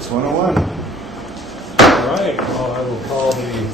6:101. All right, well, I will call the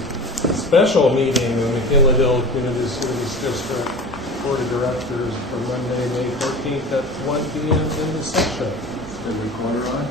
special meeting of McKinleyville Community Service District Board of Directors for Monday, May 14th at 1 p.m. in the session. Is the recorder on?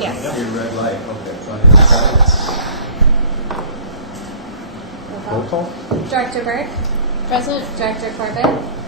Yes. Your red light. Okay, it's on the inside. Roll call? Director Burke. Present. Director Corbett.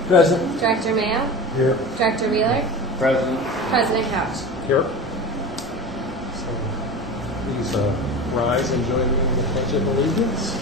Present. Director Mayo. Here. Director Wheeler. President. President Couch. Here. So please rise and join me in the Pledge of Allegiance.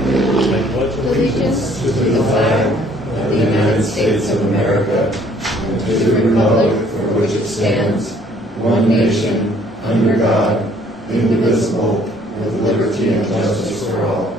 I pledge Allegiance to the flag of the United States of America and to the republic for which it stands, one nation, under God, indivisible, with liberty and justice for all.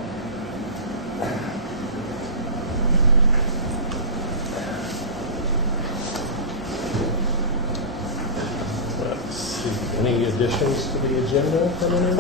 Let's see, any additions to the agenda from anyone?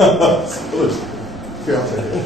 Here, I'll take it.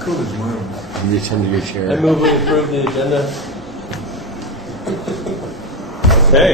Cool as room. Reach into your chair. I move we approve the agenda. Okay.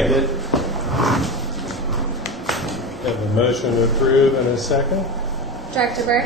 Have a motion to approve and a second. Director Burke.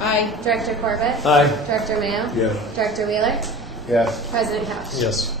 Aye. Director Corbett. Aye. Director Mayo. Yes. Director Wheeler. Yes. President Couch. Yes.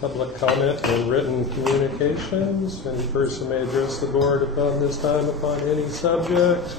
Public comment and written communications. Any person may address the board upon this time upon any subject.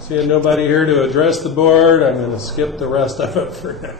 Seeing nobody here to address the board, I'm going to skip the rest of it for now.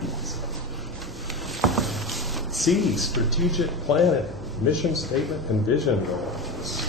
C, strategic planning, mission statement and vision goals.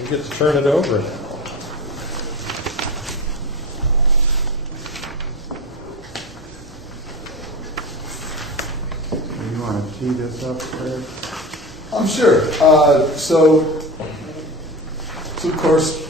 We get to turn it over now. You want to tee this up, Eric? Sure. So of course,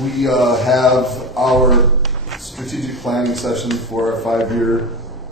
we have our strategic planning session for a 5-year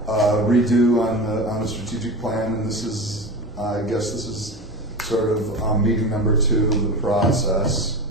redo on the strategic plan, and this is, I guess, this is sort of meeting number 2 of the process,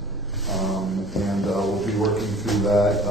and we'll be working through that.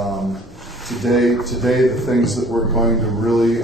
Today, the things that we're going to really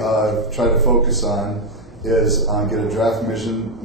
try to focus on is get a draft mission,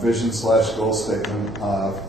vision/goal statement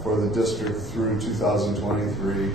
for the district through 2023,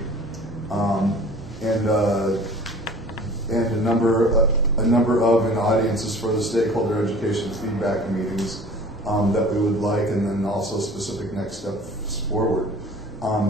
and a number of audiences for the stakeholder education feedback meetings that we would like, and then also specific next steps forward.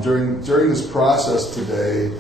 During this process today,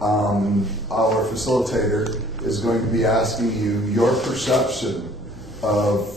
our facilitator is going to be asking you your perception of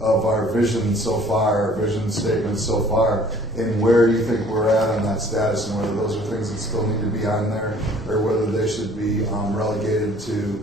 our vision so far, our vision statement so far, and where you think we're at on that status, and whether those are things that still need to be on there, or whether they should be relegated to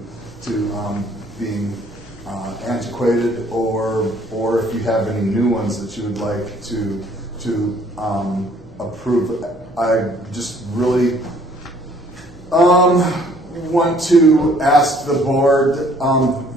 being antiquated, or if you have any new ones that you would like to approve. I just really want to ask the board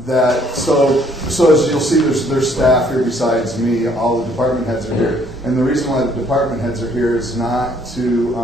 that, so as you'll see, there's staff here besides me. All the department heads are here, and the reason why the department heads are here is not to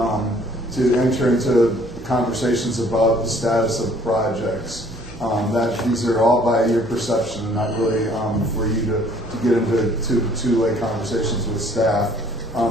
enter into conversations about the status of projects. That these are all by your perception, and not really for you to get into two-way conversations with staff.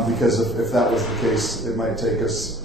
Because if that was the case, it might take us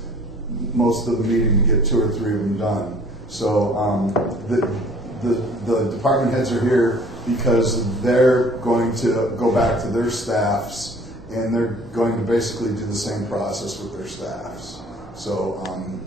most of the meeting to get 2 or 3 of them done. So the department heads are here because they're going to go back to their staffs, and they're going to basically do the same process with their staffs. So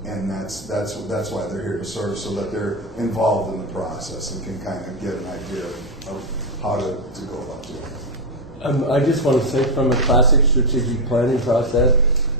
and that's why they're here to serve, so that they're involved in the process and can kind of get an idea of how to go about doing it. I just want to say, from a classic strategic planning process,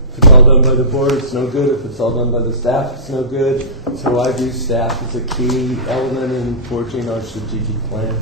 if it's all done by the board, it's no good. If it's all done by the staff, it's no good. So I view staff as a key element in forging our strategic plan.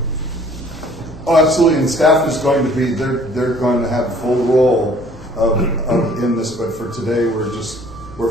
Oh, absolutely. And staff is going to be, they're going to have a full role of in this, but for today we're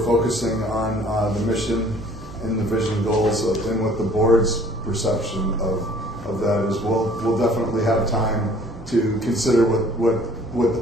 focusing on the mission and the vision goals and what the board's perception of that is. We'll definitely have time to consider what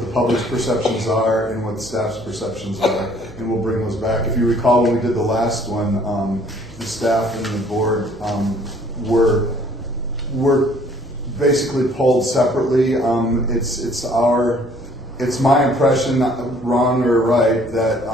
the public's perceptions are and what the staff's perceptions are, and we'll bring those back. If you recall, when we did the last one, the staff and the board were basically pulled separately. It's my impression, wrong or right, that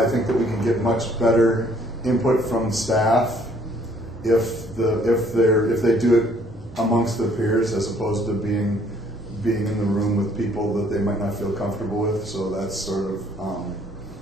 I think that we can get much better input from staff if they do it amongst their peers as opposed to being in the room with people that they might not feel comfortable with. So that's sort of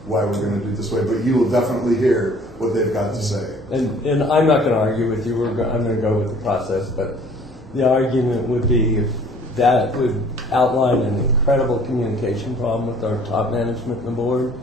why we're going to do it this way. But you will definitely hear what they've got to say. And I'm not going to argue with you. I'm going to go with the process. But the argument would be if that would outline an incredible communication problem with our top management and the board.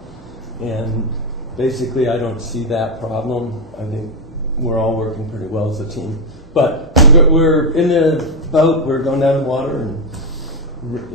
And basically, I don't see that problem. I think we're all working pretty well as a team. But we're in the boat. We're going down the water, and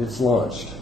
it's launched.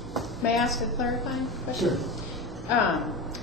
May I ask a clarifying question? Sure.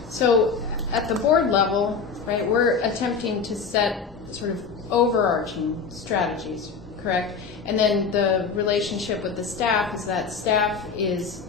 So at the board level, right, we're attempting to set sort of overarching strategies, correct? And then the relationship with the staff is that staff is,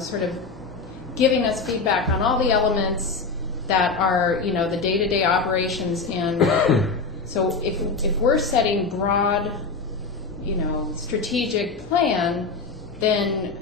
sort of giving us feedback on all the elements that are, the day-to-day operations. And so if we're setting broad, strategic plan, then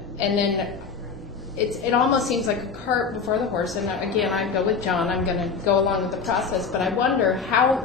it almost seems like a cart before the horse. And again, I go with John. I'm going to go along with the process, but I wonder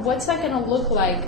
what's that going to look like,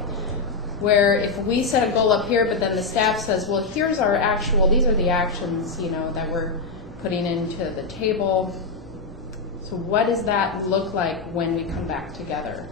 where if we set a goal up here, but then the staff says, well, these are the actions, that we're putting into the table. So what does that look like when we come back together?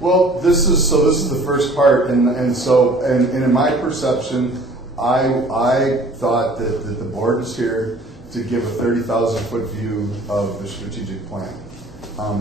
Well, this is the first part, and in my perception, I thought that the board is here to give a 30,000-foot view of the strategic plan.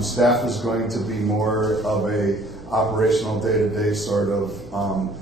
Staff is going to be more of a operational day-to-day sort of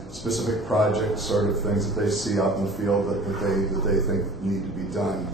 specific project sort of things that they see out in the field that they think need to be done.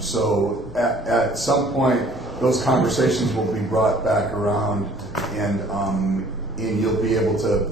So at some point, those conversations will be brought back around, and you'll be able to.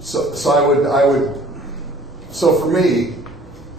So for me,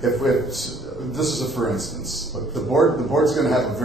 if this is a for instance, the board's going to have a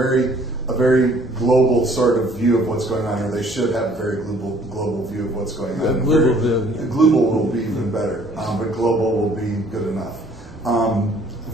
very global sort of view of what's going on, or they should have a very global view of what's going on. Global view. Global will be even better, but global will be good enough.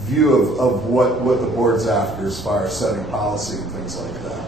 View of what the board's after as far as setting policy and things like that.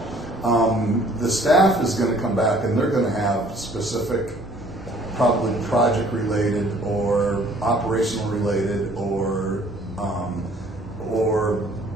The staff is going to come back and they're going to have specific, probably project related or operational related or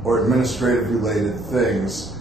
administrative related things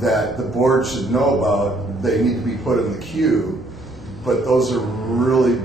that the board should know about. They need to be put in the queue, but those are really.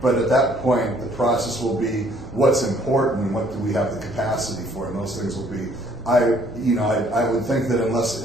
But at that point, the process will be what's important and what do we have the capacity for, and those things will be. I would think that unless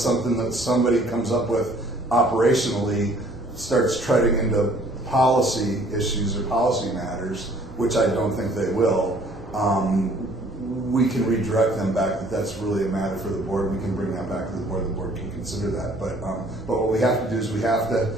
something that somebody comes up with operationally starts treading into policy issues or policy matters, which I don't think they will, we can redirect them back. That's really a matter for the board. We can bring that back to the board. The board can consider that. But what we have to do is we have to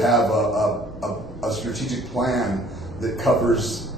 have a strategic plan that covers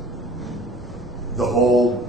the whole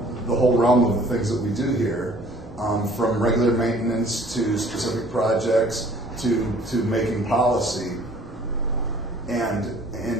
realm of the things that we do here, from regular maintenance to specific projects to making policy. And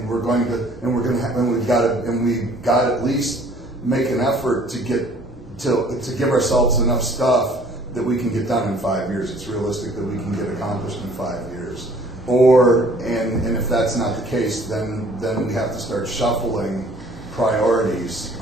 we've got to at least make an effort to give ourselves enough stuff that we can get done in 5 years. It's realistic that we can get accomplished in 5 years. And if that's not the case, then we have to start shuffling priorities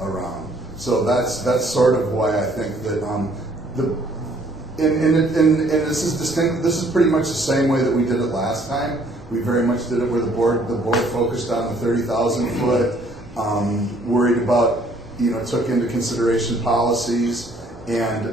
around. So that's sort of why I think that and this is distinct. This is pretty much the same way that we did it last time. We very much did it where the board focused on the 30,000 foot, worried about, took into consideration policies, and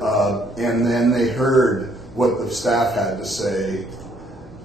then they heard what the staff had to say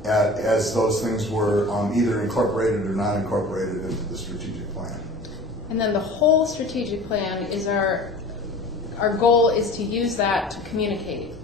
as those things were either incorporated or not incorporated into the strategic plan. And then the whole strategic plan is our goal is to use that to communicate.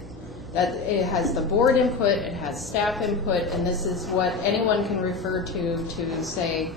That it has the board input, it has staff input, and this is what anyone can refer to say,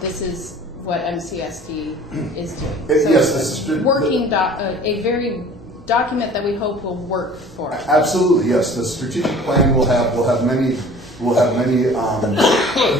this is what MCSD is doing. So Yes, this is a very document that we hope will work for us. Absolutely, yes. The strategic plan will have many will have many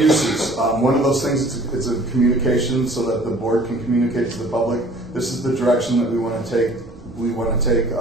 uses. One of those things is a communication so that the board can communicate to the public. This is the direction that we want to take. We want to take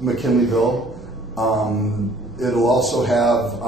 McKinleyville. It'll also have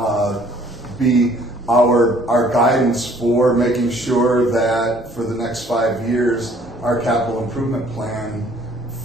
be our guidance for making sure that for the next 5 years our capital improvement plan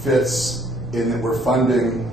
fits in that we're funding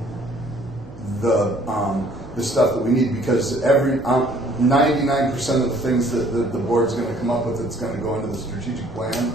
the stuff that we need, because every 99% of the things that the board's going to come up with that's going to go into the strategic plan,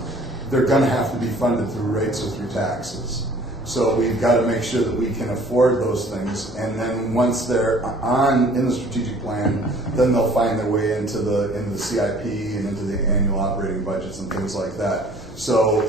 they're going to have to be funded through rates or through taxes. So we've got to make sure that we can afford those things, and then once they're in the strategic plan, then they'll find their way into the CIP and into the annual operating budgets and things like that. So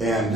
and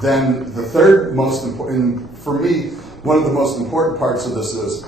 then the third most important, for me, one of the most important parts of this is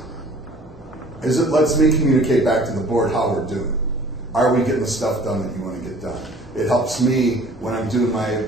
it lets me communicate back to the board how we're doing. Are we getting the stuff done that you want to get done? It helps me when I'm doing my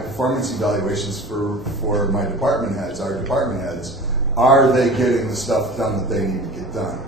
performance evaluations for my department heads, our department heads. Are they getting the stuff done that they need to get done?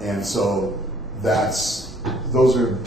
And so those are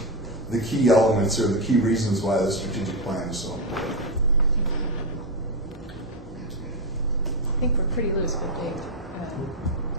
the key elements or the key reasons why the strategic plan is so important. I think we're pretty loose, but Dave,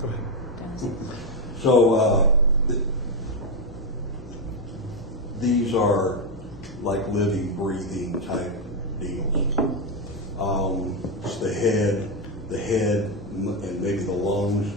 Go ahead. Dennis. So these are like living, breathing type deals. It's the head, and maybe the lungs,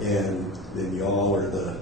and then y'all are the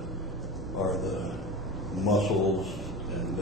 muscles, and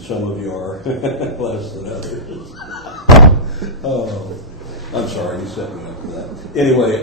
some of you are less than others. Oh, I'm sorry, you set me up for that. Anyway,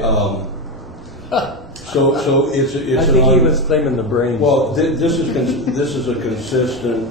so it's I think he was claiming the brain. well, this is a consistent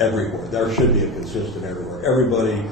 everywhere. There should be a consistent everywhere. Everybody,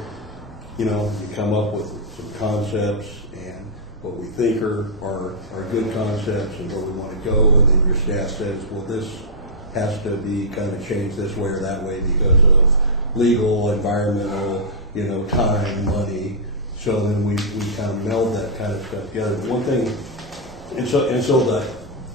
you come up with some concepts and what we think are good concepts and where we want to go, and then your staff says, well, this has to be kind of changed this way or that way because of legal, environmental, time, money. So then we kind of meld that kind of stuff together. One thing, and so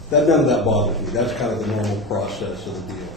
that none of that bothers me. That's kind of the normal process of the deal.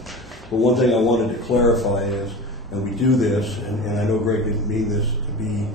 But one thing I wanted to clarify is, and we do this, and I know Greg didn't mean this to be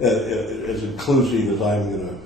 as inclusive as I'm going to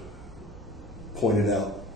point it out,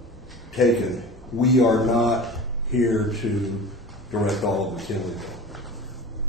taken. We are not here to direct all of McKinleyville.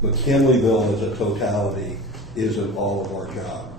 McKinleyville as a totality isn't all of our job.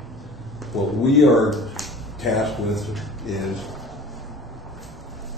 What we are tasked with is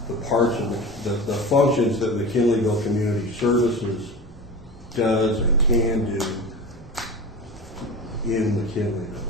the parts of the functions that McKinleyville Community Services does and can do in McKinleyville.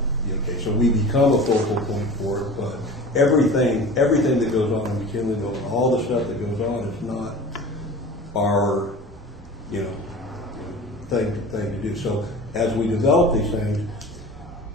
Okay, so we become a focal point for it, but everything that goes on in McKinleyville and all the stuff that goes on is not our thing to do. So as we develop these things,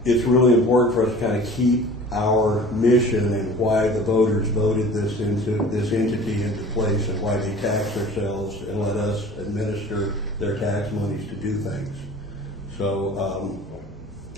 it's really important for us to kind of keep our mission and why the voters voted this entity into place and why they tax themselves and let us administer their tax monies to do things. So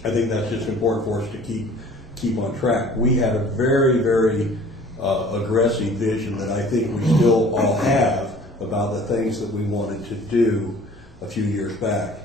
I think that's just important for us to keep on track. We had a very, very aggressive vision that I think we still all have about the things that we wanted to do a few years back.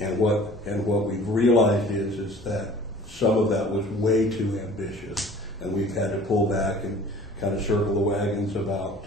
And what we've realized is that some of that was way too ambitious, and we've had to pull back and kind of circle the wagons about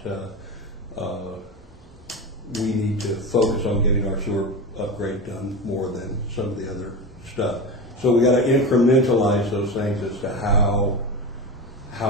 we need to focus on getting our sewer upgrade done more than some of the other stuff. So we got to incrementalize those things as to how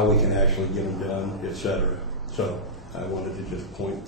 we can actually get them done, etc. So I wanted to just point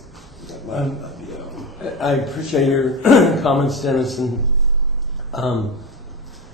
that might be out. I appreciate your comments, Dennis, and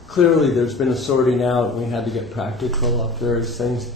clearly there's been a sorting out, and we had to get practical off various things.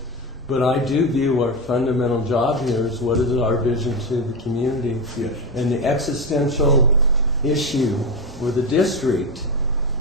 But I do view our fundamental job here is what is our vision to the community. Yes. And the existential issue with the district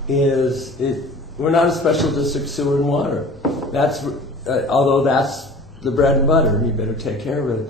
is we're not a special district, sewer and water. That's although that's the bread and butter, you better take care of it.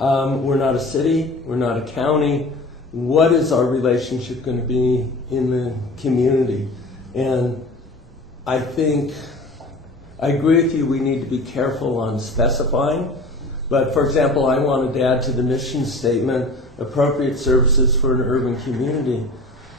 We're not a city, we're not a county. What is our relationship going to be in the community? And I think I agree with you, we need to be careful on specifying. But for example, I wanted to add to the mission statement, appropriate services for an urban community.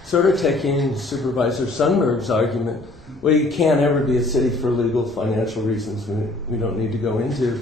Sort of taking Supervisor Sundberg's argument, well, you can't ever be a city for legal, financial reasons we don't need to go into.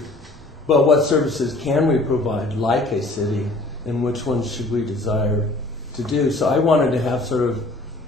But what services can we provide like a city, and which ones should we desire to do? So I wanted to have sort of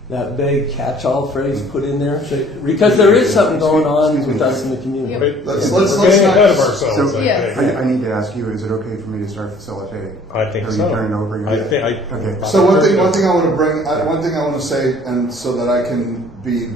that vague catch-all phrase put in there, because there is something going on with us in the community. Yep. Wait, Let's we're not- getting ahead of ourselves. So, I Yes. think. I need to ask you, is it okay for me to start facilitating? I think Or so. you turn it over? I think. Okay. So one thing I want to bring, one thing I want to say, and so that I can be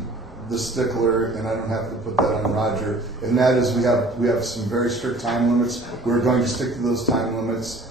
the stickler, and I don't have to put that on Roger, and that is we have some very strict time limits. We're going to stick to those time limits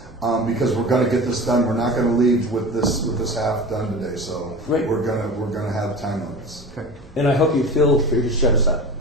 because we're going to get this done. We're not going to leave with this half done today. So Great. we're gonna have time limits. Okay. And I hope you feel free to shut us up.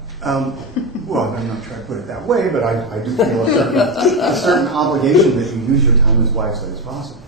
Well, I'm not trying to put it that way, but I do feel a certain obligation that you use your time as wisely as possible.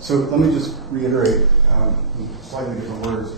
So let me just reiterate in slightly different words.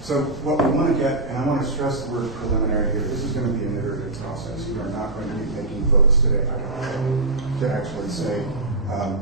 So what we want to get, and I want to stress the word preliminary here, this is going to be an iterative process. We are not going to be making votes today to actually say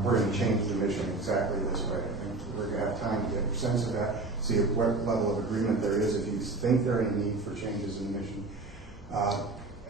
we're going to change the mission exactly this way. I think we're going to have time to get a sense of that, see what level of agreement there is, if you think there are any need for changes in the mission.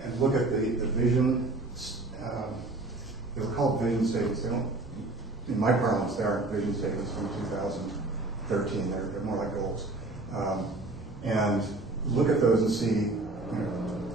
And look at the vision. They were called vision statements. They don't, in my parlance, they aren't vision statements from 2013. They're more like goals. And look at those and see,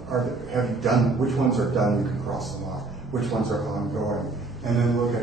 have you done, which ones are done, you can cross them off, which ones are ongoing. And then look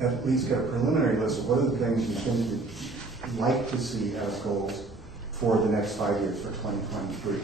at least get a preliminary list of what are the things you think you'd like to see as goals for the next 5 years, for 2023.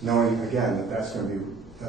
Knowing again that that's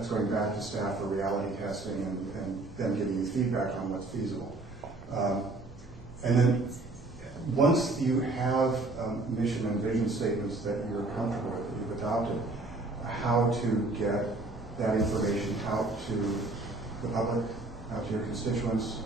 going back to staff for reality testing and then giving you feedback on what's feasible. And then once you have mission and vision statements that you're comfortable with, that you've adopted, how to get that information out to the public, out to your constituents,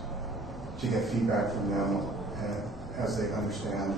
to get feedback from them as they understand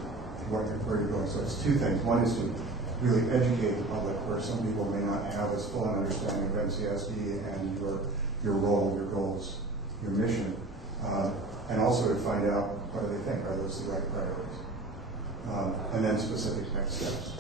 where you're going. So it's two things. One is to really educate the public, where some people may not have as full an understanding of MCSD and your role, your goals, your mission, and also to find out what do they think, are those the right priorities, and then specific next steps.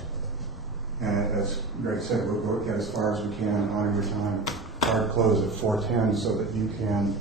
And as Greg said, we'll go get as far as we can, honor your time, hard close at 4:10 so that you can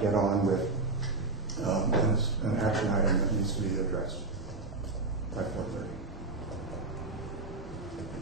get on with an action item that needs to be addressed by 4:30.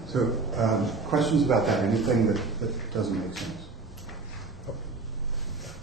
So, questions about that? Anything that doesn't make sense?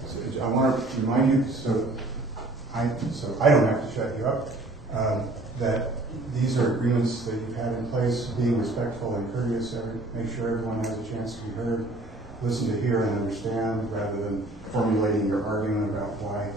So I want to remind you, so I don't have to shut you up, that these are agreements that you've had in place, being respectful and courteous, make sure everyone has a chance to be heard, listen to hear and understand, rather than formulating your argument about why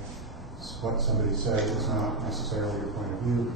what somebody said is not necessarily your point of view.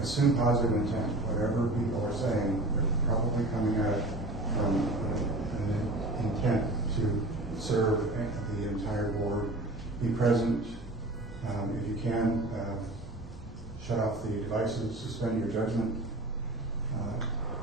Assume positive intent. Whatever people are saying, they're probably coming at it from an intent to serve the entire board. Be present. If you can, shut off the devices, suspend your judgment,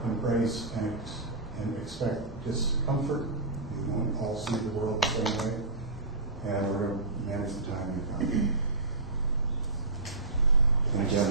embrace and expect discomfort. You won't all see the world the same way, and we're going to manage the time in economy. And again,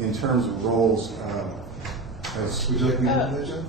in terms of roles, Would you like me to do that, Jeff?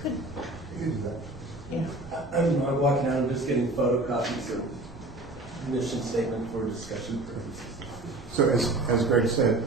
Could, You can do that. yeah. I'm walking out, I'm just getting photocopies of mission statement for discussion purposes. so as Greg said,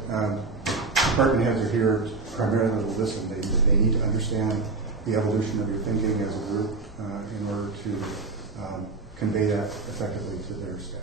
department heads are here primarily to listen. They need to understand the evolution of your thinking as a group in order to convey that effectively to their staff.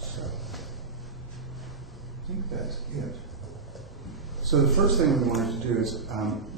So I think that's it. So the first thing we wanted to do is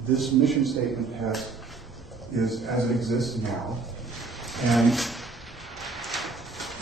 this mission statement is as it exists now, and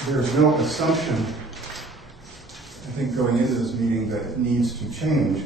there's no assumption, I think, going into this meeting that it needs to change.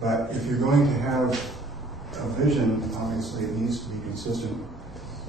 But if you're going to have a vision, obviously it needs to be consistent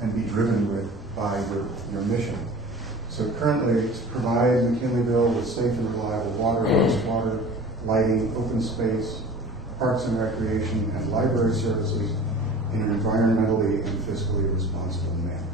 and be driven by your mission. So currently, it's to provide McKinleyville with safe and reliable water, wastewater, lighting, open space, parks and recreation, and library services, in an environmentally and fiscally responsible manner.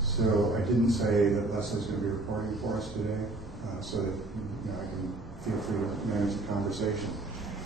So I didn't say that Leslie's going to be reporting for us today, so that I can feel free to manage the conversation.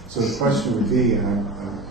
So the question would be, and I'm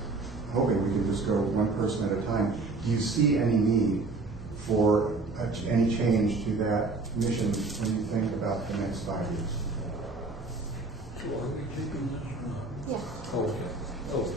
hoping we can just go one person at a time, do you see any need for any change to that mission when you think about the next 5 years? So are we taking this or not? Yeah. Okay.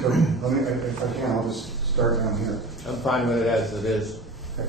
So let me, if I can, I'll just start down here. I'm fine with it as it is. Okay.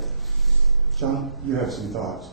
John, you have some thoughts.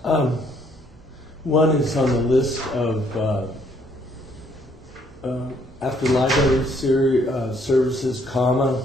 One is on the list of after library services, comma,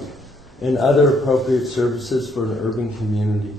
and other appropriate services for an urban community.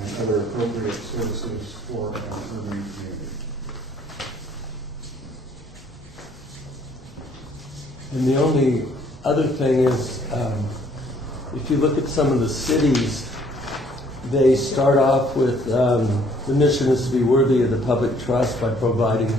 And other appropriate services for an urban community. And the only other thing is, if you look at some of the cities, they start off with the mission is to be worthy of the public trust by providing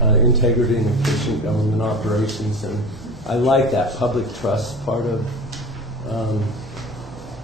integrity and efficient government operations. And I like that public trust part of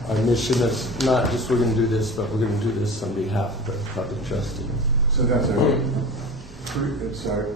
our mission. It's not just we're going to do this, but we're going to do this on behalf of our public trustees. So that's it's a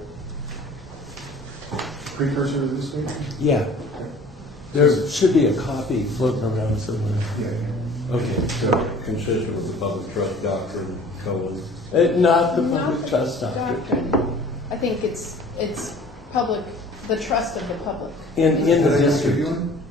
precursor to this statement? Yeah. There should be a copy floating around somewhere. Yeah. Okay. So consistent with the public trust doctrine, colon. Not the Not public the trust doctrine. doctrine. I think it's public, the trust of the public. In the Did I ask district. you one?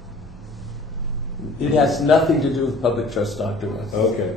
It has nothing to do with public trust doctrine. Okay.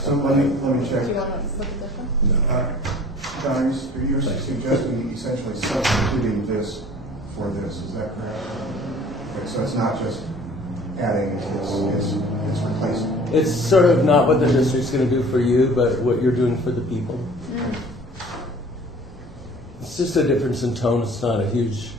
So let me check. Do you want to look at this one? Don, you're suggesting essentially substituting this for this, is that correct? Okay, so it's not just adding, it's replacing. It's sort of not what the district's going to do for you, but what you're doing for the people. It's just a difference in tone. It's not a huge.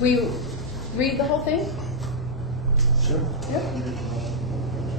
Will you read the whole thing? Sure. Yep.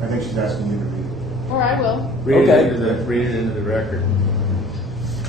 I think she's asking you to read it. Or I will. Read Okay. Read it into the record.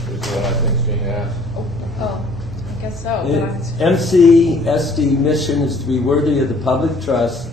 Is what I think's being asked. Oh, I guess so. MCSD mission is to be worthy of the public trust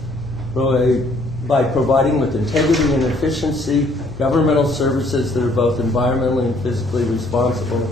by providing with integrity and efficiency governmental services that are both environmentally and physically responsible.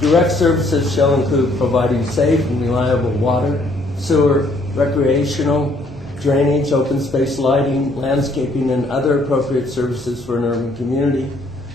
Direct services shall include providing safe and reliable water, sewer, recreational, drainage, open space lighting, landscaping, and other appropriate services for an urban community.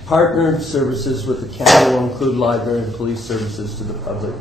Partnered services with the county will include library and police services to the public.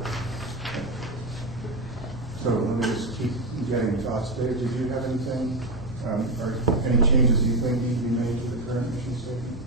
So let me just keep getting thoughts. Dave, did you have anything, or any changes you think need to be made to the current mission statement?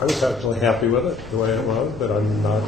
I was actually happy with it, the way it was, but I'm not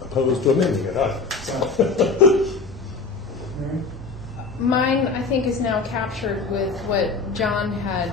opposed to amending it either. Mary? Mine, I think, is now captured with what John had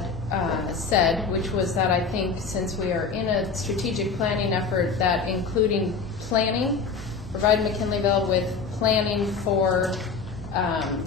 said, which was that I think since we are in a strategic planning effort, that including planning, provide McKinleyville with planning for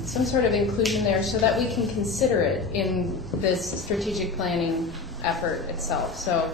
some sort of inclusion there so that we can consider it in this strategic planning effort itself. So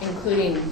including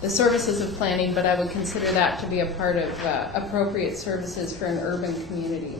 the services of planning, but I would consider that to be a part of appropriate services for an urban community.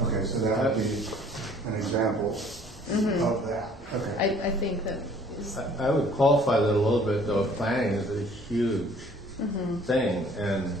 Okay, so that would be an example of that. Okay. I think that is, I would qualify that a little bit, though. Planning is a huge thing, and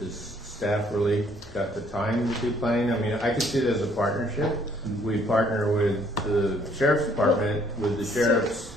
is staff really got the time to do planning? I mean, I could see it as a partnership. We partner with the sheriff's department, with the sheriff's.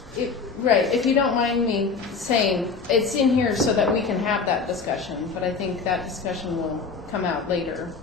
right. If you don't mind me saying, it's in here so that we can have that discussion, but I think that discussion will come out later.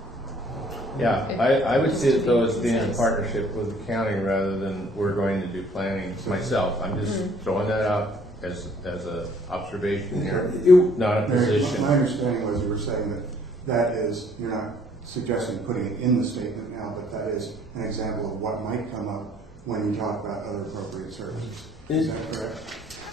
Yeah, I would see it though as being a partnership with the county rather than we're going to do planning myself. I'm just throwing that out as a observation here, not a Mary, position. my understanding was you were saying that is, you're not suggesting putting it in the statement now, but that is an example of what might come up when you talk about other appropriate services. Is that correct?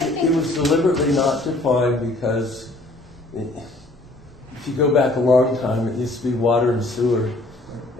It was deliberately not defined because if you go back a long time, it used to be water and sewer,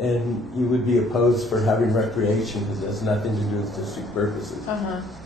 and you would be opposed for having recreation because it has nothing to do with district purposes.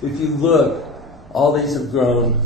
If you look, all these have grown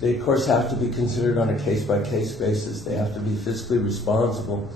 They, of course, have to be considered on a case-by-case basis. They have to be fiscally responsible.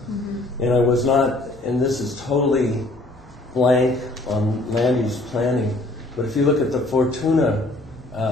And I was not, and this is totally blank on land use planning, but if you look at the Fortuna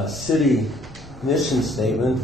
city mission statement,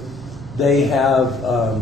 they have a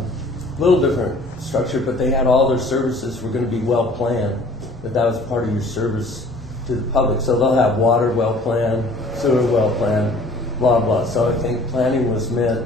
little different structure, but they had all their services were going to be well planned, that was part of your service to the public. So they'll have water well planned, sewer well planned, blah, blah. So I think planning was meant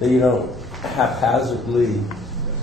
that you don't haphazardly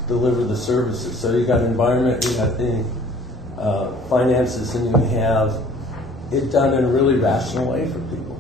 deliver the services. So you got environment, you got the finances, and you have it done in a really rational way for people.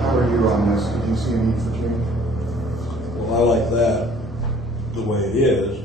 How are you on this? Did you see a need for change? Well, I like that the way it is.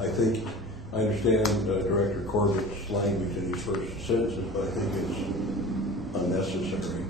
I think I understand Director Corbett's language in his first sentences, but I think it's unnecessary.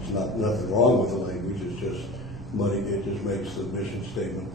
It's nothing wrong with the language. It's just money. It just makes the mission statement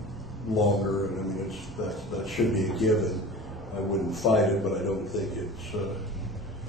longer, and I mean that should be a given. I wouldn't fight it, but I don't think it's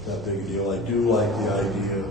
that big a deal. I do like the idea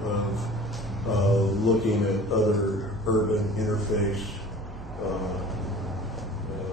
of looking at other urban interface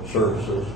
services.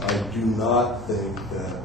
I do not think that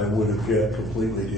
I would object completely to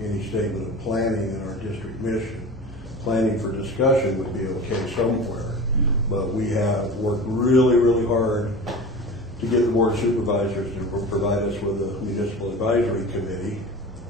any statement of planning in our district mission. Planning for discussion would be okay somewhere, but we have worked really, really hard to get the board of supervisors to provide us with a municipal advisory committee,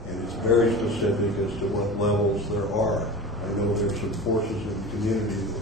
and it's very specific as to what levels there are. I know there's some forces in the community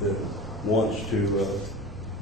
that wants to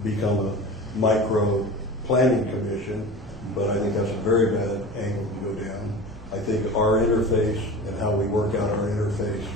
become a micro planning commission, but I think that's a very bad angle to go down. I think our interface and how we work out our interface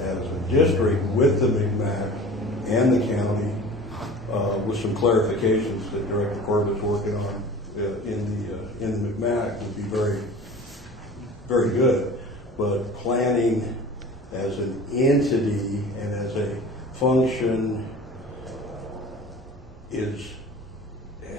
as a district with the McMac and the county, with some clarifications that Director Corbett's working on in the McMac would be very, very good. But planning as an entity and as a function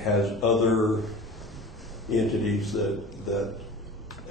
has other entities that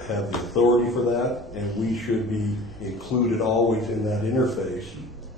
have the authority for that, and we should be included always in that interface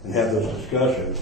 and have those discussions.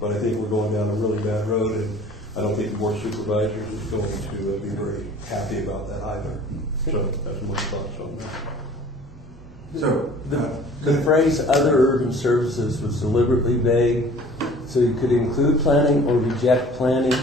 But I think we're going down a really bad road, and I don't think the board of supervisors is going to be very happy about that either. So that's my thoughts on that. So The phrase "other urban services" was deliberately vague, so you could include planning or reject planning.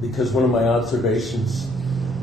Because one of my observations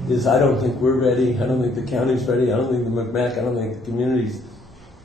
is I don't think we're ready. I don't think the county's ready. I don't think the McMac. I don't think the community's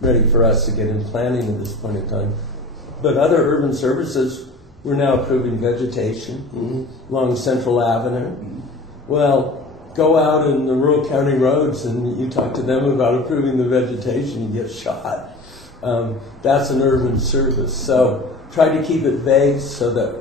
ready for us to get in planning at this point in time. But other urban services, we're now approving vegetation along Central Avenue. Well, go out in the rural county roads and you talk to them about approving the vegetation, you get shot. That's an urban service. So try to keep it vague so that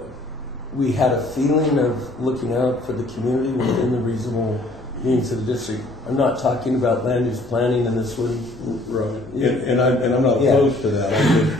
we had a feeling of looking out for the community within the reasonable means of the district. I'm not talking about land use planning in this one. Right. And I'm not opposed to that.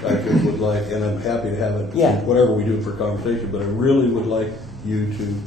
I just would like, and I'm happy to have it, whatever we do for conversation, but I really would like you to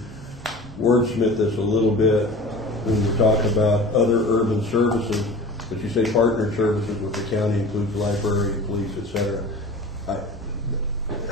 wordsmith this a little bit when you talk about other urban services, but you say partnered services with the county includes library, police, etc.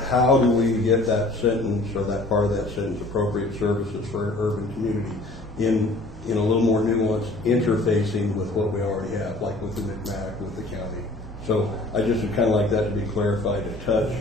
How do we get that sentence or that part of that sentence, appropriate services for an urban community, in a little more nuanced interfacing with what we already have, like with the McMac, with the county? So I just would kind of like that to be clarified a touch.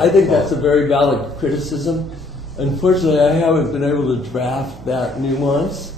I think that's a very valid criticism. Unfortunately, I haven't been able to draft that nuance.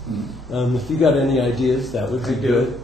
If you got any ideas, that would be good.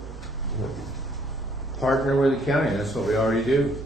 Partner with the county. That's what we already do.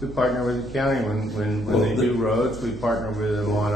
We partner with the county when they do roads. We partner with them on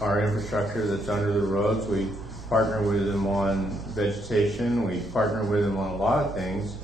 our infrastructure that's under the roads. We partner with them on vegetation. We partner with them on a lot of things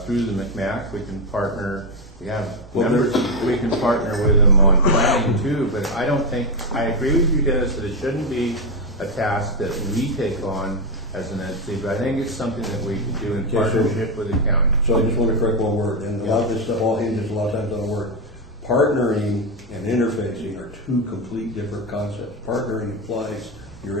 through the McMac. We can partner. We have members. We can partner with them on planning too. But I don't think I agree with you, Dennis, that it shouldn't be a task that we take on as an entity, but I think it's something that we can do in partnership with the county. So I just want to correct one word, and a lot of this stuff all hinges a lot of times on a word. Partnering and interfacing are two complete different concepts. Partnering implies you're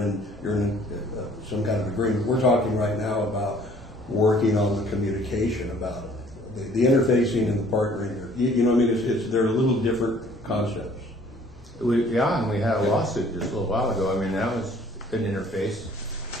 in some kind of agreement. We're talking right now about working on the communication about it. the interfacing and the partnering, you know, I mean, they're a little different concepts. And we had a lawsuit just a little while ago. I mean, that was an interface.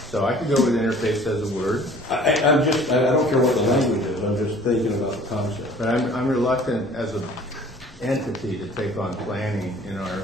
So I could go with interface as a word. I don't care what the language is, I'm just thinking about the concept. But I'm reluctant as an entity to take on planning in our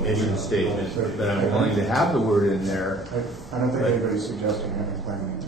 mission statement, but I'm willing to have the word in there. I don't think anybody's suggesting having planning.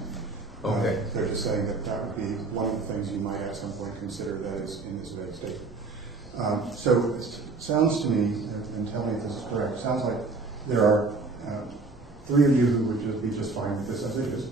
Okay. They're just saying that that would be one of the things you might at some point consider that is in this vague statement. So it sounds to me, and tell me if this is correct, it sounds like there are 3 of you who would be just fine with this as it is.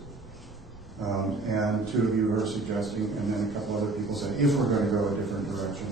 And 2 of you are suggesting, and then a couple other people say, if we're going to go a different direction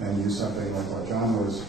and use something like what John was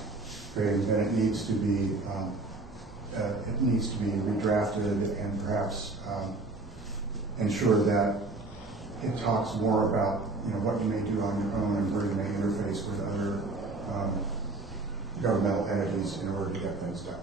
creating, then it needs to be redrafted and perhaps ensure that it talks more about, you know, what you may do on your own and where you may interface with other governmental entities in order to get things done.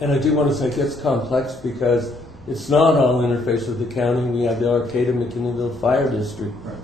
And I do want to say it gets complex because it's not all interface with the county. We have the Arcata McKinneyville Fire District. Right.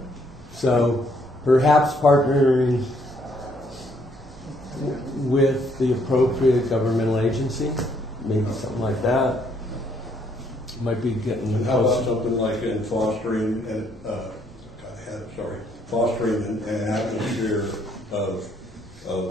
So perhaps partnering with the appropriate governmental agency, maybe something like that, might be getting And how about close. something like in fostering fostering an atmosphere of I'm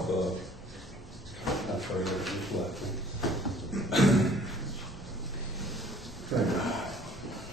sorry, there's just laughing.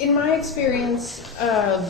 In my experience of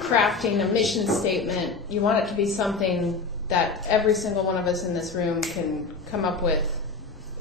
crafting a mission statement, you want it to be something that every single one of us in this room can come up with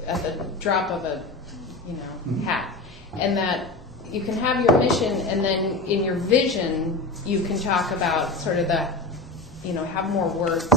at the drop of a, hat, and that you can have your mission, and then in your vision you can talk about sort of the, have more words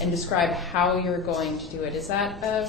and describe how you're going to do it. Is that a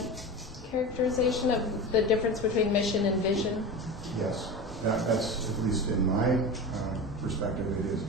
characterization of the difference between mission and vision? Yes, that's at least in my perspective it is.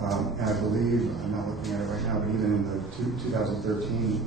And I believe, I'm not looking at it right now, but even in the 2013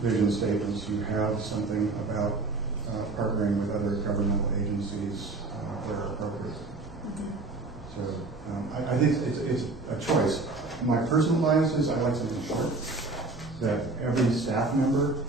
vision statements, you have something about partnering with other governmental agencies where appropriate. So I think it's a choice. My personal bias is I like something short, that every staff member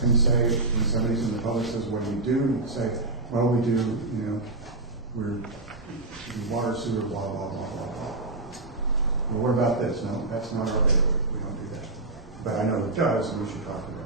can say, when somebody's in the public says, what do you do? You can say, well, we do, we water, sewer, blah, blah, blah, blah, blah. Well, what about this? No, that's not our area. We don't do that. But I know it does, and we should talk about it.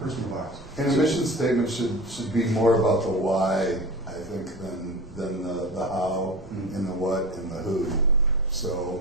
Personal bias. And a mission statement should be more about the why, I think, than the how and the what and the who. So,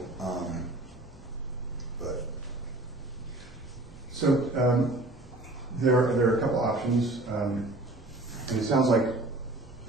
there are a couple options, and it sounds like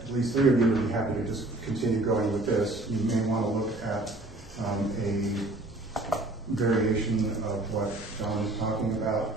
at least 3 of you would be happy to just continue going with this. You may want to look at a variation of what John is talking about.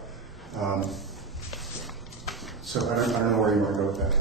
So I don't know where you want to go with that.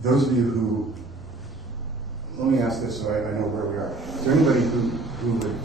Those of you who, let me ask this so I know where we are. Is there anybody who would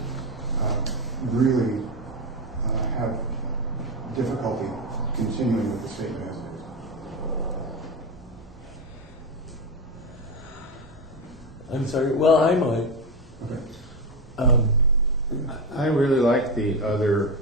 really have difficulty continuing with the statement as it is? I'm sorry. Well, I might. Okay. I really like the other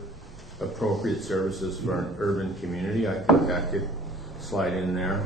appropriate services for an urban community. I think that could slide in there,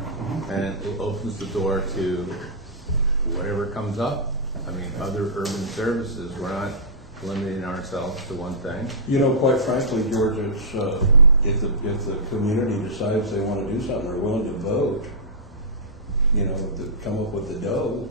and it opens the door to whatever comes up. I mean, other urban services. We're not limiting ourselves to one thing. Quite frankly, George, it's if the community decides they want to do something, they're willing to vote, to come up with the dough,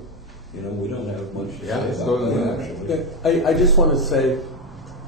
we don't have much to say let's about go to that, that. actually. I just want to say,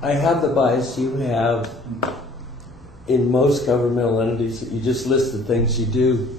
I have the bias you have in most governmental entities. You just list the things you do.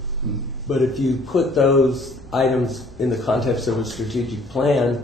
But if you put those items in the context of a strategic plan,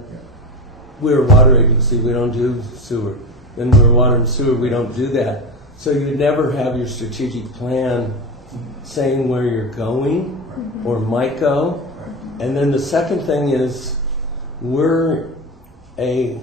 we're a water agency, we don't do sewer. Then we're water and sewer, we don't do that. So you never have your strategic plan saying where you're going or might go. And then the second thing is we're a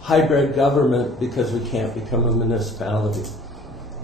hybrid government because we can't become a municipality.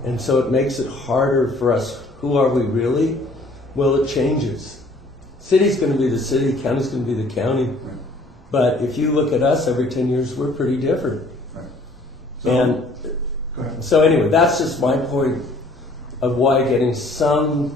And so it makes it harder for us. Who are we really? Well, it changes. City's going to be the city, county's going to be the county. Right. But if you look at us every 10 years, we're pretty different. Right. And Go ahead. so anyway, that's just my point of why getting some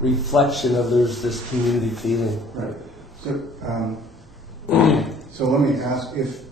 reflection of there's this community feeling. Right. So let me ask, if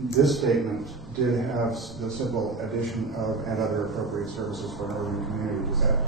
this statement did have the simple addition of "and other appropriate services for an urban community," does that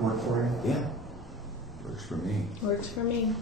work for you? Yeah. Works for me. Works for me.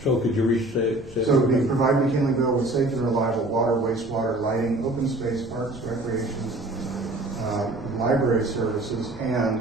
So could you restate? So it would be provide McKinleyville with safe and reliable water, wastewater, lighting, open space, parks, recreation, library services, and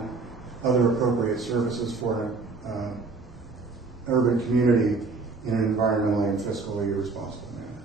other appropriate services for an urban community in an environmentally and fiscally responsible manner.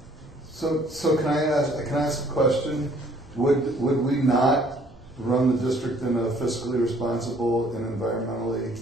So can I ask a question? Would we not run the district in a fiscally responsible and environmentally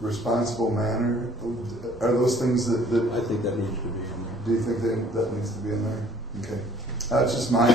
responsible manner? Are those things that I think that needs to be in there. do you think that needs to be in there? Okay, that's just mine.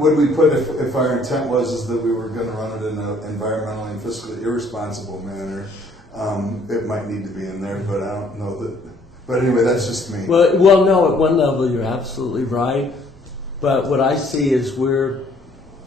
Would we put if our intent was that we were going to run it in an environmentally and fiscally irresponsible manner? It might need to be in there, but I don't know that. But anyway, that's just me. Well, no, at one level you're absolutely right. But what I see is we're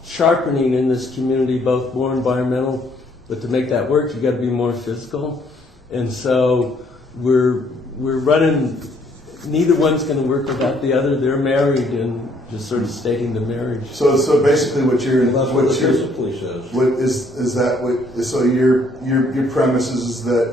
sharpening in this community both more environmental, but to make that work, you got to be more physical. And so we're running. Neither one's going to work without the other. They're married and just sort of stating the marriage. So basically, what you're Well, that's what it basically says. what is that what? So your premise is that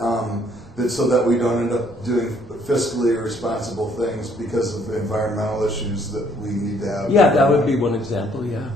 that so that we don't end up doing fiscally irresponsible things because of environmental issues that we need to have. Yeah, that would be one example. Yeah.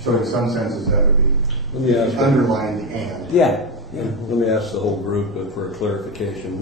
So in some senses, that would be Let me ask. underlying the "and." Yeah. Yeah. Let me ask the whole group for a clarification.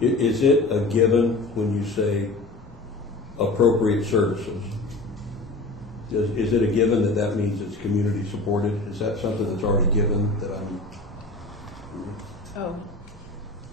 Is it a given when you say appropriate services? Is it a given that means it's community supported? Is that something that's already given that I'm? Oh.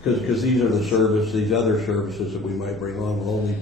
Because these are these other services that we might bring on.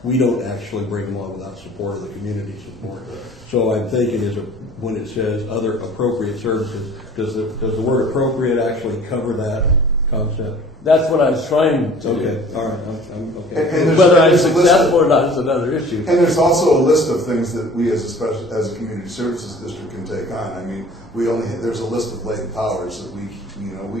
We don't actually bring them on without support of the community support. So I'm thinking when it says other appropriate services, does the word appropriate actually cover that concept? That's what I was trying to do. Okay, all right, I'm okay. And Whether I'm there's a list of- successful or not is another issue. And there's also a list of things that we as a community services district can take on. I mean, there's a list of latent powers that we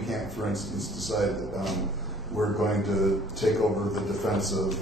can't, for instance, decide that we're going to take over the defense of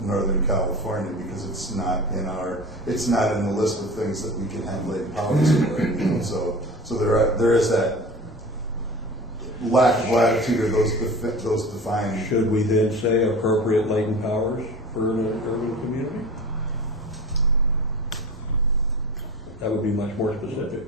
Northern California because it's not in the list of things that we can have latent powers over. So there is that lack of latitude or those defined. Should we then say appropriate latent powers for an urban community? That would be much more specific.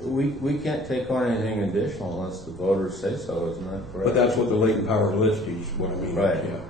We can't take on anything additional unless the voters say so, isn't that correct? But that's what the latent power list is, what I mean. Right. Yeah.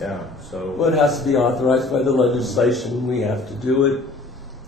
Yeah, so. Well, it has to be authorized by the legislation. We have to do it.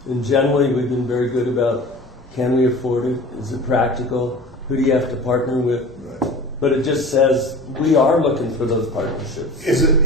And generally, we've been very good about, can we afford it? Is it practical? Who do you have to partner with? Right. But it just says we are looking for those partnerships. Is it?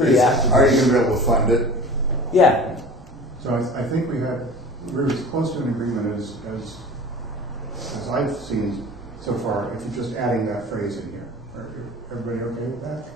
Pretty active. Are you going to be able to fund it? Yeah. So I think we're as close to an agreement as I've seen so far, if you're just adding that phrase in here. Are everybody okay with that?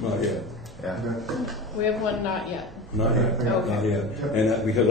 Not yet. Yeah. Okay. We have one not yet. Not yet. Okay. Not yet. And because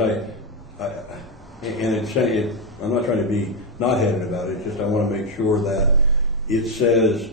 it's saying, I'm not trying to be not headed about it, just I want to make sure that it says,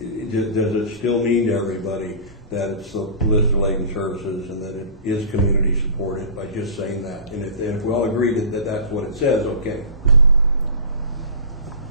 does it still mean to everybody that it's the list of latent services and that it is community supported by just saying that? And if we all agree that that's what it says, okay.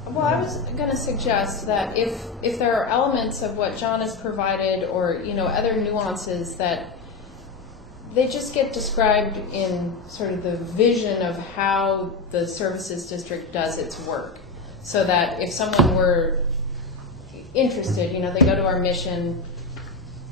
Well, I was going to suggest that if there are elements of what John has provided or, other nuances that they just get described in sort of the vision of how the services district does its work. So that if someone were interested, they go to our mission,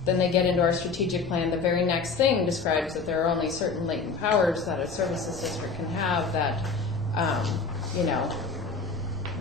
then they get into our strategic plan. The very next thing describes that there are only certain latent powers that a services district can have that,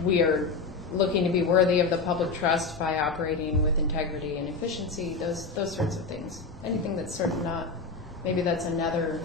we are looking to be worthy of the public trust by operating with integrity and efficiency, those sorts of things. Anything that's sort of not, maybe that's another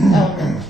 element.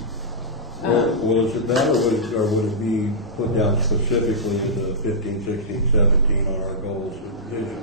Well, is it that, or would it be put down specifically in the 15, 16, 17 on our goals and vision?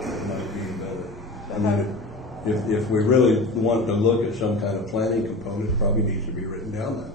It might be better. I mean, if we really want to look at some kind of planning component, it probably needs to be written down that way.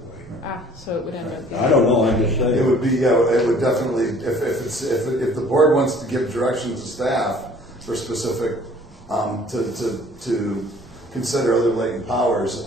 So it would end up being. I don't know, I'm just saying. It would be, yeah, it would definitely, if the board wants to give direction to staff for specific, to consider other latent powers,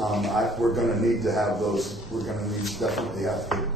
we're gonna need to have those, definitely have to,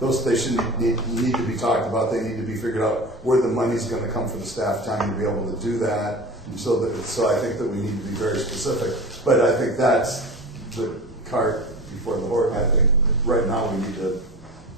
those, they should need to be talked about, they need to be figured out where the money's gonna come for the staff time to be able to do that. So I think that we need to be very specific, but I think that's the cart before the horse. I think right now we need to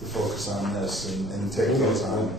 focus on this and take those on.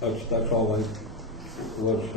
That's all I was,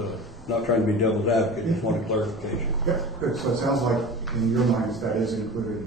not trying to be devil's advocate, just wanted clarification. Yeah, good. So it sounds like in your minds that is included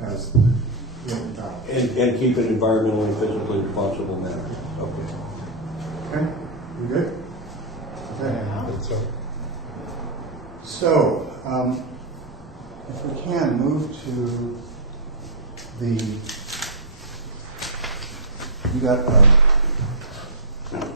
as And keep it environmentally and physically responsible manner. Okay. Okay, you good? Okay. So, if we can move to you got a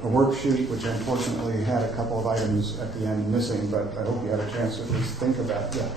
worksheet which unfortunately had a couple of items at the end missing, but I hope you had a chance to at least think about it. Yeah.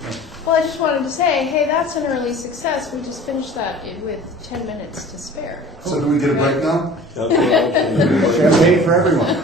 Well, I just wanted to say, hey, that's an early success. We just finished that with 10 minutes to spare. So do we get a break now? Champagne for everyone.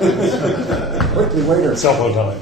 Quickly, waiter. Cell phone time.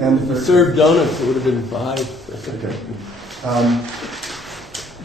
And If you served donuts, it would have been 5. Okay.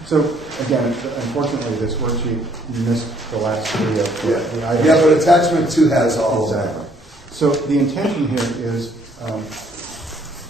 So again, unfortunately, this worksheet missed the last 3 of the items. Yeah, but attachment 2 has all of that. Exactly. So the intention here is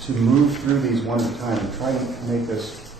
to move through these one at a time and try to make this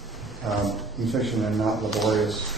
efficient and not laborious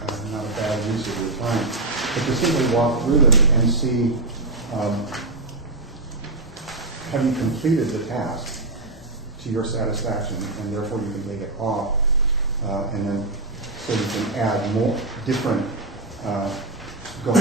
and not a bad use of your time, but to simply walk through them and see have you completed the task to your satisfaction, and therefore you can take it off, and then so you can add more different goals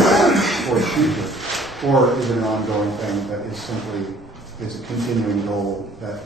for the future, or is it an ongoing thing that is simply a continuing goal that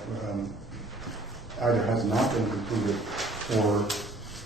either has not been completed or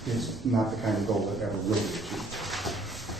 is not the kind of goal that ever will be achieved.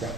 Yeah.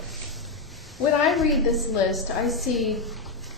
When I read this list, I see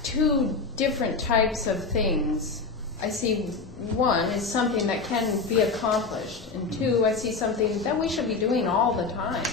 2 different types of things. I see one is something that can be accomplished, and 2, I see something that we should be doing all the time.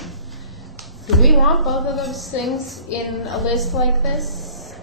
Do we want both of those things in a list like this?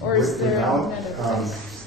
Or is there another place?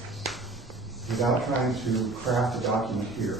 Without trying to craft a document here,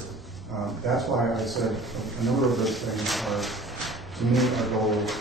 that's why I said a number of those things are, to me, are goals.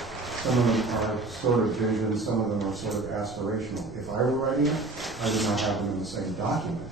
Some of them are sort of vision, some of them are sort of aspirational. If I were writing it, I would not have them in the same document.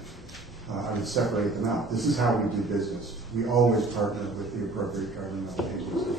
I would separate them out. This is how we do business. We always partner with the appropriate governmental agencies.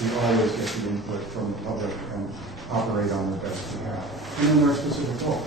We always get the input from the public and operate on the best we have. And then there are specific goals.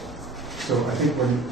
So I think when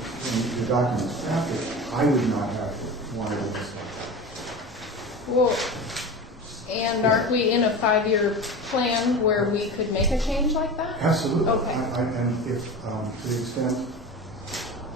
the document is crafted, I would not have wanted to list that. Well, and aren't we in a 5-year plan where we could make a change like that? Absolutely. Okay. And if, to the extent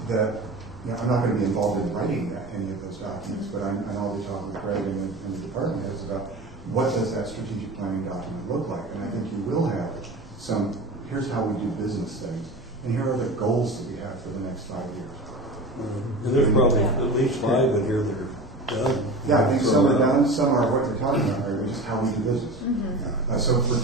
that, I'm not going to be involved in writing any of those documents, but I'll be talking with Greg and the department heads about what does that strategic planning document look like. And I think you will have some, here's how we do business things, and here are the goals that we have for the next 5 years. There's probably at least 5 in here that are done. Yeah, I think some are done, some are what you're talking about, right? Just how we do business. So for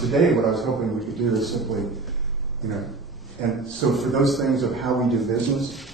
today, what I was hoping we could do is simply, and so for those things of how we do business,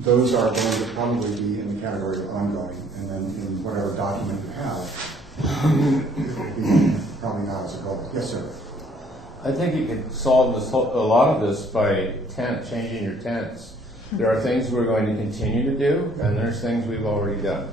those are going to probably be in the category of ongoing, and then in whatever document you have, it will be probably not as a goal. Yes, sir. I think you could solve this, a lot of this by changing your tense. There are things we're going to continue to do, and there's things we've already done.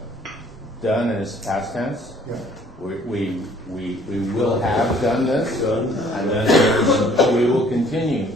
Done is past tense. Yeah. We will have done this, and then there's, we will continue.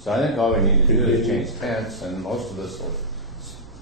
So I think all we need to do is change tense, and most of this will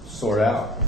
sort out.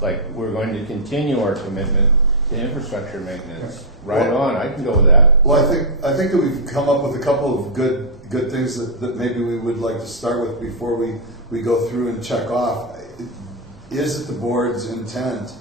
Like, we're going to continue our commitment to infrastructure maintenance. Right on, I can go with that. Well, I think that we've come up with a couple of good things that maybe we would like to start with before we go through and check off. Is it the board's intent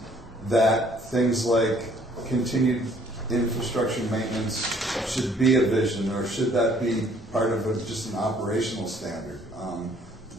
that things like continued infrastructure maintenance should be a vision, or should that be part of just an operational standard?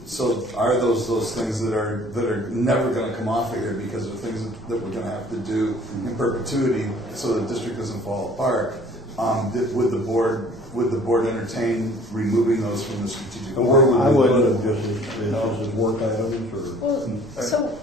so are those things that are never going to come off of here because they're things that we're going to have to do in perpetuity so the district doesn't fall apart? Would the board entertain removing those from the strategic And where plan? would I we wouldn't. put them, just as work items, or? Well, so,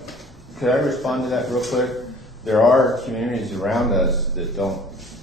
Could I respond to that real quick? There are communities around us that don't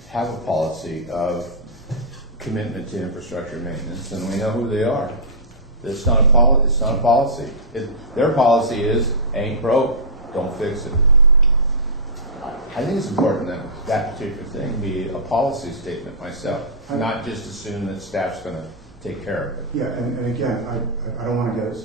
have a policy of commitment to infrastructure maintenance, and we know who they are. It's not a policy. Their policy is, ain't broke, don't fix it. I think it's important that that particular thing be a policy statement myself, not just assume that staff's gonna take care of it. Yeah, and again, I don't want to get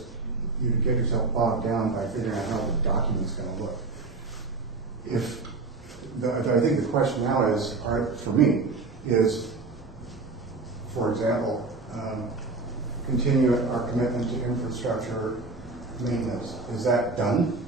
you to get yourself bogged down by figuring out how the document's going to look. I think the question now is, for me, is, for example, continue our commitment to infrastructure maintenance. Is that done?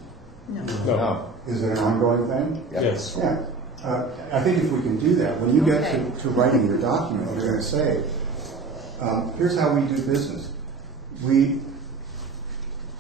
No. Is it an ongoing thing? Yes. Yeah. I think if we can do that, when you get to writing your document, you're going to say, here's how we do business. We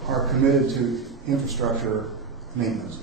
are committed to infrastructure maintenance.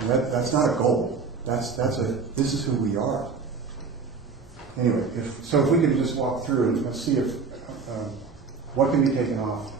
And that's not a goal. This is who we are. Anyway, if we can just walk through and let's see if what can be taken off.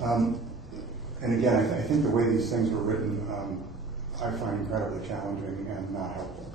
And again, I think the way these things were written, I find incredibly challenging and not helpful.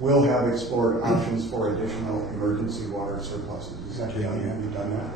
We'll have explored options for additional emergency water surpluses. Is that done? Have you done that?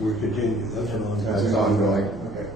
We continue, that's an That's ongoing. ongoing. Okay.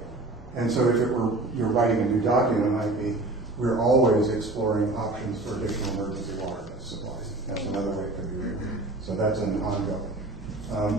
And so if you're writing a new document, it might be, we're always exploring options for additional emergency water supplies. That's another way it could be written. So that's an ongoing.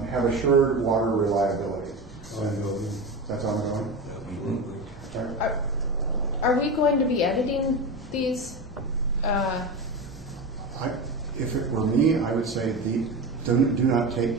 Have assured water reliability. Ongoing. That's ongoing? Absolutely. Okay. are we going to be editing these? If it were me, I would say do not take,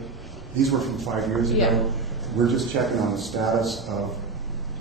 these were from 5 years ago. Yeah. We're just checking on the status of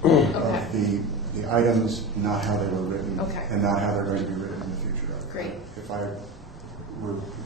Okay. the items, not how they were written. Okay. And not how they're going to be written in the future. Great.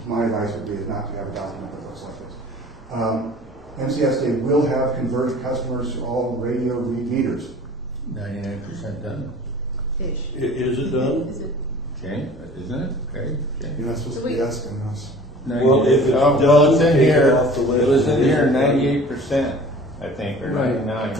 My advice would be not to have a document that looks like this. MCSD will have converted customers to all radio read meters. 99% done. Ish. Is it done? Is it? Jane, isn't it? Okay, Jane. You're not supposed So to be we- asking us. Well, if it's Well, it's done, in take it here. off the list. It was in here 98%, I think, or Right. 99.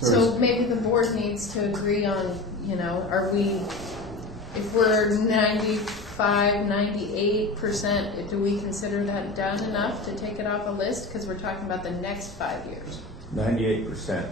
So maybe the board needs to agree on, are we, if we're 95, 98%, do we consider that done enough to take it off a list? Because we're talking about the next 5 years. 98%,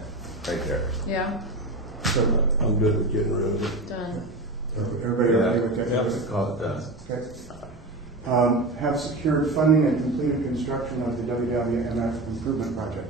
right there. Yeah, I'm good with getting rid of it. done. Everybody okay with that? Yeah, call it done. Okay. Have secured funding and completed construction of the WWMF improvement project.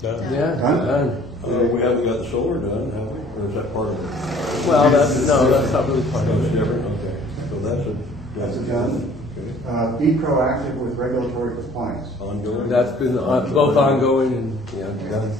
Done. Yeah, Done? done. We haven't got the solar done, have we? Or is that part of it? Well, that's not really part So of it's it. different, okay. So That's a done. Okay. Be proactive with regulatory compliance. Ongoing? That's been both ongoing and, done.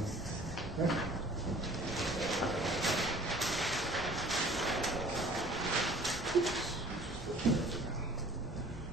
Okay.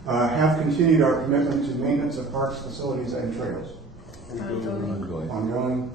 Have continued our commitment to maintenance of parks, facilities, and trails. Ongoing. Ongoing.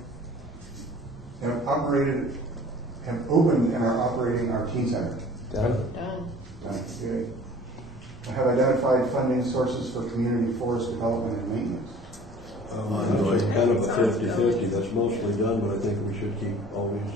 Have opened and are operating our teen center. Done. Done. Okay. Have identified funding sources for community forest development and maintenance. It's kind of a 50-50, that's mostly done, but I think we should keep all these.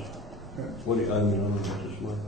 What do you, I'm just my thought.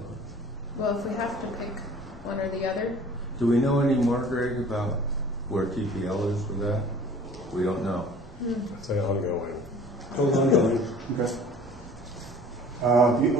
Well, if we have to pick one or the other, Do we know any more, Greg, about where TPL is with that? We don't know. Say ongoing. Oh, ongoing. Okay. Be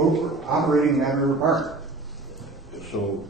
operating Mad River Park. So,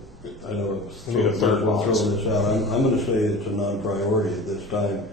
I know, We need a third box. throwing this out, I'm gonna say it's a non-priority at this time.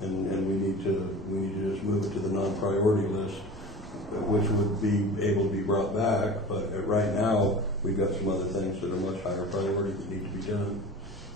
And we need to just move it to the non-priority list, which would be able to be brought back, but right now, we've got some other things that are much higher priority that need to be done.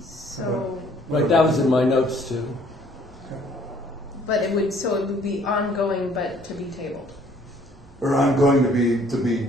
so, Right, that was in my notes too. but it would be ongoing, but to be tabled. Or ongoing to be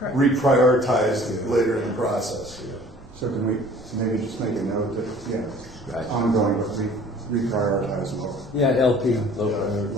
reprioritized later in the process. So can we maybe just make a note that, Right. ongoing, but reprioritize low. Yeah, LP. Low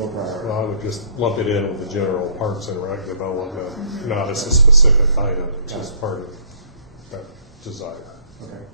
priority. Well, I would just lump it in with the general parks and rec development, not as a specific item, just part of that desire. Okay.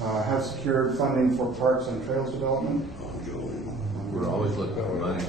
Have secured funding for parks and trails development. We're always looking for money.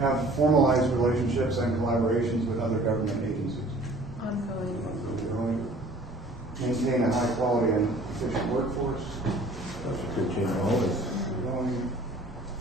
Have formalized relationships and collaborations with other government agencies. Ongoing. Maintain a high quality and efficient workforce. Always. Ongoing.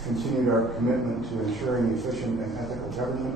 Continued our commitment to ensuring efficient and ethical government.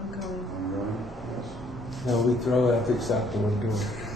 Ongoing. Yes. No, we throw ethics out the window.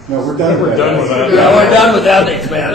No, we're done with that. Done with that. Yeah, we're done with ethics, man.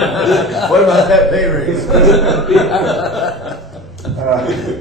What about that pay raise?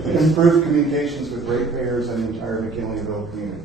Improve communications with ratepayers and the entire McKinleyville community.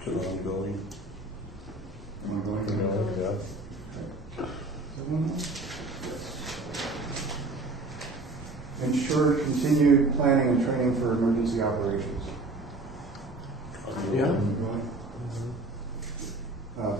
It's ongoing. Ongoing. Yeah. Ensure continued planning and training for emergency operations. Yeah. Ongoing.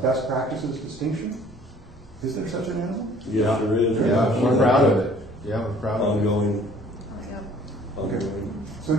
Best practices distinction. Is there such an animal? Yes, there is. Yeah, we're proud of it. Yeah, we're proud of it. Ongoing. Okay. So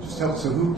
just help. So who?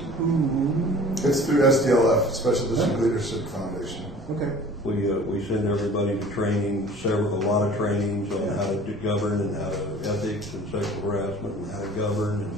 It's through SDLF, Special District Leadership Foundation. Okay. We send everybody to training, a lot of trainings on how to govern and how to ethics and sexual harassment and how to govern and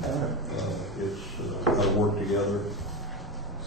it's how to work together.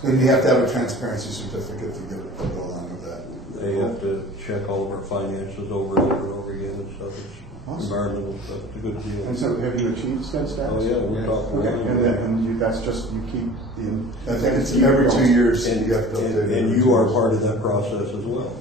And you have to have a transparency certificate to go along with that. They have to check all of our finances over and over again and stuff. It's Awesome. Environmental stuff. It's a good deal. And so, have you achieved said status? Oh yeah, we're talking. Okay. And that's just you keep the. I think it's every 2 years you have to update. And you are part of that process as well.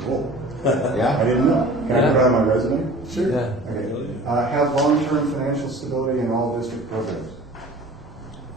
Cool. Yeah. I didn't know. Can I put it on my resume? Sure. Yeah. Okay. Have long-term financial stability in all district programs.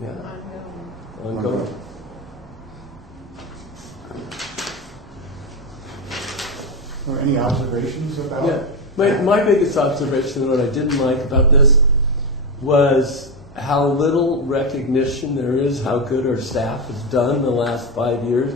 Yeah. Ongoing. Ongoing. Or any observations about? Yeah. My biggest observation, what I didn't like about this, was how little recognition there is, how good our staff has done the last 5 years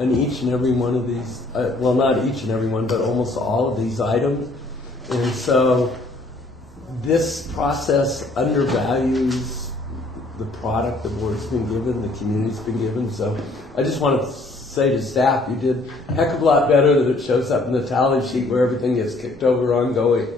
on each and every one of these, well, not each and every one, but almost all of these items. And so this process undervalues the product the board's been given, the community's been given. So I just want to say to staff, you did a heck of a lot better that it shows up in the tally sheet where everything gets kicked over ongoing.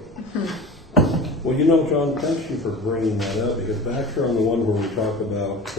Well, John, thank you for bringing that up, because back here on the one where we talk about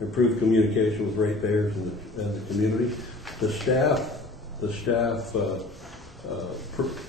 improved communication with ratepayers and the community, the staff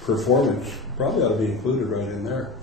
performance probably ought to be included right in there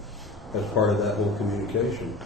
as part of that whole communication.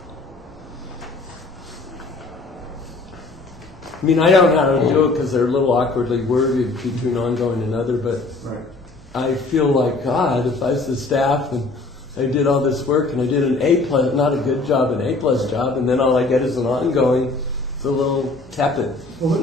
I mean, I don't know how to do it because they're a little awkwardly worded between ongoing and other, but Right. I feel like, God, if I was the staff and I did all this work and I did an A+, not a good job, an A+ job, and then all I get is an ongoing, it's a little tepid. Well,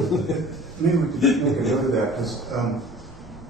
maybe we could make a note of that, because,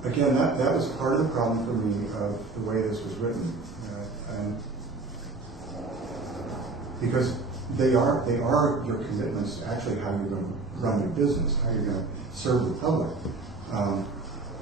again, that was part of the problem for me of the way this was written. And because they are your commitments, actually how you're going to run your business, how you're going to serve the public.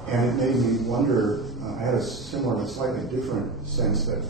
And it made me wonder, I had a similar but slightly different sense that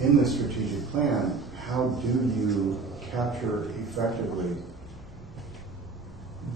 in this strategic plan, how do you capture effectively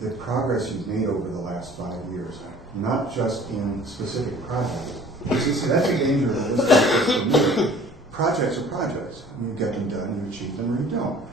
the progress you've made over the last 5 years, not just in specific projects. See, that's a danger of this. Projects are projects. You get them done, you achieve them, or you don't.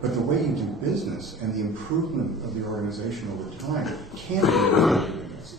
But the way you do business and the improvement of the organization over time can't be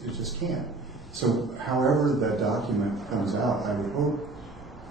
it just can't. So however that document comes out, I would hope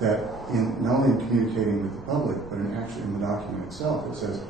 that in not only in communicating with the public, but in actually in the document itself, it says,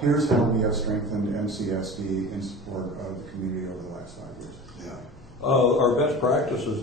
here's how we have strengthened MCSD in support of the community over the last 5 years. Yeah. Our best practices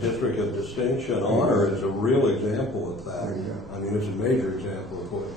district of distinction honor is a real example of that. There you go. I mean, it's a major example of what,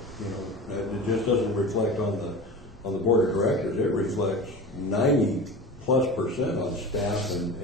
it just doesn't reflect on the board of directors. It reflects 90+% on staff and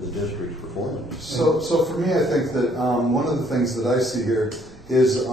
the district's performance. So for me, I think that one of the things that I see here is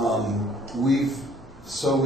we've So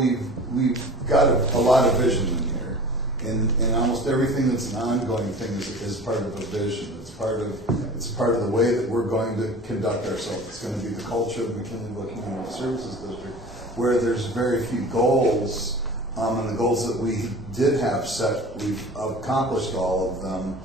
we've got a lot of vision in here, and almost everything that's an ongoing thing is part of a vision. It's part of the way that we're going to conduct ourselves. It's going to be the culture of the McKinleyville Community Services District, where there's very few goals, and the goals that we did have set, we've accomplished all of them.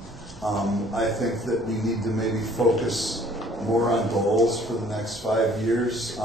I think that we need to maybe focus more on goals for the next 5 years,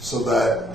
so that,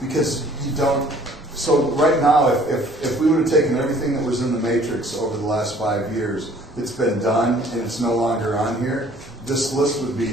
because you don't, so right now, if we would have taken everything that was in the matrix over the last 5 years, it's been done and it's no longer on here, this list would be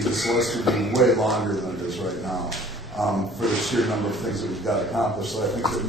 way longer than it is right now, for the sheer number of things that we've got accomplished. So I think that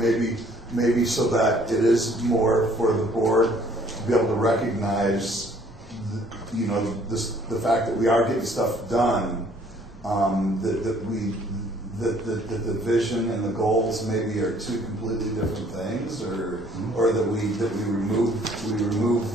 maybe so that it is more for the board to be able to recognize the fact that we are getting stuff done, that the vision and the goals maybe are two completely different things, or that we remove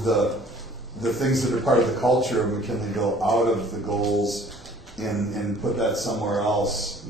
the things that are part of the culture of McKinleyville out of the goals and put that somewhere else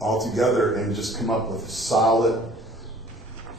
altogether, and just come up with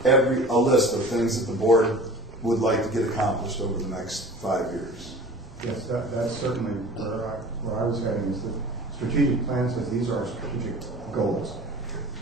a list of things that the board would like to get accomplished over the next 5 years. Yes, that's certainly where I was heading, is the strategic plan says these are our strategic goals,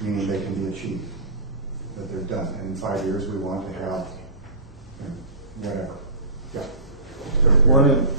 meaning they can be achieved, that they're done. And in 5 years, we want to have whatever. Yeah. One of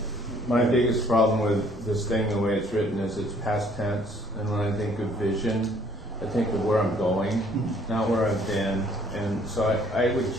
my biggest problem with this thing, the way it's written, is it's past tense. And when I think of vision, I think of where I'm going, not where I've been. And so I would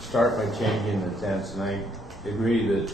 start by changing the tense. And I agree that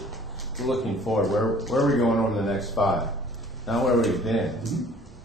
we're looking forward. Where are we going over the next 5? Not where we've been,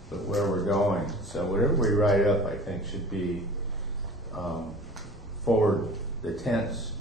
but where we're going. So whatever we write up, I think, should be forward the tense.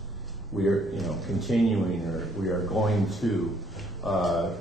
We are, continuing, or we are going to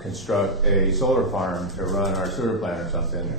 construct a solar farm to run our sewer plant or something,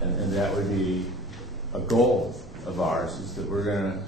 and that would be a goal of ours, is that we're going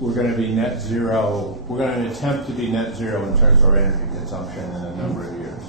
to be net zero. We're going to attempt to be net zero in terms of our energy consumption in a number of years.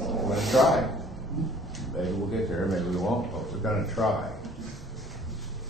We're going to try. Maybe we'll get there, maybe we won't, but we're going to try.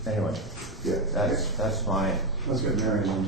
Anyway, Yeah. that's my. Let's get Mary on.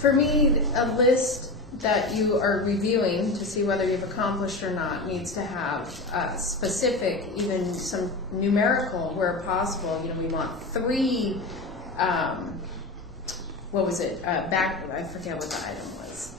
For me, a list that you are reviewing to see whether you've accomplished or not needs to have specific, even some numerical where possible. We want 3, what was it, I forget what the item was.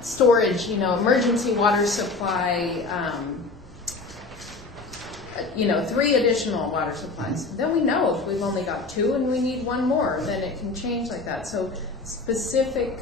Storage, emergency water supply, 3 additional water supplies. Then we know if we've only got 2 and we need 1 more, then it can change like that. So specific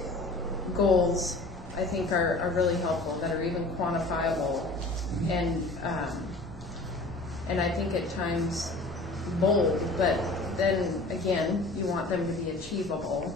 goals, I think, are really helpful, that are even quantifiable, and I think at times bold, but then again, you want them to be achievable.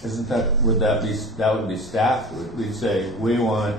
That would be staff? We'd say we want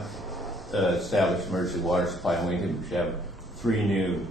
established emergency water supply, and we should have 3 new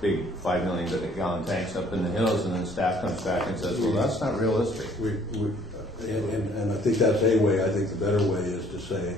big 5 million gallon tanks up in the hills, and then staff comes back and says, well, that's not realistic. And I think that's a way. I think the better way is to say,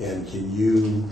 and can you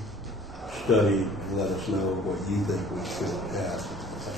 study and let us know what you think we should have?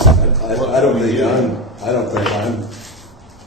I don't think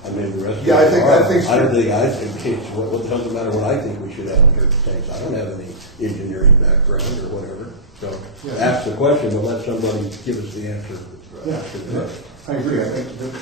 I mean, the rest. Yeah, I think. What doesn't matter what I think we should have in terms of tanks. I don't have any engineering background or whatever. So ask the question, but let somebody give us the answer. I agree. I think that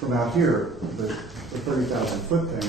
from out here, the 30,000 foot thing,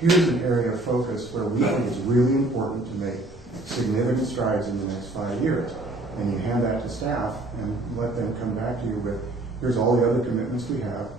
here's an area of focus where we think it's really important to make significant strides in the next 5 years. And you hand that to staff and let them come back to you with, here's all the other commitments we have.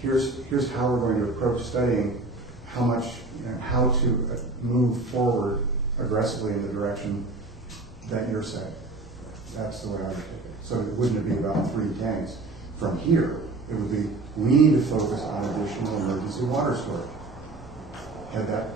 Here's how we're going to approach studying how to move forward aggressively in the direction that you're saying. That's the way I would take it. So it wouldn't be about 3 tanks. From here, it would be, we need to focus on additional emergency water storage.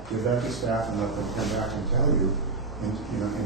Give that to staff and let them come back and tell you in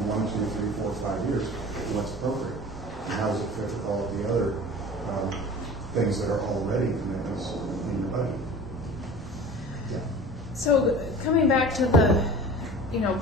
1, 2, 3, 4, 5 years what's appropriate. And how does it fit with all of the other things that are already commitments in your budget. Yeah. So coming back to the,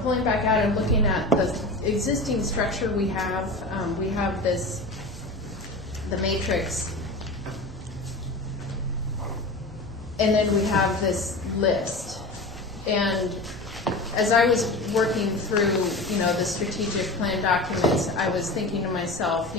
pulling back out and looking at the existing structure we have this the matrix, and then we have this list. And as I was working through, the strategic plan documents, I was thinking to myself,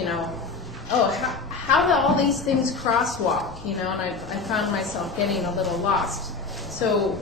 how do all these things crosswalk, and I found myself getting a little lost. So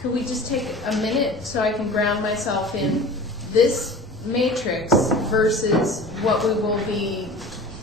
could we just take a minute so I can ground myself in this matrix versus what we will be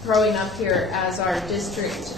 throwing up here as our district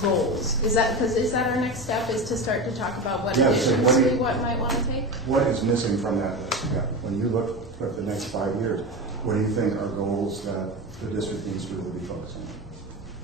goals? Is that our next step, is to start to talk about what initiatives we might want to take? What is missing from that list? Yeah. When you look at the next 5 years, what do you think are goals that the district needs to really be focusing on?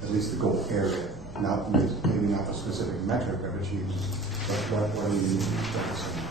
At least the goal area, maybe not the specific metric of achievement, but what do you need to be focusing on?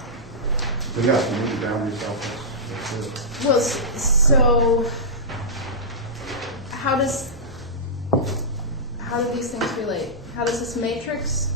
So yeah, you need to ground yourself. Well, so how do these things relate? How does this matrix,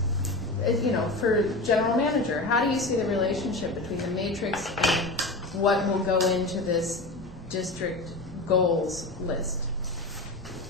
for general manager, how do you see the relationship between the matrix and what will go into this district goals list?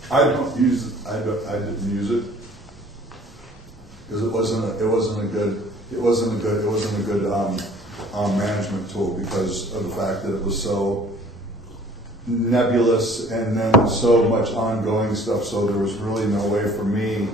I didn't use it because it wasn't a good management tool because of the fact that it was so nebulous and then so much ongoing stuff. So there was really no way for me.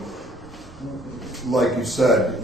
Like you said,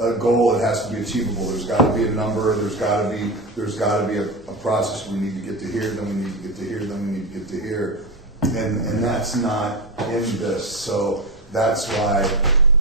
a goal that has to be achievable. There's got to be a number. There's got to be a process. We need to get to here. Then we need to get to here. Then we need to get to here. And that's not in this. So that's why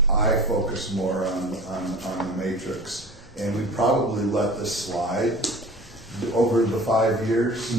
I focus more on the matrix. And we probably let this slide over the 5 years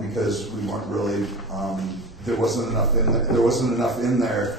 because we weren't really. There wasn't enough in there. There wasn't enough in there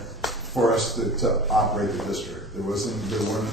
for us to operate the district. There wasn't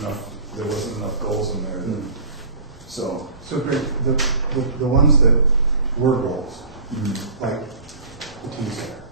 enough goals in there. So Greg, the ones that were goals, like the teen center,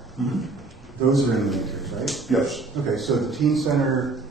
those are in the matrix, right? yes, Okay, so the teen center,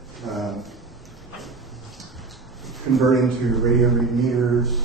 converting to radio read meters,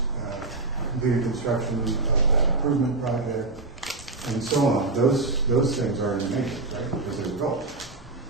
completed construction of that improvement project, and so on. Those things are in the matrix, right? Because they're goals.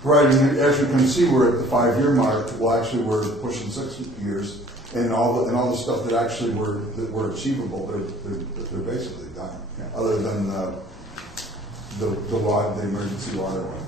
right. And as you can see, we're at the 5-year mark. Well, actually, we're pushing 6 years, and all the stuff that actually were achievable, they're basically done. Yeah. Other than the emergency water one.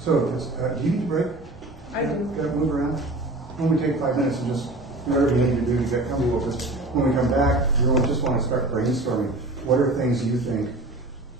So, do you need a break? I do. Got to move around? When we take 5 minutes and just do everything you need to do to get comfortable with this. When we come back, we just want to start brainstorming. What are things you think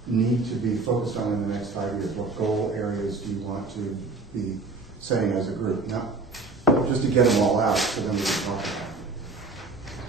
need to be focused on in the next 5 years? What goal areas do you want to be setting as a group? Now, just to get them all out so then we can talk about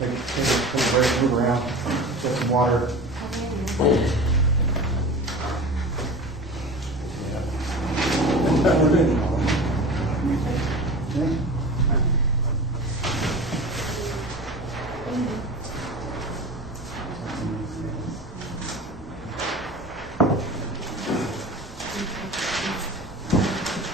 it. Take a break, move around, get some water.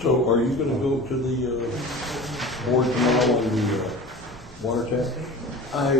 So are you gonna go to the board tomorrow on the water tap? I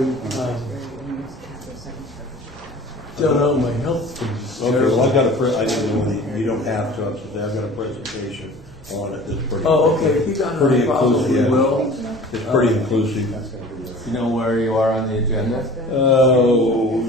don't know, my health is Okay, well, I've got I didn't know you don't have to, I've got a presentation on it that's pretty. Oh, okay, if you got Pretty no problem, inclusive, we yeah. will. It's pretty inclusive. You know where you are on the agenda? Oh,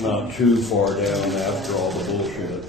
not too far down after all the bullshit,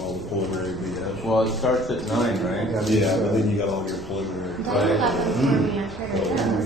all the preliminary BS. Well, it starts at 9, right? Yeah, but then you got all your preliminary. Right.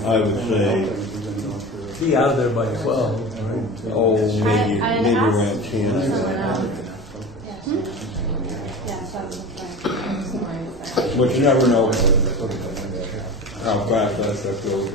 I would say, Be out of there by 12. oh, maybe around 10. But you never know how fast that stuff goes.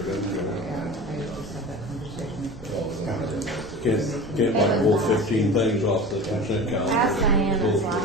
Can't like pull 15 things off the consent calendar. Ask Diane as well.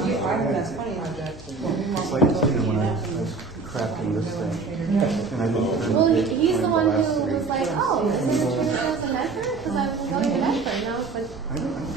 It's like, when I was crafting this thing. And I didn't- Well, he's the one who was like, oh, isn't it true that there's a Medford? Because I've been going to Medford. And I was like,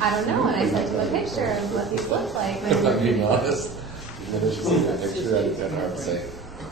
I don't know. And I sent him a picture of what these look like. If I'm being honest, when I see that picture, I'd say,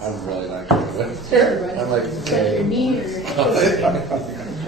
I'm really not good at it. I'm like, hey, Me or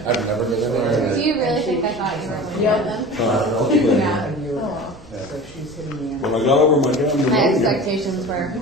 I've never been in there. Do you really think I thought you were with them? yeah. When I got over my damn My pneumonia, expectations were, 2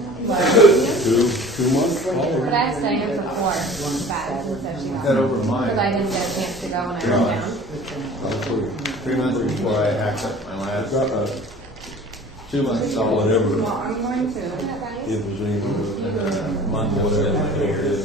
months, but I was staying in for 4 bad, so she Got got over because mine I didn't get a chance to go when I went down. 3 months before I acted my I've last. got a 2 months solid. whatever, I'm going to. emphysema, whatever it is,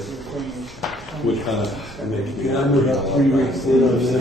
which kind of makes me. Yeah, I'm about 3 weeks in on this.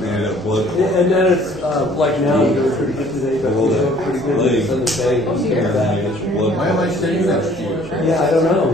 Man, that blood. And then it's, like now, you're pretty good today, but Below you're that pretty good leg. the Sunday day. Why am I sitting next to you? Yeah, I don't know.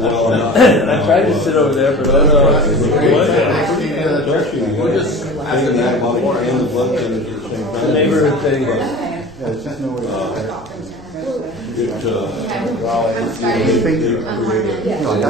Well, I'm not. I tried to sit over there, but I don't know. We're just Taking after the that antibiotic before. and the blood thinners at the same The time. neighborhood thing. Yeah, there's just no way. It, I think you know, I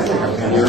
think I'm kind of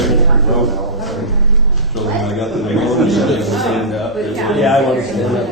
so when I got the pneumonia, stand up. Yeah, I want to stand up.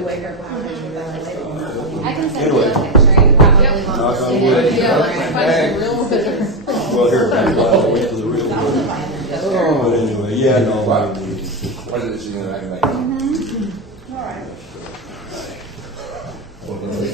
I can send you a picture. You probably Knock won't on see wood. it. Yeah, like if I real bitter. Well, here, I'll wait till the real one. But anyway, yeah, no, I need. What is it you know, I can make?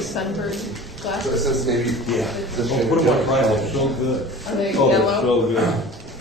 Sunburn So it glasses. says maybe, Yeah. Just Oh, put them on trial, it's so good. Are they Oh, they're yellow? so good.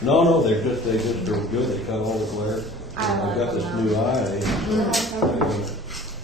No, they just are good, they cut all the glare. I I've got love this them. new eye.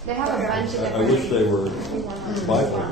They have a bunch of I wish different. they were bifocal.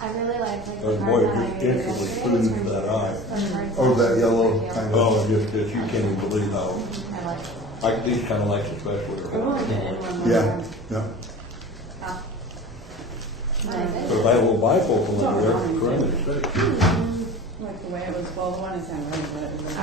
I really like the But boy, it instantly soothes that eye. Oh, that yellow kind of. Oh, you can't even believe how, I like it. like these kind of lights especially. Yeah, yeah. I like But if I had a little bifocal in there, for goodness sake. Like the way it was, well, the one is not right, but it was.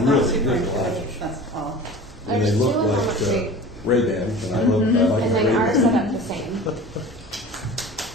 Really good glasses. That's all. And they There's look two of them like with big- Ray-Bans, and I like the And they are set Ray-Bans. up the same.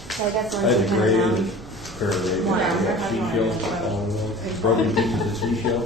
So I guess I once you had a kind gray of and know. a pair of Ray-Bans, they have seashells, broken pieces of seashell.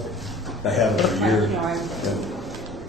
I have them for years. And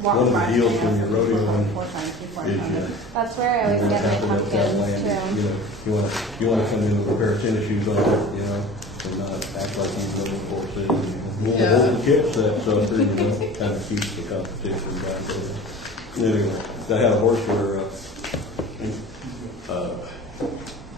one of the deals when you're rodeoing is That's where I you're always get tapping my up that pumpkins land. too. You want to come in with a pair of tennis shoes on, and not act like you're living in Fort City. You want to hold the kids that sucker, kind of keeps the competition back there. Anyway, I had a horse where,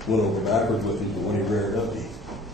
went over backwards with him, but when he reared up,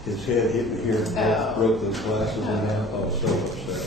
his head hit me here, and broke those glasses in half. Oh, so upset.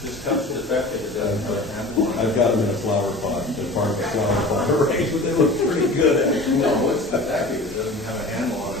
This cup is effective, it doesn't put a handle on it. I've got them in a flower pot, they're part of a flower pot array, but they look pretty good actually. No, it's effective, it doesn't have a handle on it.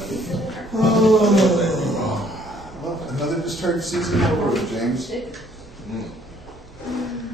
Well, another discharge season over, James. it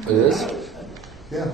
is? Yeah.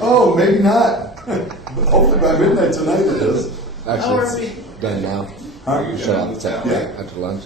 Oh, maybe not. But hopefully by midnight tonight it is. Actually, it's done now. Huh? Shut off the tap Yeah. after lunch.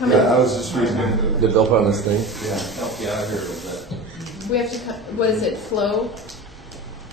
Yeah, I was just reading. Did Bill put on this thing? Yeah. Help you out here with that. We have to, what is it, flow?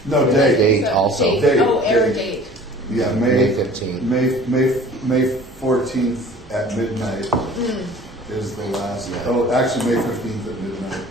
No, day. Date also. Date. Date. Oh, air Date. date. Yeah, May 15th. May 14th at midnight is the last. Oh, actually, May 15th at midnight.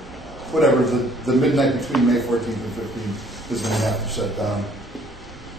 Whatever, the midnight between May 14th and 15th is when you have to shut down.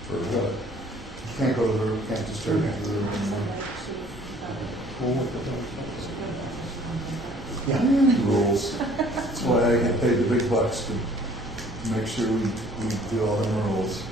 For what? You can't go to the river, can't discharge into the river anymore. Yeah, rules. That's why I get paid the big bucks to make sure we do all the rules.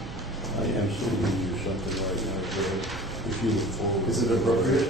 I am sending you something right now, Joe. If you look forward. Is it appropriate?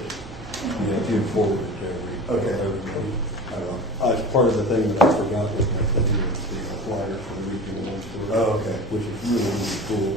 Yeah, if you look forward to Okay. everybody. I don't know. It's part of the thing that I forgot was my thing with the flyer for the regional one store. Oh, okay. Which is really, really cool.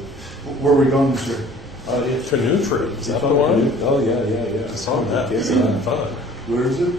Where are we going this year? It's Canoe trip, is that it's the on one? Oh, yeah, yeah, yeah. I saw that, Yeah. it's fun. Where is it?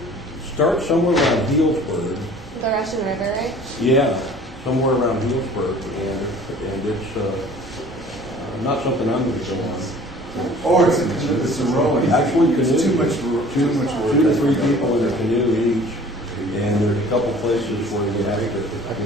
Start somewhere around Healdsburg. The Russian River, right? Yeah, somewhere around Healdsburg, and it's not something I'm going to go on. Oh, it's a rowing. Actually, canoe. It's too much work. 2 to 3 people in a canoe each, and there's a couple places where you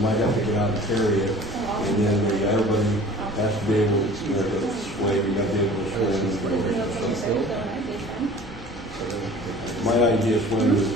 might have to get out and carry it, and then everybody has to be able to sway. You got to be able to swim. My idea of swimming is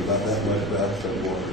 about that much bathtub water.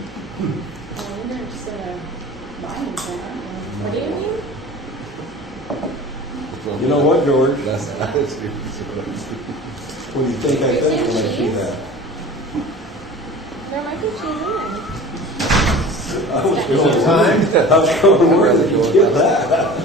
What do you mean? You know what, George? That's What do you think I think when I see that? There might be cheese in there. I was Is it going, time? I was going, where did you get that?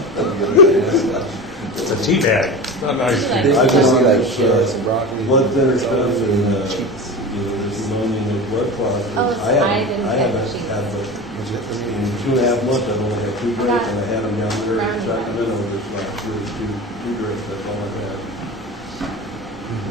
It's a tea bag. Not nice. Like- I just see like carrots and broccoli. Blood thinner stuff and, you know, this pneumonia and blood clots. Oh, so I didn't I get haven't the cheese. had the, in 2.5 months, I've only had 2 drinks, and I had them down there in Sacramento this last year, two drinks, that's all I've had.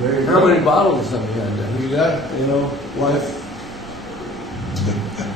There you How go. many bottles have you had then? You got You know, life,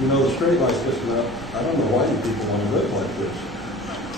you know, the straight life's just not, I don't know why you people want to live like this.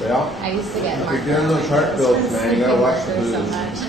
yeah. I used to get If marked you're doing those heart bills, man, you gotta watch the so booze. much.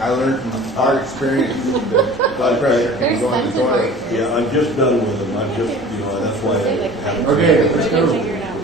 I learned from our experience that blood pressure They're can go in the expensive toilet. markers. Yeah, I'm just done with them, I'm just, you know, that's why I Say, like, haven't. Okay, we're let's gonna go. figure it out.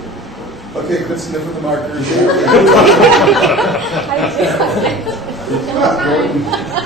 Okay, quit sniffing the markers.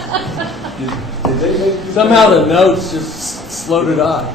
Did they make you- Somehow the notes just slowed it on.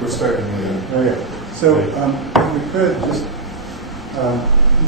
We're starting again. Okay, so we could just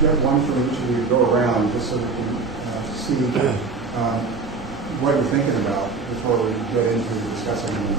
get one from each of you, go around, just so we can see what you're thinking about before we get into discussing and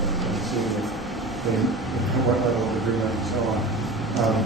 seeing what level of agreement and so on.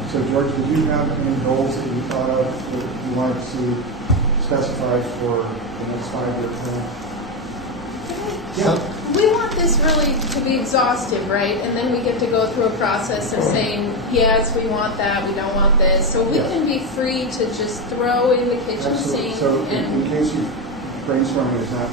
So George, did you have any goals that you thought of that you wanted to see specified for the next 5-year plan? We want this really to be exhaustive, right? And then we get to go through a process of saying, yes, we want that, we don't want this. So we can be free to just throw in the kitchen Absolutely. sink So in and, case you brainstorming is not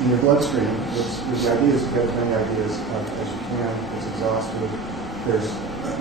in your bloodstream, the idea is to get as many ideas as you can. It's exhaustive. There's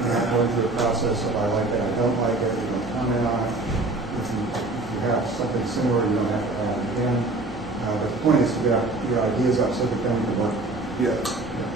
you're not going through a process of I like it, I don't like it, you don't comment on it. If you have something similar, you don't have to add it in. But the point is to get your ideas up so that then we can work. Yeah.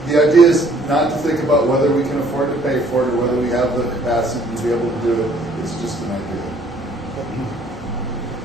The idea is not to think about whether we can afford to pay for it or whether we have the capacity to be able to do it. It's just an idea.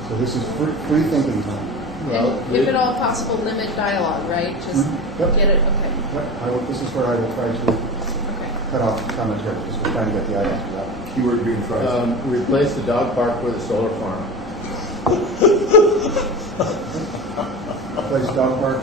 So this is free thinking time. and if at all possible, limit dialogue, right? Just Yep. get it, okay, Yep. This is where I will try to okay. cut off commentary because we're trying to get the ideas out. Keyword being tried. Replace the dog park with a solar farm. Place dog park.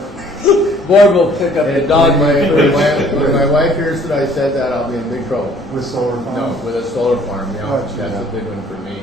Board will pick up the dog. When my wife hears that I said that, I'll be in big trouble. With solar farm? No, with a solar farm, yeah, Oh, gee, that's yeah. a big one for me.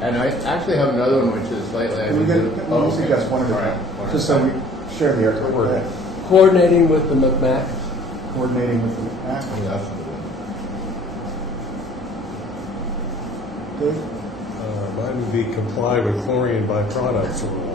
And I actually have another one which is slightly. Let me suggest one of them, just so we share the air. Go ahead. Coordinating with the McMack. Coordinating with the Yeah, MAC. that's a good one. Dave? Mine would be comply with chlorine byproducts rule.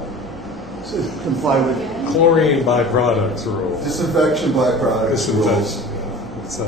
So comply with, Chlorine byproducts rule. Disinfection, black products, rules. Disinfection. It's,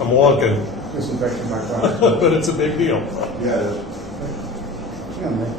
I'm wonking, disinfection by product. but it's a big deal. Yeah. Yeah, man.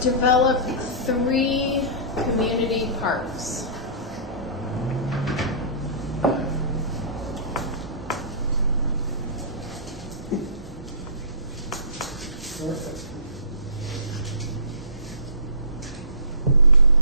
Develop 3 community parks.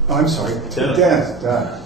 Oh, I'm sorry. Dennis. Dennis.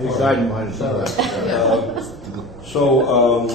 He's hiding behind his son. So,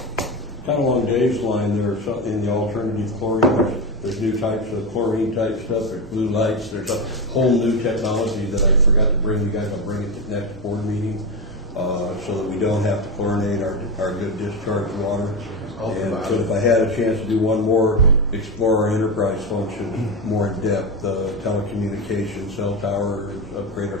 kind of along Dave's line, there's in the alternative chlorine, there's new types of chlorine type stuff, there's blue lights, there's a whole new technology that I forgot to bring you guys, I'll bring it to the next board meeting, so that we don't have to chlorinate our good discharge water. And so if I had a chance to do one more, explore our enterprise function more in depth, telecommunications, cell tower, upgrade our,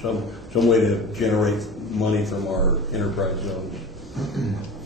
some way to generate money from our enterprise zones.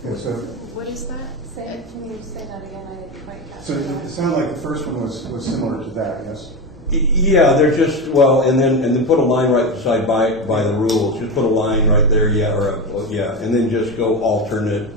Okay, so What is that? Can you say that again? I didn't quite catch so it sounded like the first one was similar to that, yes? Yeah, they're just, well, and then put a line right beside by the rules. Just put a line right there, and then just go alternate.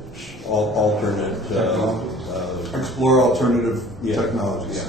Explore alternative Yeah. technologies.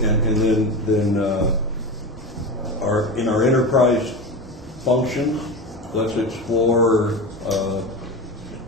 Yeah. And then in our enterprise functions, let's explore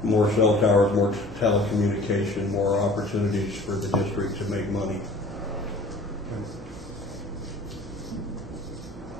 more cell towers, more telecommunication, more opportunities for the district to make money.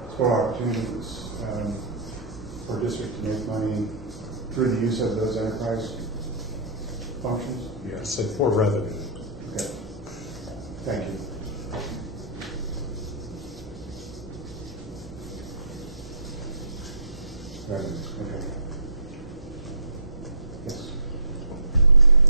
Explore opportunities for district to make money through the use of those enterprise functions? Yeah, say for revenue. Okay. Thank you.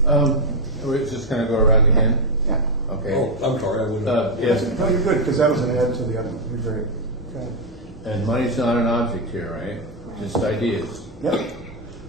We're just gonna go around again? Yeah. Okay. Oh, I'm sorry, I wouldn't. Yes, No, you're good, because that was an add to the other one. You're very good. and money's not an object here, right? Just ideas. Yep.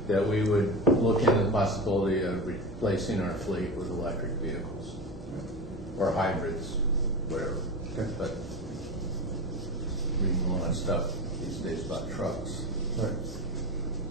That we would look into the possibility of replacing our fleet with electric vehicles. Or hybrids, whatever. Okay. But reading a lot of stuff these days about trucks. Right.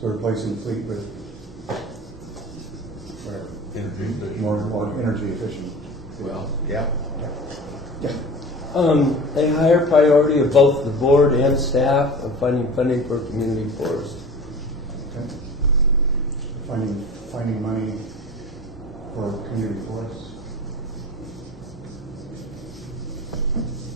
So replacing the fleet with more energy efficient. Well, yeah. Yeah. A higher priority of both the board and staff of finding funding for community forest. Okay. Finding money for community forests.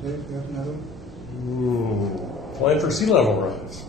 Dave, you have another one? Plan for sea level rise.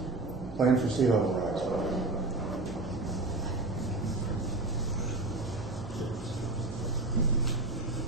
Plan for sea level rise.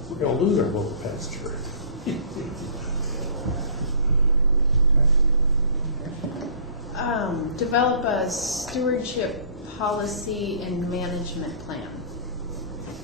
We're going to lose our little pasture. Develop a stewardship policy and management plan.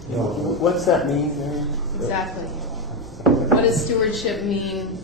What's that mean, Mary? Exactly. What does stewardship mean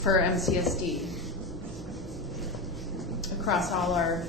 for MCSD across all our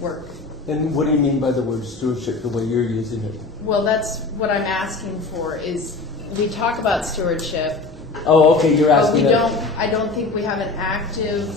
work? And what do you mean by the word stewardship, the way you're using it? Well, that's what I'm asking for. Is we talk about stewardship, Oh, okay, you're but asking we that. don't. I don't think we have an active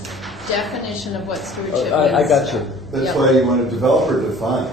definition of what stewardship means. I got you. That's Yep. why you want to develop or define.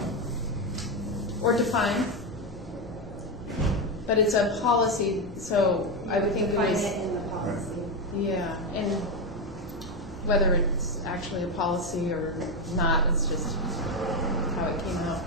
Or define. But it's a policy, so I would think it Find was. it in the policy. Yeah, and whether it's actually a policy or not, it's just how it came out.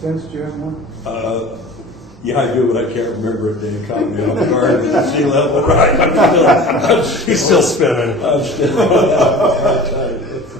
Vince, do you have one? Yeah, I do, but I can't remember it. They caught me off guard with the sea level rise. He's still spinning. I'm still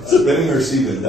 Spinning or seeding?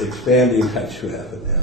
Expanding, I should have it now.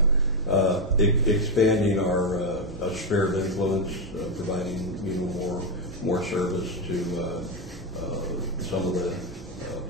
Expanding our sphere of influence, providing more service to some of the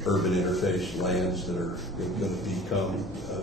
urban interface lands that are going to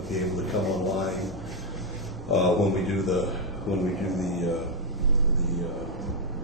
be able to come online when we do the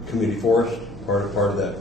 community forest. Part of that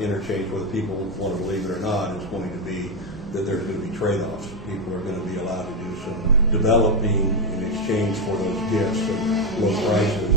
interchange, whether people want to believe it or not, is going to be that there's going to be trade-offs. People are going to be allowed to do some developing in exchange for those gifts and low prices.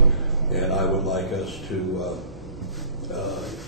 And I would like us to,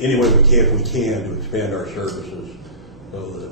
any way we can, if we can, to expand our services so that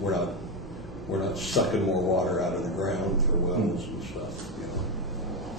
we're not sucking more water out of the ground for wells and stuff. You know.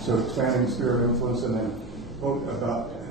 So expanding sphere of influence, and then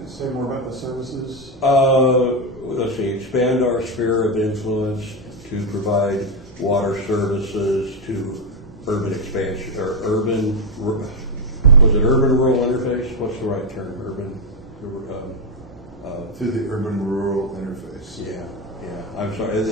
say more about the services. Let's see, expand our sphere of influence to provide water services to urban expansion, or urban rural interface? What's the right term? Through the urban-rural interface. Yeah. I'm sorry. I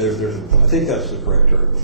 think that's the correct term.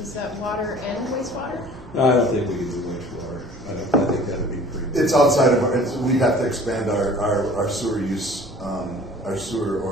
Is that water and wastewater? No, I don't think we can do wastewater. I think that would be pretty. It's outside of we'd have to expand our sewer use, our sewer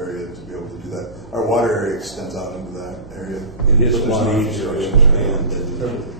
area to be able to do that. Our water area extends out into that area. And it's a But lot there's no easier to construction. expand.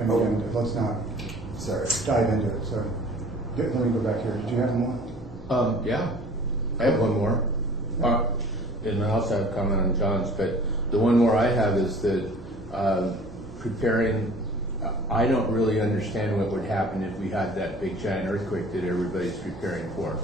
And let's not Sorry. dive into it. So let me go back here. Did you have more? Yeah, I have one more. And I also have a comment on John's, but the one more I have is that preparing, I don't really understand what would happen if we had that big giant earthquake that everybody's preparing for.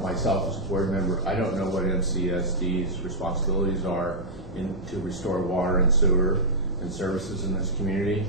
Myself as a board member, I don't know what MCSD's responsibilities are to restore water and sewer and services in this community.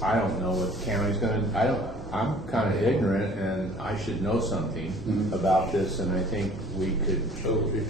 I don't know what the county's going to, I'm kind of ignorant, and I should know something about this, and I think we could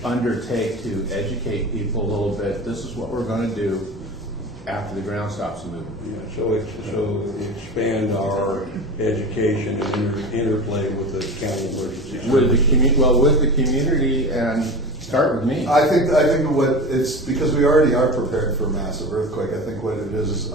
undertake to educate people a little bit. This is what we're going to do after the ground stops moving. Yeah, so expand our education and interplay with the county emergency. With the community, and start with me. I think what it's because we already are prepared for a massive earthquake. I think what it is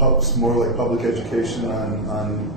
more like public education on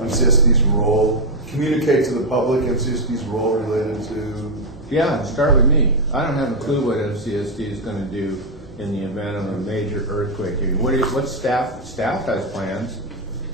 MCSD's role, communicate to the public MCSD's role related to. Yeah, start with me. I don't have a clue what MCSD is going to do in the event of a major earthquake. I mean, what staff has plans,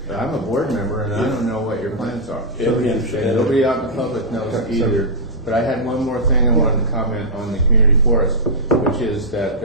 but I'm a board member and I don't know what your plans are. And nobody out in the public knows either. But I had one more thing I wanted to comment on the community forest, which is that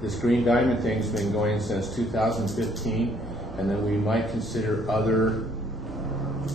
this Green Diamond thing's been going since 2015, and that we might consider other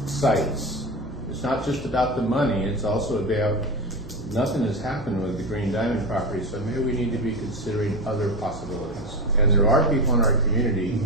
sites. It's not just about the money, it's also about nothing has happened with the Green Diamond property, so maybe we need to be considering other possibilities. And there are people in our community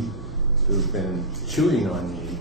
who've been chewing on me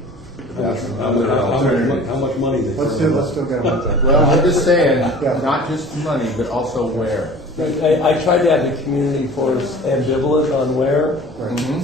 about some other alternatives. How much money they Let's still get them out. Well, I'm just saying, not just money, but also where. I tried to have the community force ambivalent on where,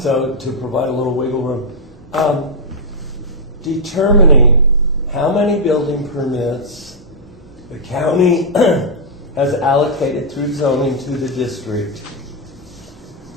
so to provide a little wiggle room. Determining how many building permits the county has allocated through zoning to the district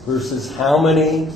versus how many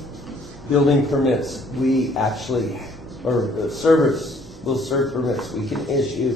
building permits we actually, or service will serve permits we can issue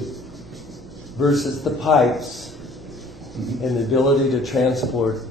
versus the pipes and the ability to transport.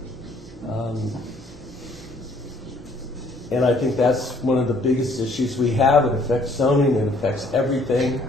And I think that's one of the biggest issues we have. It affects zoning, it affects everything.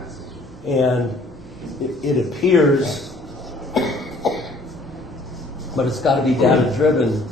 And it appears, but it's got to be data driven,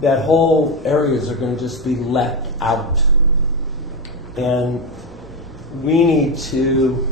that whole areas are going to just be left out. And we need to,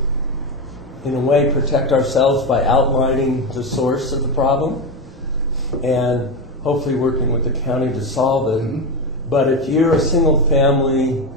in a way, protect ourselves by outlining the source of the problem and hopefully working with the county to solve it. But if you're a single family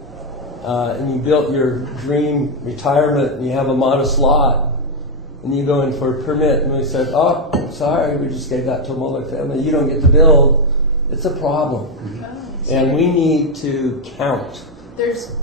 and you built your dream retirement and you have a modest lot and you go in for a permit and we said, oh, sorry, we just gave that to a multifamily, you don't get to build, it's a problem. And we need to count. There's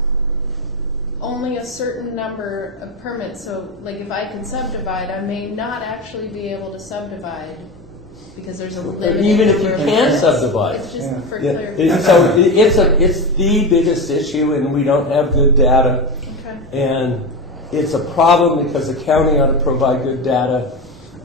only a certain number of permits, so like if I can subdivide, I may not actually be able to subdivide because there's a limited even if you number of can permits. subdivide. It's just for Yeah. clarification. So it's the biggest issue, and we don't have good data. Okay. And it's a problem because the county ought to provide good data.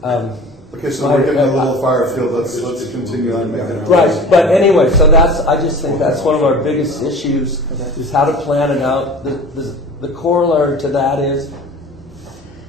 Okay, so we're getting a little far afield. Let's continue on making our Right, but anyway, so I just think that's one of our biggest issues is how to plan it out. The corollary to that is,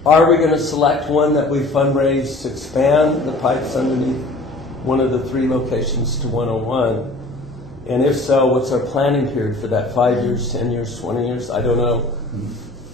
are we going to select one that we fundraise to expand the pipes underneath one of the 3 locations to 101? And if so, what's our planning period for that? 5 years, 10 years, 20 years? I don't know.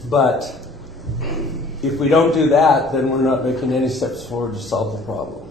But if we don't do that, then we're not making any steps forward to solve the problem.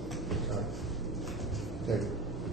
Okay.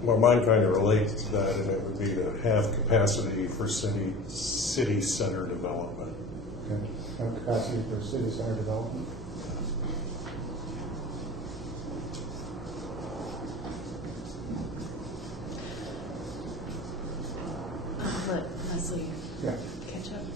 Well, mine kind of relates to that, and it would be to have capacity for city center development. Okay. Have capacity for city center development. Let Leslie Yeah. catch up.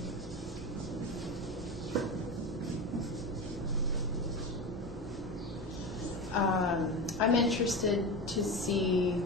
I'm interested to see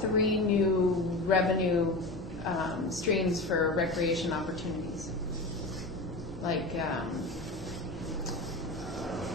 3 new revenue streams for recreation opportunities. Like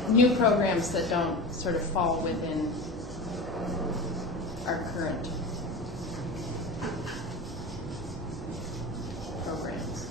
new programs that don't sort of fall within our current programs.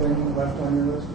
Anything left on your list?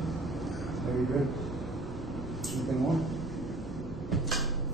Very good. Anything more?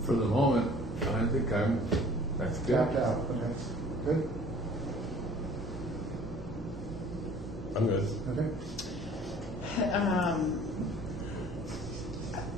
For the moment, I think that's good. Tapped out, but that's good. I'm good. Okay.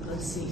Let's see.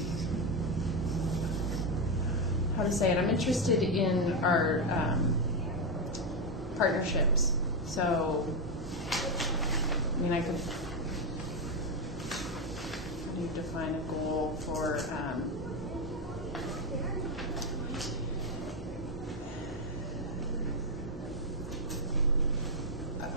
How to say it? I'm interested in our partnerships. So, I mean, I could. How do you define a goal for?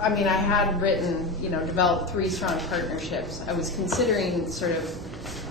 I mean, I had written, develop 3 strong partnerships. I was considering sort of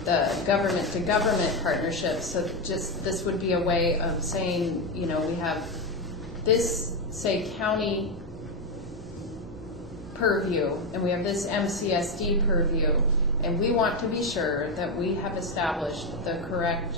the government-to-government partnerships. So just, this would be a way of saying, you know, we have this, say, county purview, and we have this MCSD purview, and we want to be sure that we have established the correct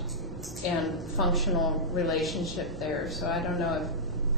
and functional relationship there. So I don't know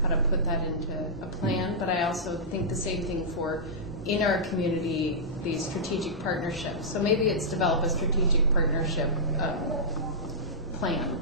how to put that into a plan, but I also think the same thing for in our community, these strategic partnerships. So maybe it's develop a strategic partnership plan.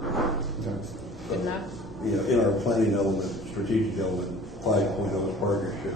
Good enough? Yeah, in our planning element, strategic element, 5.0 partnerships,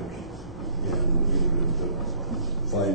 and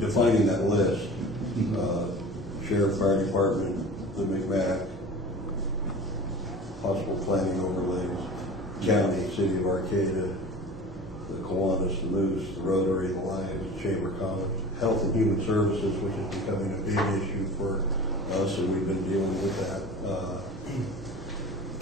defining that list. Sheriff, Fire Department, the McMack, possible planning overlays, county, city of Arcata, the Kiwanis, the Moose, the Rotary, the Lions, the Chamber of Commerce, Health and Human Services, which is becoming a big issue for us, and we've been dealing with that.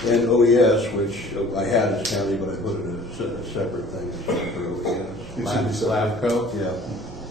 And OES, which I had as county, but I put it as a separate thing for OES. LAFCO? Yeah.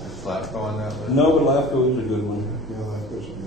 Is LAFCO on that list? No, but LAFCO is a good one. Yeah, that goes in.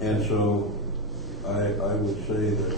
And so I would say that,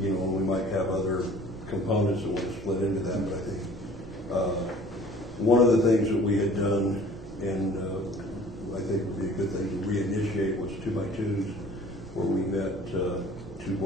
you know, we might have other components that would split into that, but I think one of the things that we had done, and I think would be a good thing to reinitiate, was 2x2s, where we met, two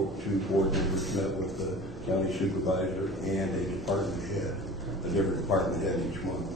board members met with the county supervisor and a department head, a different department head each month.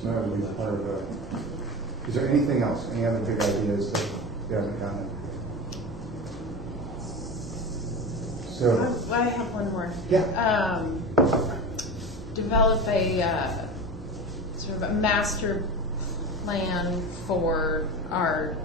So that would be part of it. Is there anything else? Any other big ideas that you haven't gotten? So, I have one more. yeah. Develop a sort of a master plan for our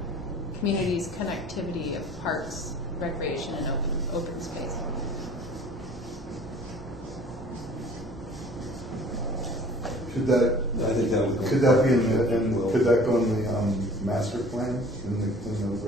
community's connectivity of parks, recreation, and open space. Could that, I think that would. could that be could that go in the master plan, in the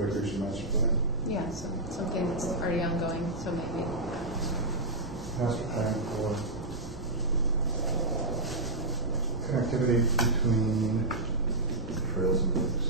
recreation master plan? Yeah, so something that's already ongoing, so maybe. Master plan for connectivity between Trails and parks.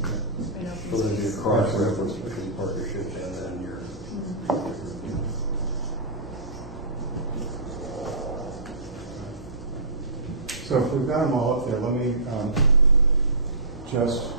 Right, open So there'd be a space. cross-reference between partnerships and then your. So if we've got them all up there, let me just,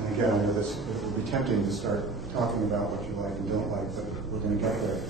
and again, I know this, it would be tempting to start talking about what you like and don't like, but we're going to get there.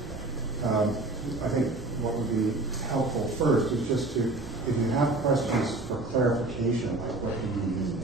I think what would be helpful first is just to, if you have questions for clarification, like what you mean,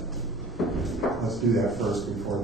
let's do that first before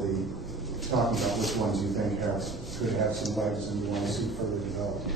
talking about which ones you think could have some legs and you want to see further developed.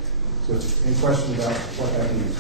So any questions about what that means?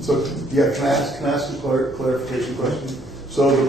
So, yeah, can I ask a clarification question? So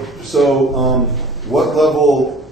what level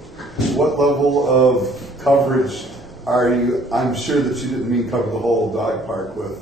of coverage are you, I'm sure that you didn't mean cover the whole dog park with,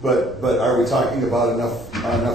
but are we talking about enough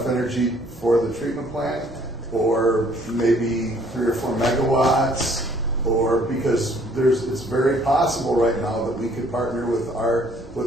energy for the treatment plant? Or maybe 3 or 4 megawatts? Or because it's very possible right now that we could partner with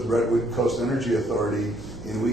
Redwood Coast Energy Authority, and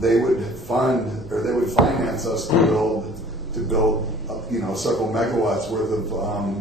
they would finance us to build several megawatts worth of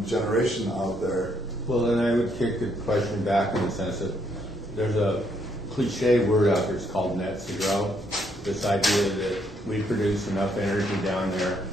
generation out there. Well, then I would kick the question back in the sense that there's a cliche word out there, it's called net zero. This idea that we produce enough energy down there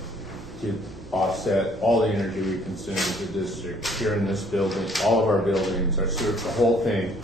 to offset all the energy we consume as a district here in this building, all of our buildings, our sewer, the whole thing.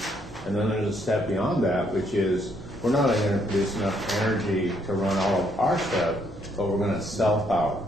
And then there's a step beyond that, which is we're not only going to produce enough energy to run all of our stuff, but we're going to sell power.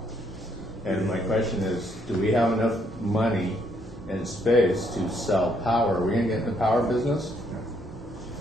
And my question is, do we have enough money and space to sell power? Are we going to get in the power business?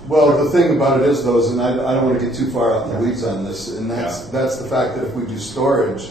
Well, the thing about it is, though, and I don't want to get too far out in the weeds on this, and that's the fact that if we do storage,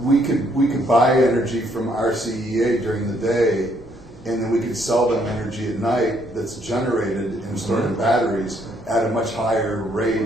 we could buy energy from RCEA during the day, and then we could sell them energy at night that's generated and stored in batteries at a much higher rate.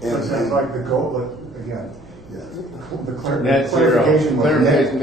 And sounds like the goal, again, the Net zero. clarification was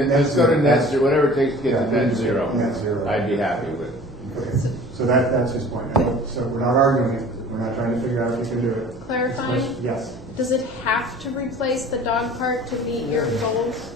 Let's go to net zero, whatever it takes to get to net zero. Net zero. I'd be happy with. Okay. So that's his point. So we're not arguing it. We're not trying to figure out if we can do it. Clarifying? Yes. Does it have to replace the dog park to meet your goals?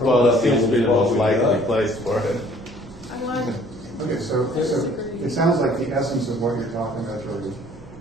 Well, that seems to be the most Well, likely place for it. I want, Okay, so it sounds like the essence of what you're talking about, Jody,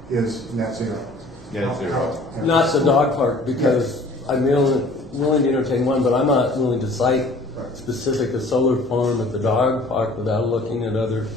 is net zero. Net zero. Yeah. Not the dog park, because I'm willing to entertain one, but I'm not willing to cite specific a solar farm at the dog park without looking at other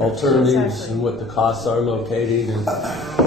alternatives Exactly. and what the costs are located and, I've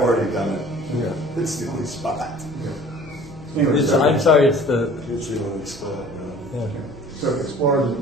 already done it. yeah. It's the only spot. Anyway, I'm sorry, it's the, It's the only spot, yeah. so explore,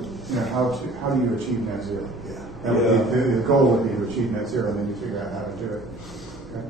how do you achieve net zero? Yeah. That would be, the goal would be to achieve net zero, and then you figure out how to do it.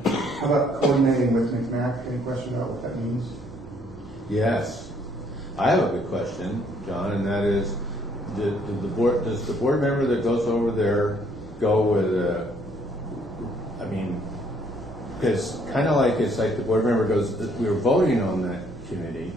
Okay. How about coordinating with McMac? Any question about what that means? Yes. I have a good question, John, and that is, does the board member that goes over there go with a, I mean, because kind of like, it's like the board member goes, we were voting on that committee,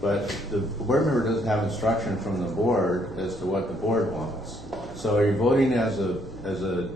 but the board member doesn't have instruction from the board as to what the board wants. So are you voting as an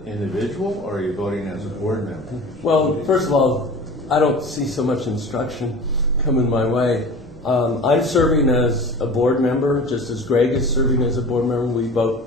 individual, or are you voting as a board member? Well, first of all, I don't see so much instruction coming my way. I'm serving as a board member, just as Greg is serving as a board member. We vote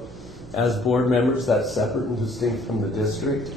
as board members. That's separate and distinct from the district.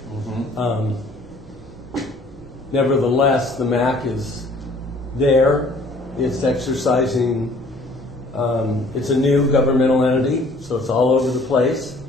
Nevertheless, the MAC is there. It's exercising, it's a new governmental entity, so it's all over the place.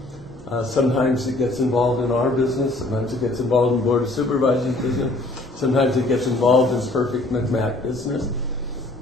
Sometimes it gets involved in our business, sometimes it gets involved in Board of Supervisors business, sometimes it gets involved in perfect McMac business.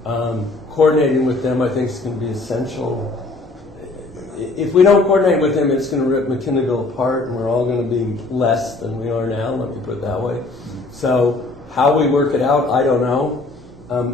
Coordinating with them, I think, is going to be essential. If we don't coordinate with them, it's going to rip McKinneyville apart, and we're all going to be less than we are now, let me put it that way. So how we work it out, I don't know.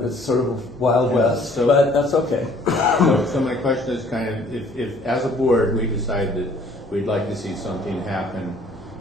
It's sort of a wild west, but that's okay. So my question is kind of, if as a board we decide that we'd like to see something happen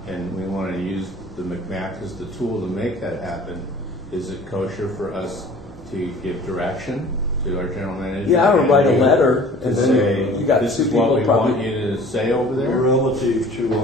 and we want to use the McMac as the tool to make that happen, is it kosher for us to give direction to our general manager? Yeah, or write a letter to and then say, you got this two is what people we probably. want you to say over there? Relative to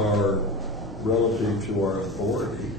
our authority.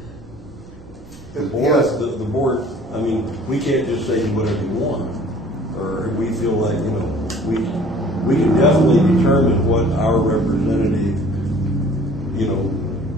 The board, Yes. the board, I mean, we can't just say do whatever you want, or we feel like, we can definitely determine what our representative,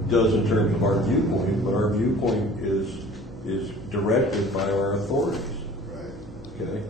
does in terms of our viewpoint, but our viewpoint is directed by our authorities. Right. Okay?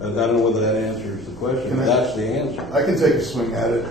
And I don't know whether that answers the question, Can but I- that's the answer. I can take a swing at it.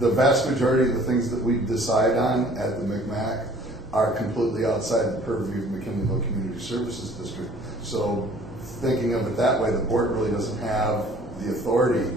The vast majority of the things that we decide on at the McMac are completely outside the purview of McKinneyville Community Services District. So thinking of it that way, the board really doesn't have the authority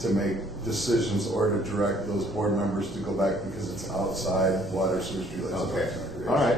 to make decisions or to direct those board members to go back because it's outside water, sewer, streetlights. Okay. and recreation. All right.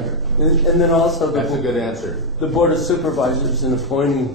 And then also That's a good answer. the Board of Supervisors in appointing,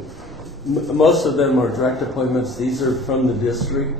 most of them are direct appointments. These are from the district,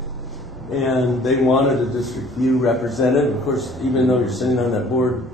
and they wanted a district view representative. Of course, even though you're sitting on that board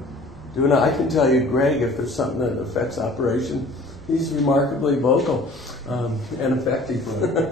doing it, I can tell you, Greg, if there's something that affects operation, he's remarkably vocal and effective. Okay.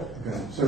So,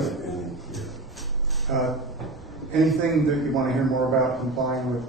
anything that you want to hear more about complying with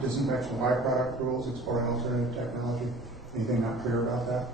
disinfection byproduct rules, exploring alternative technology? Anything not clear about that?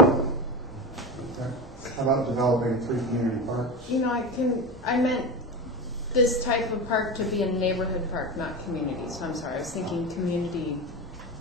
Okay. How about developing 3 community parks? I meant this type of park to be a neighborhood park, not community. So I'm sorry, I was thinking community,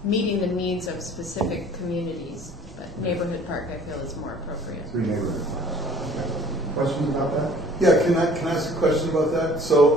meeting the needs of specific communities. But neighborhood park, I feel, is more appropriate. 3 neighborhood parks. Okay. Questions about that? Yeah, can I ask a question about that? So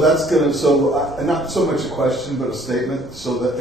that's gonna, not so much a question, but a statement, so that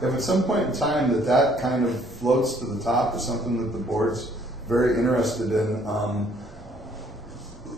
if at some point in time that kind of floats to the top as something that the board's very interested in,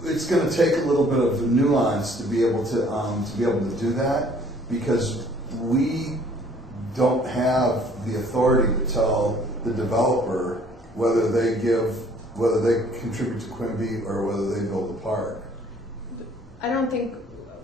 it's gonna take a little bit of nuance to be able to do that, because we don't have the authority to tell the developer whether they contribute to Quimby or whether they build a park. I don't think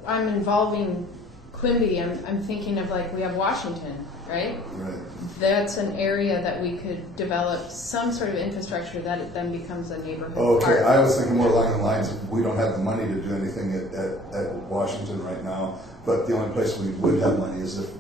I'm involving Quimby. I'm thinking of, like, we have Washington, right? Right. That's an area that we could develop some sort of infrastructure that it then becomes a neighborhood Okay, park. I was thinking more along the lines of we don't have the money to do anything at Washington right now, but the only place we would have money is if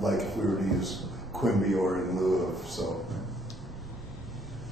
we were to use Quimby or in lieu of, so.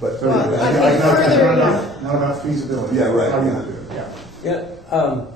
But So, Well, I think further, not about feasibility. Yeah, right, How you yeah. do it, yeah. Yeah,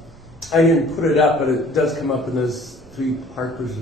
I didn't put it up, but it does come up in those three Parker's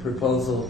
proposal.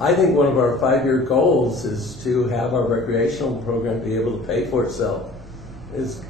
I think one of our 5-year goals is to have our recreational program be able to pay for itself. Is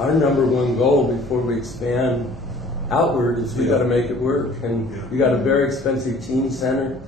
our number one goal before we expand outward is we got to make it work. And we got a very expensive teen center,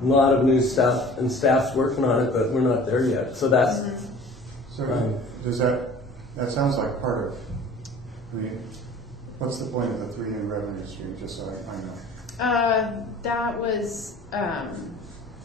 a lot of new stuff, and staff's working on it, but we're not there yet. So that's So does that sounds like part of, I mean, what's the point of the 3 new revenue streams, just so I know? that was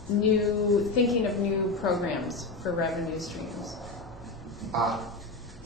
thinking of new programs for revenue streams.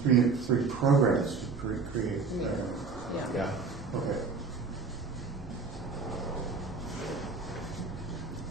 Three programs to create. Yeah. Yeah. Okay.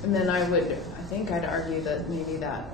And then I think I'd argue that maybe that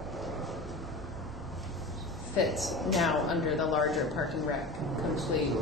fits now under the larger Park and Rec, complete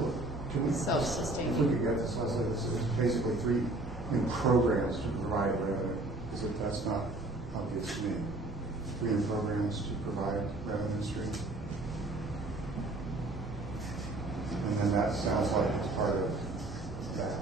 If we self-sustaining. could get this, Leslie, this is basically 3 new programs to provide revenue, because that's not obvious to me. 3 new programs to provide revenue stream. And then that sounds like it's part of that,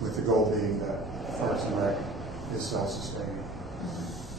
with the goal being that Parks and Rec is self-sustaining.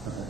Okay.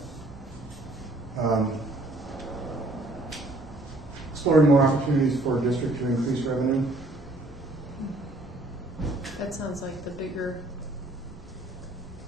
Exploring more opportunities for district to increase revenue. That sounds like the bigger,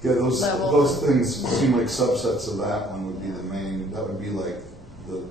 Yeah, those level. those things seem like subsets of that one would be the main. That would be like the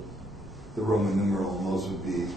Roman numeral, and those would be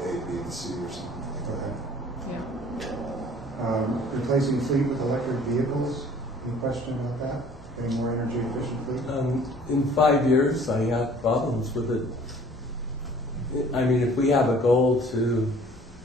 A, B, and C or something like that. yeah. Replacing fleet with electric vehicles. Any question about that? Getting more energy efficient fleet? in 5 years, I have problems with it. I mean, if we have a goal to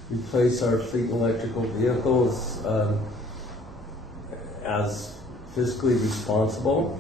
replace our fleet in electrical vehicles as fiscally responsible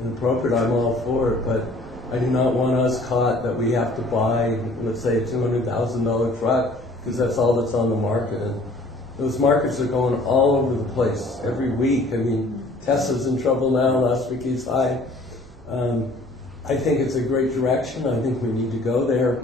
and appropriate, I'm all for it. But I do not want us caught that we have to buy, let's say, a $200,000 truck because that's all that's on the market. And those markets are going all over the place every week. I mean, Tesla's in trouble now. Last week he's high. I think it's a great direction. I think we need to go there.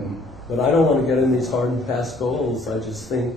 But I don't want to get in these hard and fast goals. I just think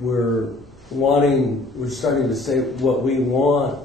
we're starting to say what we want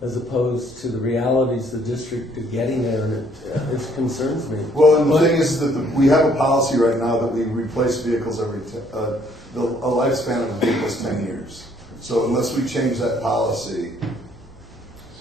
as opposed to the realities of the district of getting there, and it concerns me. Well, and the thing is that we have a policy right now that we replace vehicles every, a lifespan of a vehicle is 10 years. So unless we change that policy.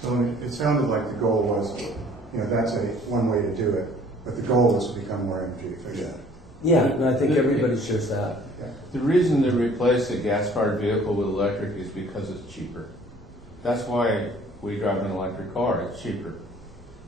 So it sounded like the goal was, that's one way to do it, but the goal was to become more energy efficient. Yeah, and I think everybody shares that. Yeah. The reason to replace a gas-powered vehicle with electric is because it's cheaper. That's why we drive an electric car. It's cheaper.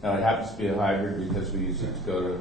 Now, it happens to be a hybrid because we use it to go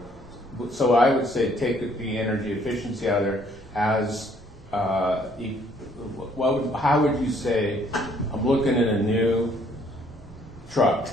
to... So I would say take the energy efficiency out of there as... how would you say, I'm looking at a new truck,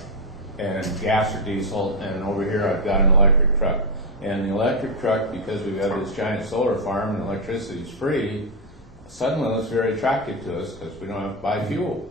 and gas or diesel, and over here I've got an electric truck. And the electric truck, because we've got this giant solar farm and electricity is free, suddenly looks very attractive to us because we don't have to buy fuel.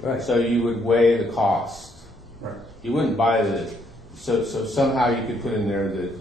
Right. So you would weigh the cost. Right. You wouldn't buy so somehow you could put in there the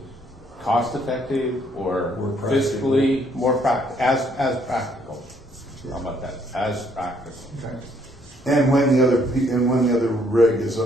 cost effective or fiscally more as practical. How about that? As practical. Okay. And when the other rig is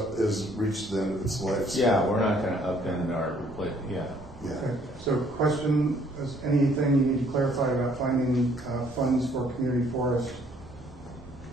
reached the end of its life. Yeah, we're not going to upend our replacement. Yeah. Okay. So question, is anything you need to clarify about finding funds for community forest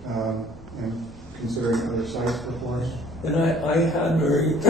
and considering other sites for forest? And I had very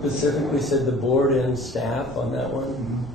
specifically said the board and staff on that one.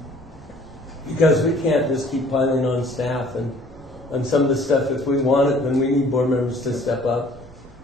Because we can't just keep piling on staff and some of the stuff, if we want it, then we need board members to step up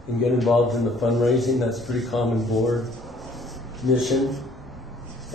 and get involved in the fundraising. That's a pretty common board mission.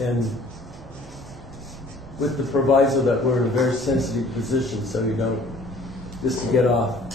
And with the proviso that we're in a very sensitive position, so you don't, just to get off.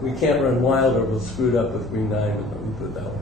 We can't run wild or we'll screw it up with Green Diamond, let me put it that way.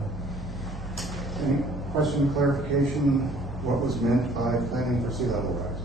Any question, clarification, what was meant by planning for sea level rise?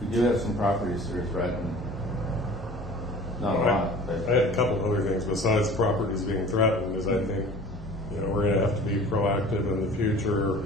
We do have some properties that are threatened. Not a lot, but I had a couple of other things besides properties being threatened, is I think, we're going to have to be proactive in the future,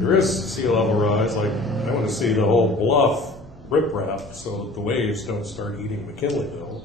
there is sea level rise, like I want to see the whole bluff riprap so that the waves don't start eating McKinleyville.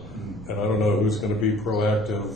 And I don't know who's going to be proactive,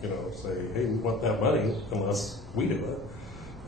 say, hey, we want that money, unless we do it.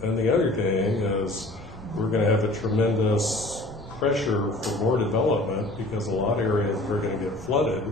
And the other thing is we're going to have a tremendous pressure for more development because a lot of areas are going to get flooded.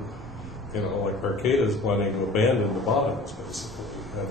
Like Arcata is planning to abandon the bottoms, basically. And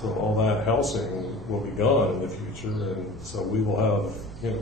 so all that housing will be gone in the future. And so we will have,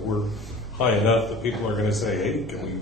we're high enough that people are going to say, hey, can we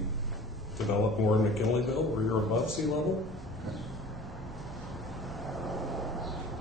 develop more in McKinleyville where you're above sea level?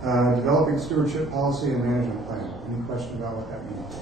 Developing stewardship policy and management plan. Any question about what that means?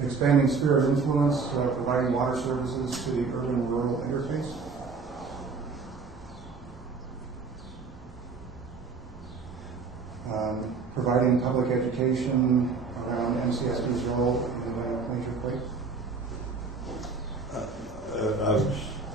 Expanding sphere of influence, providing water services to the urban-rural interface. Providing public education around MCSD's role in major quake.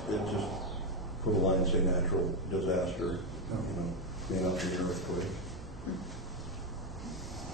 It just put a line, say natural disaster, being out in the earthquake.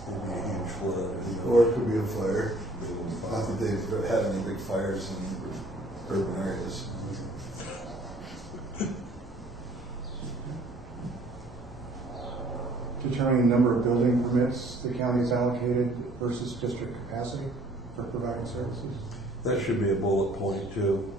Maybe a huge flood. Or it could be a fire. Not that they've had any big fires in urban areas. Determining the number of building permits the county has allocated versus district capacity for providing services. That should be a bullet point too.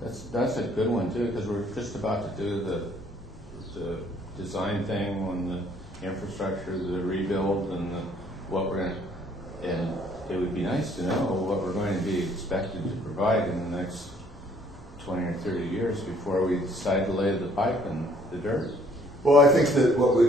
That's a good one too, because we're just about to do the design thing on the infrastructure, the rebuild, and what we're going to, and it would be nice to know what we're going to be expected to provide in the next 20 or 30 years before we decide to lay the pipe and the dirt. Well, I think that what we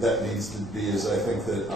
that needs to be is I think that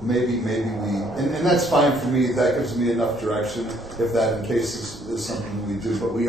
maybe we and that's fine for me. That gives me enough direction if that in case is something we do. But we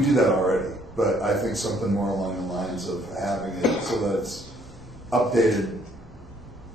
do that already. But I think something more along the lines of having it so that it's updated,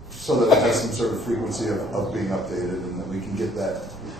so that it has some sort of frequency of being updated, and that we can get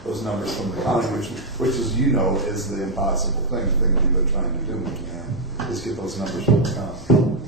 those numbers from the county, which is is the impossible thing. The thing that we've been trying to do, we can, is get those numbers from the county.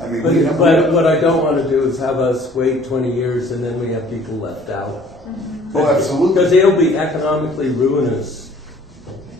I mean, but what I don't want to do is have us wait 20 years and then we have people left out. Mm-hmm. Oh, absolutely. Because it'll be economically ruinous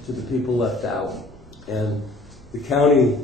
to the people left out. And the county,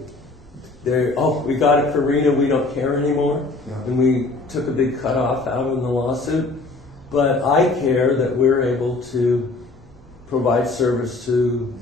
we got it for Rena, we don't care anymore. Yeah. And we took a big cutoff out in the lawsuit. But I care that we're able to provide service to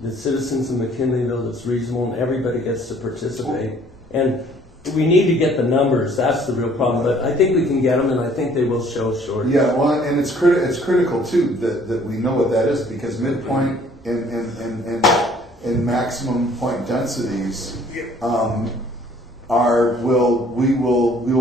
the citizens of McKinleyville that's reasonable and everybody gets to participate. And we need to get the numbers. That's the real problem. But I think we can get them, and I think they will show short. Yeah, well, and it's critical too that we know what that is, because midpoint and maximum point densities we'll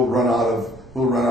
run out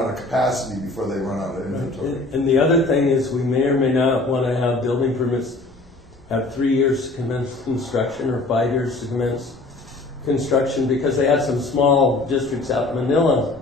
of capacity before they run out of inventory. And the other thing is we may or may not want to have building permits have 3 years to commence construction or 5 years to commence construction, because they had some small districts out in Manila,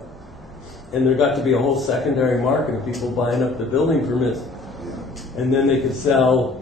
and there got to be a whole secondary market of people buying up the building permits, and then they could sell,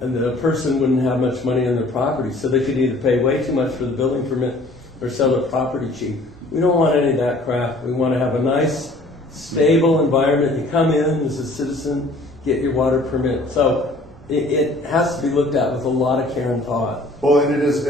and the person wouldn't have much money on their property, so they could either pay way too much for the building permit or sell their property cheap. We don't want any of that crap. We want to have a nice, stable environment. You come in as a citizen, get your water permit. So it has to be looked at with a lot of care and thought. Well, and it is.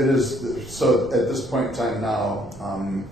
So at this point in time now,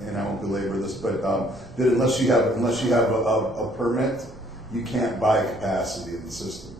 and I won't belabor this, but that unless you have a permit, you can't buy capacity in the system.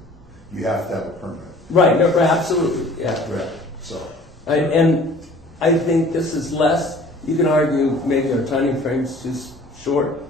You have to have a permit. Right. No, absolutely. Yeah. Right. So. And I think this is less. You can argue maybe our timing frame's too short,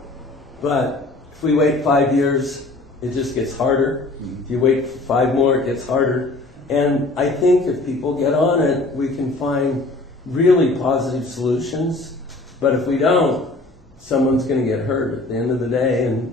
but if we wait 5 years, it just gets harder. If you wait 5 more, it gets harder. And I think if people get on it, we can find really positive solutions. But if we don't, someone's going to get hurt at the end of the day, and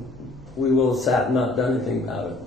we will have sat and not done anything about it.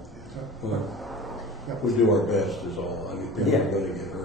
We do our best is all. I mean, people are going to get hurt.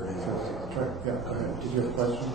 Yeah, go ahead. Did you have a question?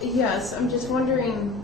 Yes, I'm just wondering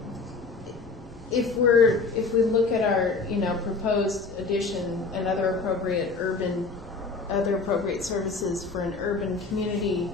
if we look at our proposed addition and other appropriate services for an urban community,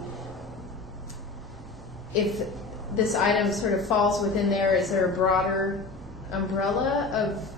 if this item sort of falls within there? Is there a broader umbrella of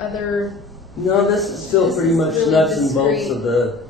other? No, this is still This pretty is much really nuts and bolts discrete. of the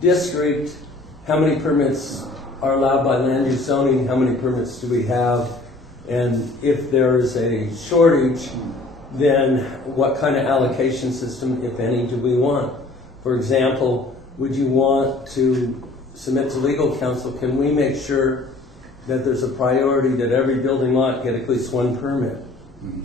district. How many permits are allowed by land use zoning? How many permits do we have? And if there is a shortage, then what kind of allocation system, if any, do we want? For example, would you want to submit to legal counsel, can we make sure that there's a priority that every building lot get at least one permit?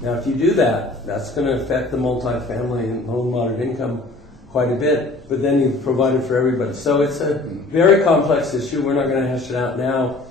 Now, if you do that, that's going to affect the multifamily and low and moderate income quite a bit, but then you've provided for everybody. So it's a very complex issue. We're not going to hash it out now,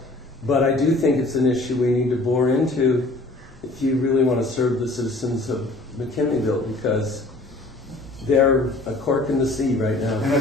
but I do think it's an issue we need to bore into if you really want to serve the citizens of McKinleyville, because they're a cork in the sea right now. And I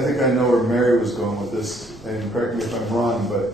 think I know where Mary was going with this, and correct me if I'm wrong, but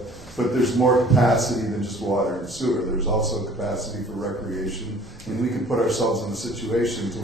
there's more capacity than just water and sewer. There's also capacity for recreation, and we can put ourselves in a situation to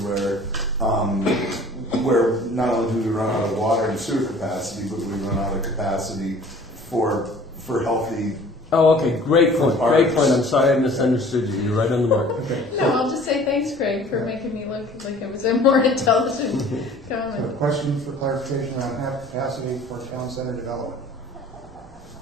where not only do we run out of water and sewer capacity, but we run out of capacity for healthy. Oh, okay, great point. Great Arts. point. I'm sorry I misunderstood you. You're right on the mark. No, I'll just say thanks, Craig, for making me look like I was a more intelligent So a comment. question for clarification around capacity for town center development.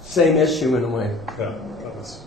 Same issue in a way. Yeah, that was.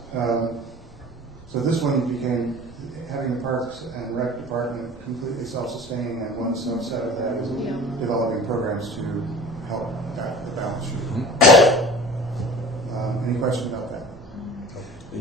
So this one became, having the Parks and Rec Department completely self-sustaining, and one subset of that is Yeah. developing programs to help that the balance sheet. Any questions about that? The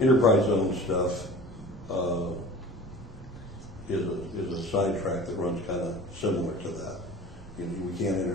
enterprise zone stuff is a sidetrack that runs kind of similar to that. You know,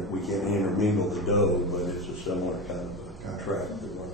we can't intermingle the dough, but it's a similar kind of a track that runs.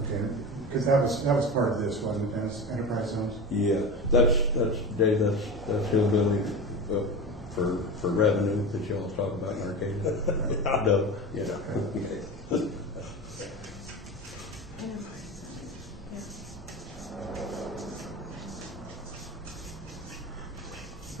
Okay, because that was part of this, wasn't it, Dennis? Enterprise zones? Yeah, that's Dave. That's hillbilly for revenue that y'all talk about in Arcadia. No, yeah.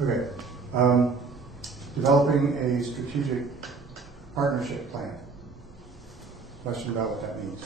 Okay. Okay. Developing a strategic partnership plan. Question about what that means.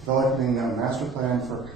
Developing a master plan for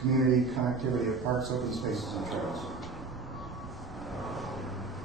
community connectivity of parks, open spaces, and trails.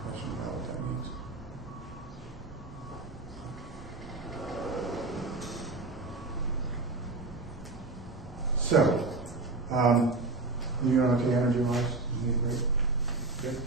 Question about what that means. So, you know, okay, energy-wise, you need a break? Good?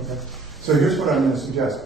Okay. So here's what I'm going to suggest.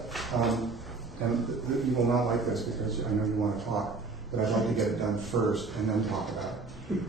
And you will not like this because I know you want to talk, but I'd like to get it done first and then talk about it.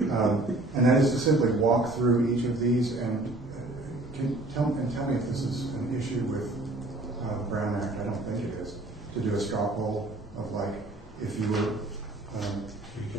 And that is to simply walk through each of these and tell me if this is an issue with Brown Act. I don't think it is. To do a straw poll of like, if you were,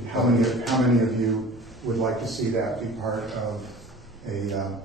how many of you would like to see that be part of a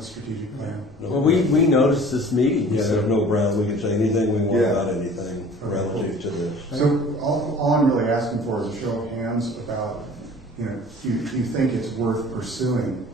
strategic plan? Well, we noticed this meeting. Yeah, so- there's no ground. We can say anything we want Yeah. about anything relative to this. So all I'm really asking for is a show of hands about, you know, do you think it's worth pursuing,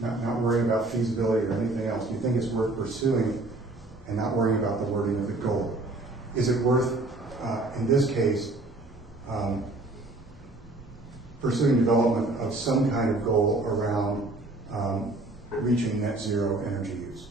not worrying about feasibility or anything else? Do you think it's worth pursuing and not worrying about the wording of the goal? Is it worth, in this case, pursuing development of some kind of goal around reaching net zero energy use?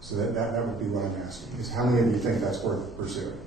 So that would be what I'm asking, is how many of you think that's worth pursuing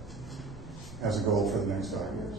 as a goal for the next 5 years?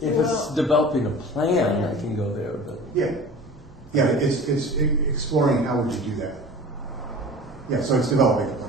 If it's developing a plan, I can go there, but Yeah, it's exploring how would you do that. Yeah, so it's developing a plan.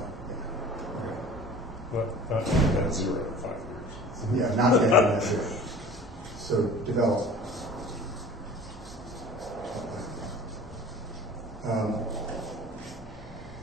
Not net zero in 5 years. Yeah, not getting that zero. So develop.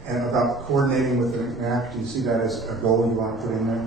And about coordinating with the MAC, do you see that as a goal you want to put in there?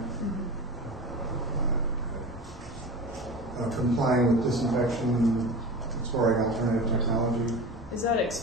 Complying with disinfection, exploring alternative technology. Is that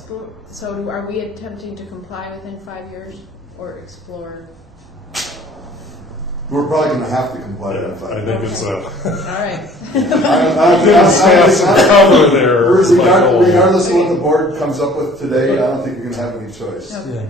so are we attempting to comply within 5 years or explore? We're probably going to have to comply with I that. think it's a. All right. Have some cover there. Regardless of what the board comes up with today, I don't think you're going to have any choice. Okay.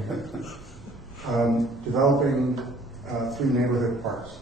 Developing 3 neighborhood parks.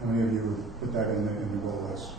How many of you put that in the goal list?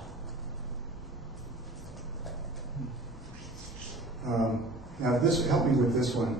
Now, help me with this one,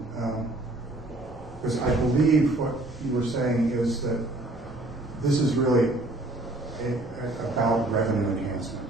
because I believe what you were saying is that this is really about revenue enhancement,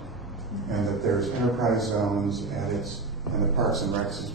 and that there's enterprise zones and the Parks and Recs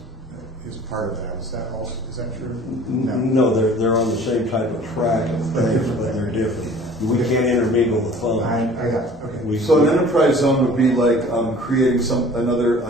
is part of that. Is that true? No, they're on the same type of track of things, but they're different. We can't intermingle the funds. I got it. Okay. So an enterprise zone would be like creating another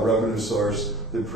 revenue source that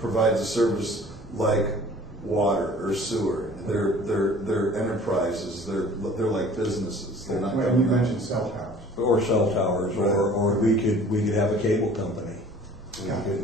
provides a service like water or sewer. They're enterprises. They're like businesses. They're not. Well, you mentioned cell towers. Or cell towers, or we could have a cable company.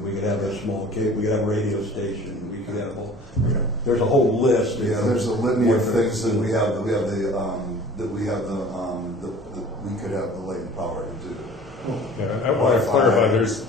We could have a small cable. We could have a radio station. We could have there's a whole list. Yeah, there's a litany of things that we have. We could have the latent power to do. Yeah, I want to clarify,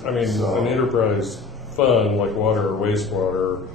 an enterprise fund like water or wastewater,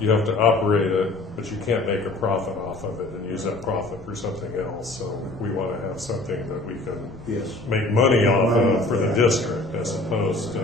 you have to operate it, but you can't make a profit off of it and use that profit for something else. So we want to have something that we can make money off of for the district as opposed to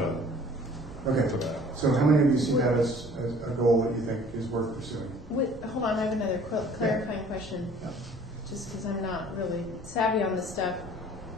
that. So how many of you see that as a goal that you think is worth pursuing? Hold on, I have another clarifying question. Yeah. Just because I'm not really savvy on this stuff.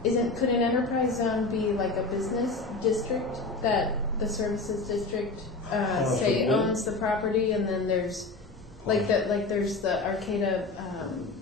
Could an enterprise zone be like a business district that the services district say owns the property, and then there's there's the Arcata,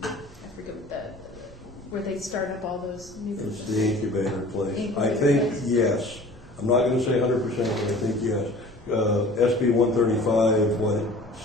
I forget what where they start up all those new It's businesses. the incubator place. Incubator I think place? yes. I'm not going to say 100%, but I think yes. SB 135,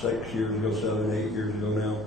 6 years ago, 7, 8 years ago now,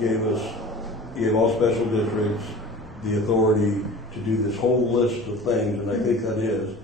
gave all special districts the authority to do this whole list of things, and I think that is,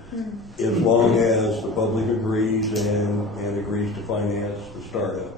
as long as the public agrees and agrees to finance the startup.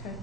Okay.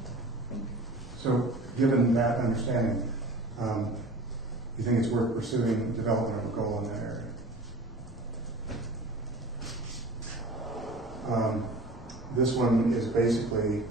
So given that understanding, you think it's worth pursuing development of a goal in that area? This one is basically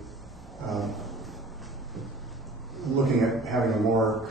looking at having a more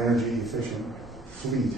energy efficient fleet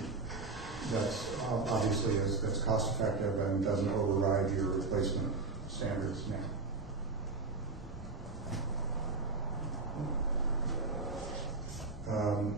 that's obviously that's cost effective and doesn't override your replacement standards now.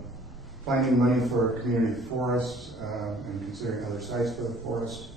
Finding money for community forests and considering other sites for the forest.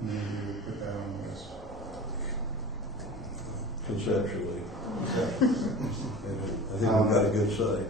And then you would put that on the list. Conceptually. I think we've got a good site.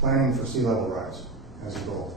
Planning for sea level rise as a goal.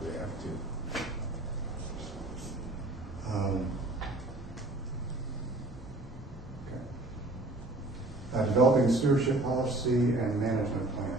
We have to. Developing stewardship policy and management plan.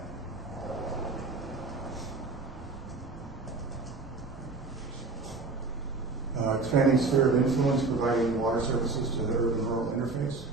Expanding sphere of influence, providing water services to the urban-rural interface.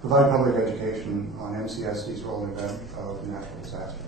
Provide public education on MCSD's role in the event of natural disaster.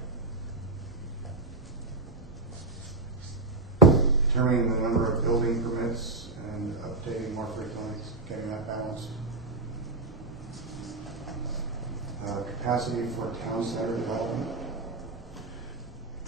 Determining the number of building permits and updating more frequently, getting that balanced. Capacity for town center development.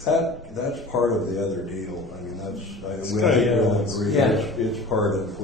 That's part of the other deal. I mean, agree. Yeah. It's part of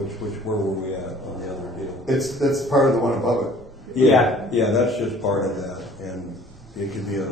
where were we at on the other deal? That's part of the one above it. Yeah. Yeah, that's just part of that, and it could be a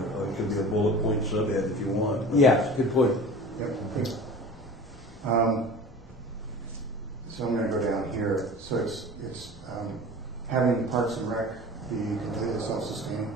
bullet point subhead if you want. Yeah, good point. Yep. Good. So I'm going to go down here. So it's having Parks and Rec be completely self-sustaining.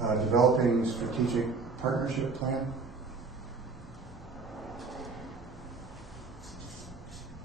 Developing strategic partnership plan.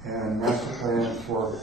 And master plan for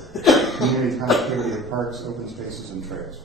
community connectivity of parks, open spaces, and trails.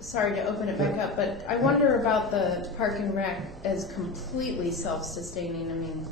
Sorry to open it back up, but I wonder about the Park and Rec as completely self-sustaining. I mean,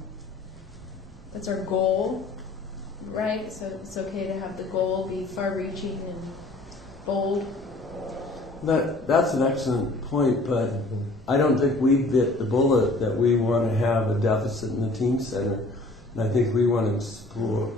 that's our goal. right? So it's okay to have the goal be far-reaching and bold. That's an excellent point, but I don't think we bit the bullet that we want to have a deficit in the teen center, and I think we want to explore.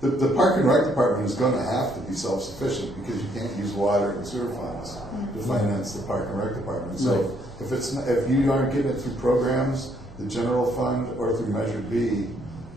The Park and Rec Department is going to have to be self-sufficient because you can't use water and sewer funds to finance the Park and Rec Department. So if you aren't getting it through programs, the general fund, or through Measure B,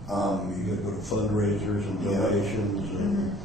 You gotta go to fundraisers and donations and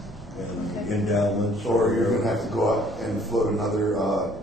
endowments. or you're going to have to go out and float another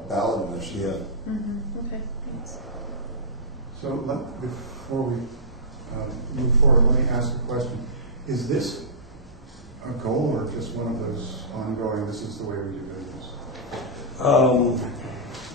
ballot initiative. Okay, thanks. So before we move forward, let me ask a question. Is this a goal or just one of those ongoing, this is the way we do business?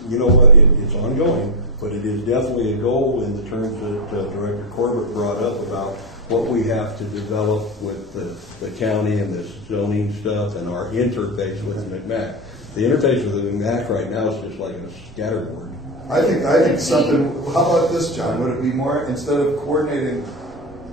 You know what, it's ongoing, but it is definitely a goal in the terms that Director Corbett brought up about what we have to develop with the county and this zoning stuff and our interface with the McMac. The interface with the McMac right now is just like a scatterboard. I think something, how about this, John? Would it be more, instead of coordinating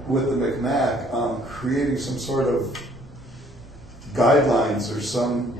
with the McMac, creating some sort of guidelines or some,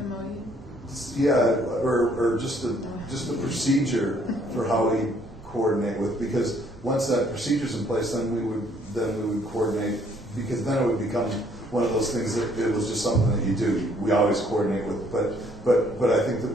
or just a procedure for how we coordinate with, because once that procedure's in place, then we would coordinate, because then it would become one of those things that it was just something that you do. We always coordinate with, but I think that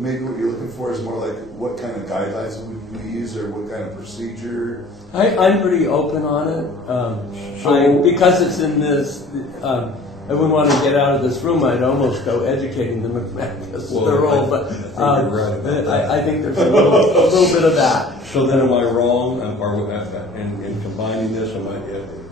maybe what you're looking for is more like what kind of guidelines would we use, or what kind of procedure. I'm pretty open on it. Because it's in this, I wouldn't want to get out of this room. I'd almost go educating them with their role, but I think there's a little bit of that. So then am I wrong, in combining this,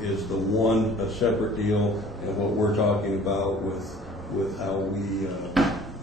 is the one a separate deal, and what we're talking about with how we,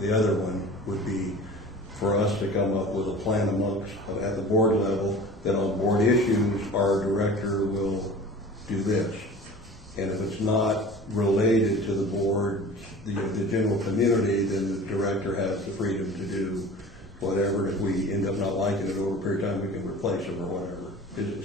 the other one would be for us to come up with a plan amongst, at the board level, that on board issues, our director will do this. And if it's not related to the board, the general community, then the director has the freedom to do whatever. If we end up not liking it over a period of time, we can replace them or whatever.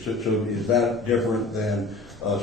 So is that different than us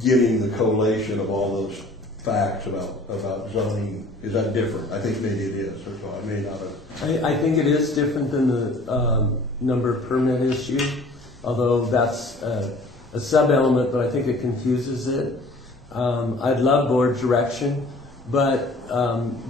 getting the collation of all those facts about zoning? Is that different? I think maybe it is, or so I may not have. I think it is different than the number permit issue, although that's a sub-element, but I think it confuses it. I'd love board direction, but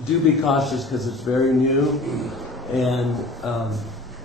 do be cautious because it's very new, and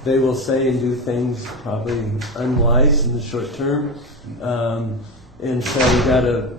they will say and do things probably unwise in the short term. And so you gotta,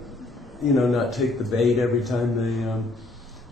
not take the bait every time they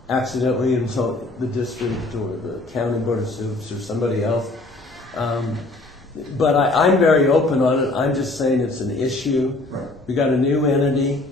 accidentally insult the district or the county board of soups or somebody else. But I'm very open on it. I'm just saying it's an issue. Right. We got a new entity.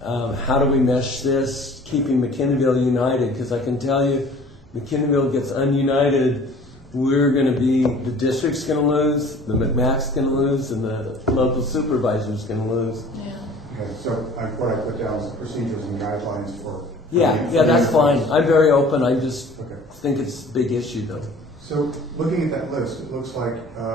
How do we mesh this? Keeping McKinneyville united, because I can tell you, McKinneyville gets ununited, the district's going to lose, the McMac's going to lose, and the local supervisor's going to lose. Yeah. Okay, so what I put down is procedures and guidelines for. Yeah, that's fine. I'm very open. I just Okay. think it's a big issue, though. So looking at that list, it looks like,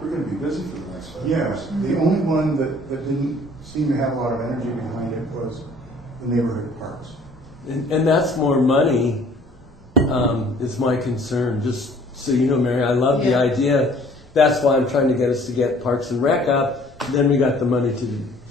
We're going to be busy for the next 5 yeah, years. the only one that didn't seem to have a lot of energy behind it was the neighborhood parks. And that's more money, is my concern. Just so you know, Mary, I love the idea. That's why I'm trying to get us to get Parks and Rec up. Then we got the money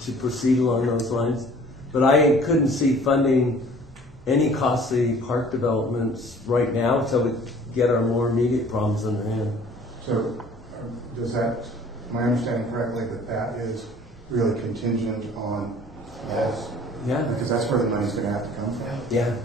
to proceed along those lines. But I couldn't see funding any costly park developments right now until we get our more immediate problems in hand. So am I understanding correctly that is really contingent on, yes, Yeah. because that's where the money's going to have to come from? Yeah.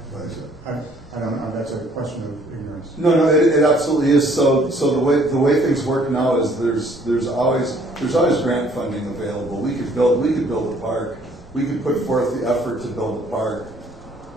I don't know, that's a question of ignorance. No, it absolutely is. So the way things work now is there's always grant funding available. We could build a park. We could put forth the effort to build a park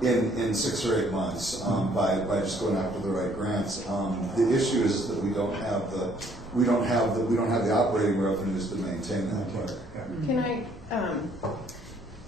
in 6 or 8 months by just going after the right grants. The issue is that we don't have the operating revenues to maintain that park. Can I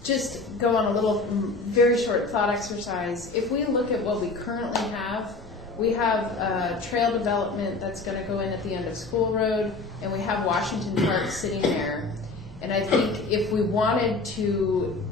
just go on a little, very short thought exercise? If we look at what we currently have, we have trail development that's going to go in at the end of School Road, and we have Washington Park sitting there. And I think if we wanted to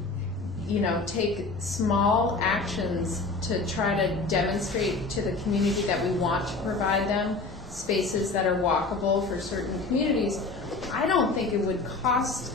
take small actions to try to demonstrate to the community that we want to provide them spaces that are walkable for certain communities, I don't think it would cost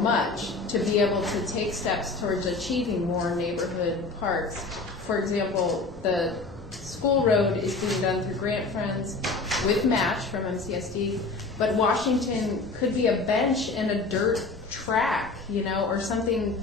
much to be able to take steps towards achieving more neighborhood parks. For example, the school road is being done through grant funds with match from MCSD, but Washington could be a bench and a dirt track, or something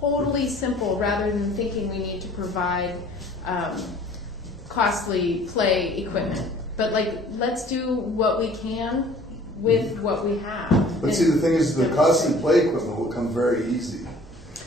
totally simple rather than thinking we need to provide costly play equipment. But let's do what we can with what we have. But see, the thing is, the costly play equipment will come very easy.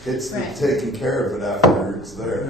It's the taking care of it after it's there.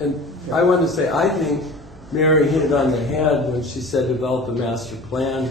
And I want to say, I think Mary hit it on the head when she said develop a master plan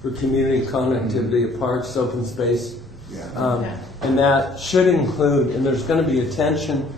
for community connectivity of parks, open space. And that should include, and there's going to be a tension,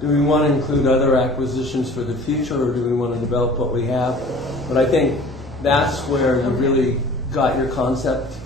do we want to include other acquisitions for the future, or do we want to develop what we have? But I think that's where you really got your concept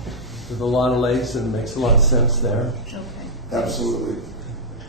with a lot of legs, and it makes a lot of sense there. Okay. Absolutely.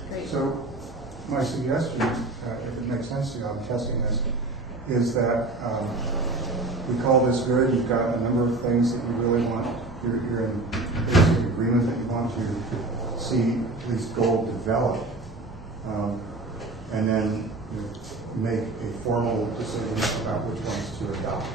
Great. So my suggestion, if it makes sense to you, I'm testing this, is that we call this good. You've got a number of things that you really want. You're in basic agreement that you want to see at least goal developed, and then make a formal decision about which ones to adopt.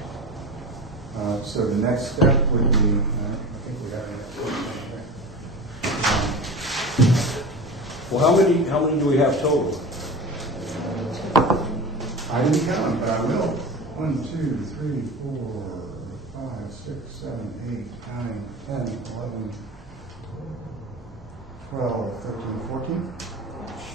So the next step would be, I think we have it. Well, how many do we have total? I didn't count them, but I will. 1, 2, 3, 4, 5, 6, 7, 8, 9, 10, 11, 12, 13, 14.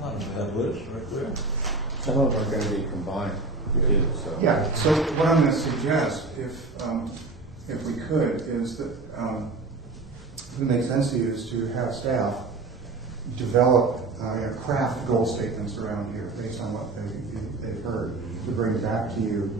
Not a bad list right there. Some of them are going to be combined. So. Yeah, so what I'm going to suggest, if we could, is that if it makes sense to you, is to have staff develop, craft goal statements around here based on what they've heard, to bring back to you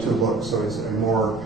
to look. So it's a more,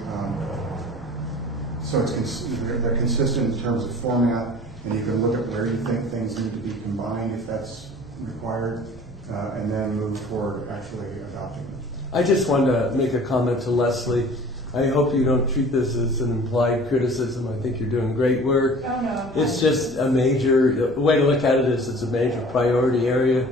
they're consistent in terms of format, and you can look at where you think things need to be combined if that's required, and then move toward actually adopting them. I just wanted to make a comment to Leslie. I hope you don't treat this as an implied criticism. I think you're doing great work. Oh, no. It's just a major, way to look at it is it's a major priority area,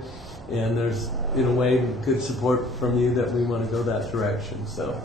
and there's, in a way, good support from you that we want to go that direction. So,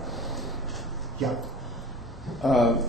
yeah.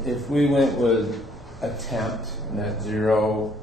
If we went with attempt net zero,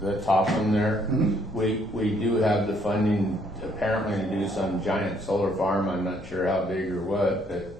the top one there, we do have the funding apparently to do some giant solar farm. I'm not sure how big or what, but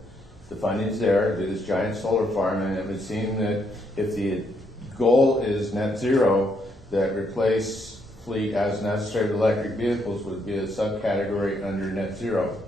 the funding's there to do this giant solar farm, and it would seem that if the goal is net zero, that replace fleet as necessary with electric vehicles would be a subcategory under net zero.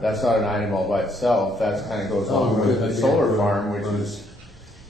That's not an item all by itself. That kind of goes along with the solar farm,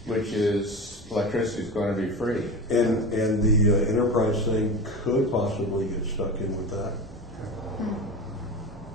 which is electricity is going to be free. And the enterprise thing could possibly get stuck in with that.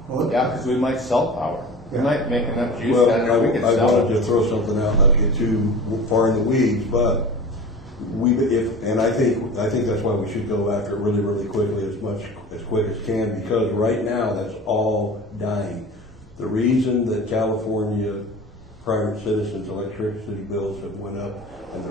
Well, Yeah, because we might sell power. We might make enough juice Well, down there we could I sell wanted it. to throw something out, not get too far in the weeds, but I think that's why we should go after it really, really quickly, as quick as can, because right now that's all dying. The reason that California private citizens' electricity bills have went up and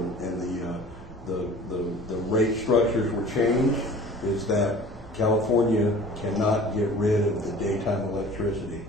the rate structures were changed is that California cannot get rid of the daytime electricity.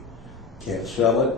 Can't sell it,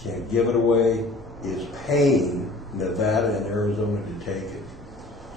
can't give it away, is paying Nevada and Arizona to take it.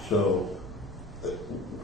So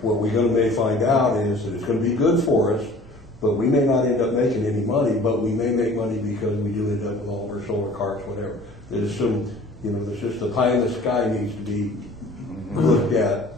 what we're going to may find out is that it's going to be good for us, but we may not end up making any money, but we may make money because we do end up with all of our solar cars, whatever. There's some, there's just the pie in the sky needs to be looked at,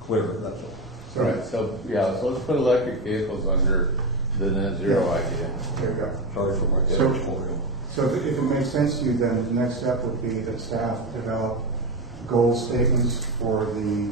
clearer, that's all. Right, so let's put electric vehicles under the net zero idea. There you go. Sorry for my So- editorial. So if it makes sense to you, then the next step would be that staff develop goal statements for the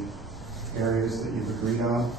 areas that you've agreed on,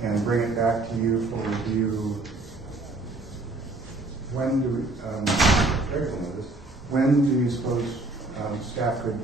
and bring it back to you for review. When do you suppose staff could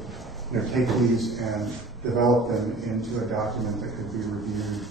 take these and develop them into a document that could be reviewed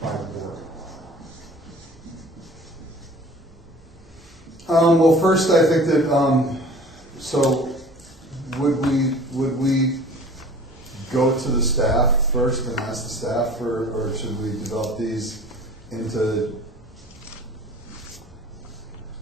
by the board? Well, first, I think that, so would we go to the staff first and ask the staff or should we develop these into,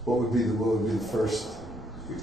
what would be the first?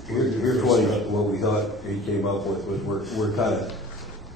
Here's what we thought he came up with was we're kind of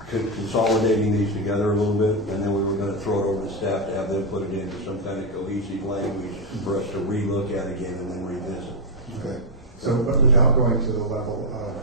consolidating these together a little bit, and then we were going to throw it over to staff to have them put it into some kind of cohesive language for us to relook at again and then revisit. Okay. So, but without going to the level of,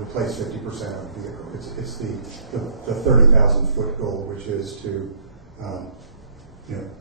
replace 50% of the vehicle, it's the 30,000 foot goal, which is to,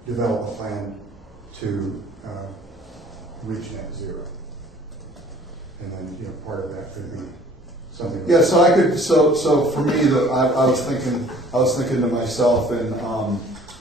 develop a plan to reach net zero. And then, part of that could be something. Yeah, so I could, so for me, I was thinking to myself, and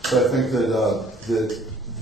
so I think that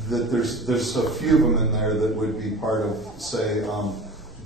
there's a few of them in there that would be part of, say,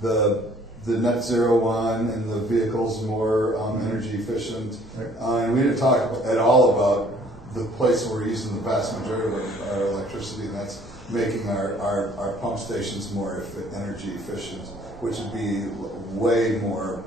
the net zero one, and the vehicles more energy efficient. Right. And we didn't talk at all about the place where we're using the vast majority of our electricity, and that's making our pump stations more energy efficient, which would be way more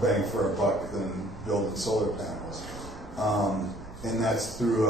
bang for our buck than building solar panels. And that's through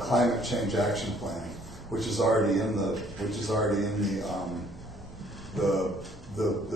climate change action planning, which is already in the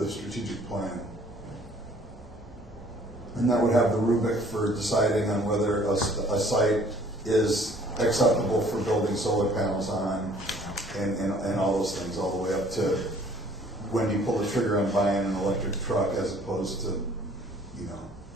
strategic plan. And that would have the rubric for deciding on whether a site is acceptable for building solar panels on, and all those things, all the way up to when you pull the trigger on buying an electric truck as opposed to,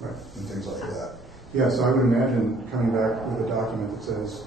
Right. and things like that. Yeah, so I would imagine coming back with a document that says,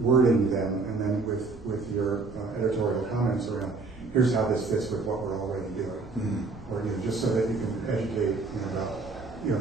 wording them, and then with your editorial comments around, here's how this fits with what we're already doing. Mm-hmm. Or, just so that you can educate, about,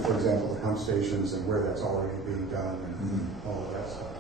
for example, the pump stations and where that's already being done and all of that stuff.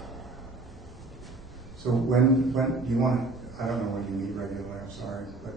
So when do you want to, I don't know when you meet regularly, I'm sorry, but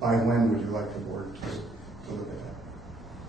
by when would you like the board to look at that?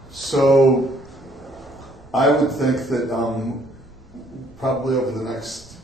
So I would think that probably over the next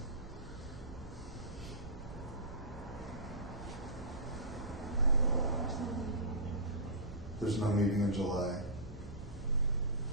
there's no meeting in July.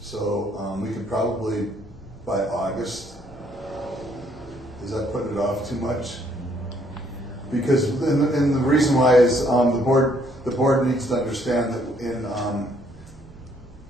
So we could probably by August. Is that putting it off too much? Because and the reason why is the board needs to understand that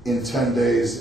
in 10 days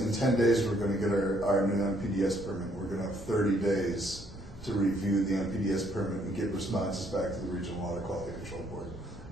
we're going to get our new MPDS permit. We're going to have 30 days to review the MPDS permit and get responses back to the Regional Water Quality Control Board.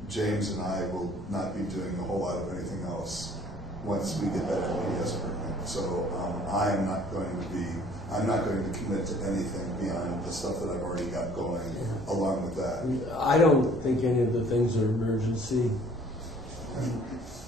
James and I will not be doing a whole lot of anything else once we get that MPDS permit. So I'm not going to commit to anything beyond the stuff that I've already got going along with that. I don't think any of the things are emergency.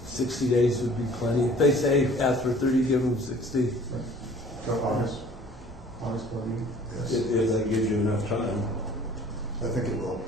60 days would be plenty. If they say ask for 30, give them 60. Right. So August board meeting? Yes. If that gives you enough time. I think it will.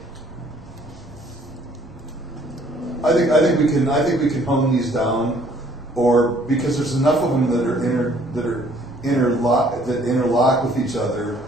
I think we can hone these down, or because there's enough of them that are interlock with each other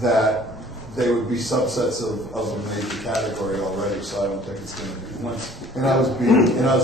that they would be subsets of a major category already. So I don't think it's going to be once. And I was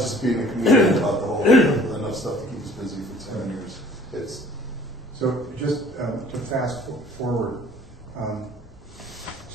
just being a comedian about the whole enough stuff to keep us busy for 10 years. It's so just to fast forward,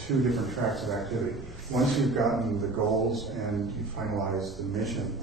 2 different tracks of activity. Once you've gotten the goals and you finalize the mission,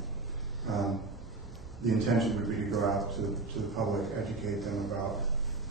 the intention would be to go out to the public, educate them about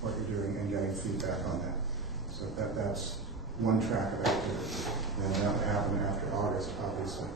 what you're doing and getting feedback on that. So that's one track of activity. And that would happen after August, obviously.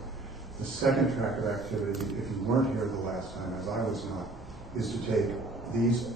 The second track of activity, if you weren't here the last time, as I was not, is to take these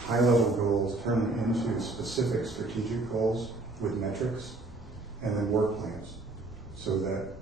high-level goals, turn them into specific strategic goals with metrics, and then work plans, so that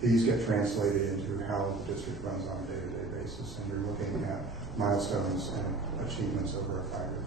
these get translated into how the district runs on a day-to-day basis, and you're looking at milestones and achievements over a 5-year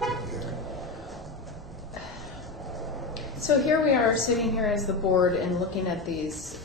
period. Okay. So here we are sitting here as the board and looking at these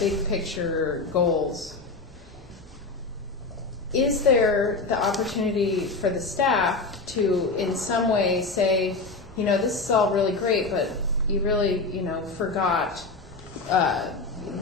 big picture goals. is there the opportunity for the staff to, in some way, say, this is all really great, but you really, forgot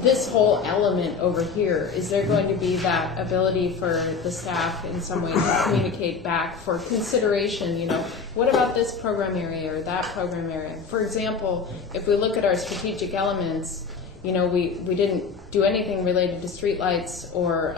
this whole element over here? Is there going to be that ability for the staff in some way to communicate back for consideration? What about this program area or that program area? For example, if we look at our strategic elements, we didn't do anything related to streetlights or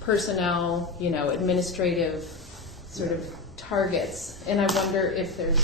personnel, administrative sort of targets. And I wonder if there's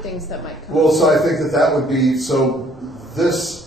things that might come. Well, so I think that would be, so this,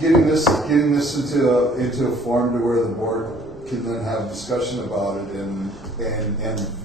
getting this into a form to where the board can then have a discussion about it, and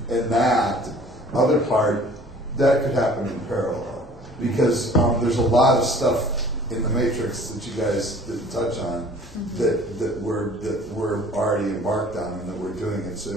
that other part, that could happen in parallel. Because there's a lot of stuff in the matrix that you guys didn't touch on that we're already embarked on and that we're doing it. So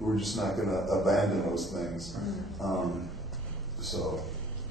we're just not gonna abandon those things. So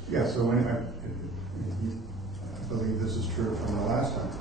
when I believe this is true from the last time.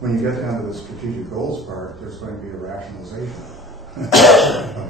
When you get down to the strategic goals part, there's going to be a rationalization.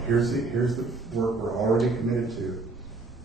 Here's the work we're already committed to.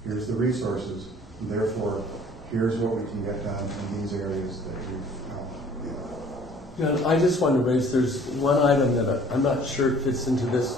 Here's the resources. And therefore, here's what we can get done in these areas that we've. I just want to raise, there's one item that I'm not sure it fits into this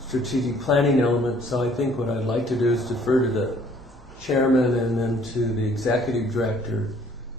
strategic planning element, so I think what I'd like to do is defer to the chairman and then to the executive director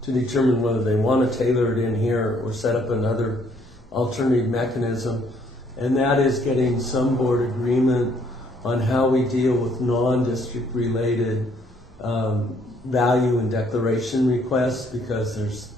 to determine whether they want to tailor it in here or set up another alternative mechanism. And that is getting some board agreement on how we deal with non-district related value and declaration requests, because there's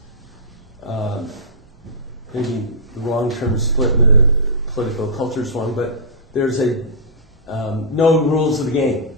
maybe the wrong term split in the political culture swung, but there's no rules of the game.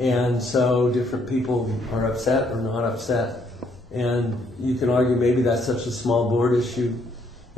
And so different people are upset or not upset. And you can argue maybe that's such a small board issue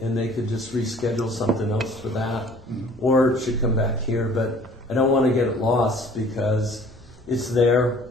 and they could just reschedule something else for that, or it should come back here. But I don't want to get it lost because it's there.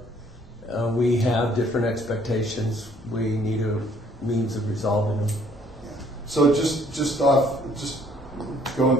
We have different expectations. We need a means of resolving them. So I'm just going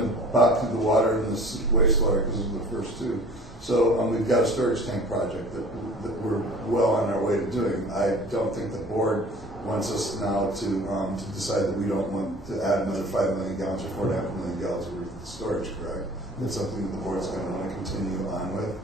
to pop through the water and this wastewater because those are the first two. So we've got a storage tank project that we're well on our way to doing. I don't think the board wants us now to decide that we don't want to add another 5 million gallons or 4.5 million gallons worth of storage, correct? That's something that the board's going to want to continue on with.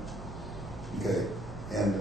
Okay, and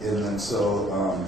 then so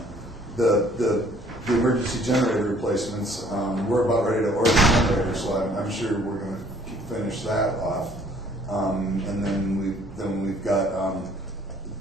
the emergency generator replacements, we're about ready to order the generator, so I'm sure we're going to finish that off. And then we've got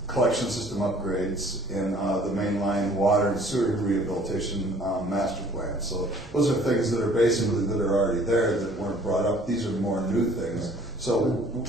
collection system upgrades and the mainline water and sewer rehabilitation master plan. So those are things that are basically that are already there that weren't brought up. These are more new things. So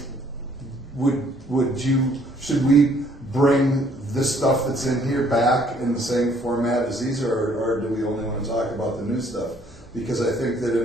should we bring this stuff that's in here back in the same format as these, or do we only want to talk about the new stuff? Because I think that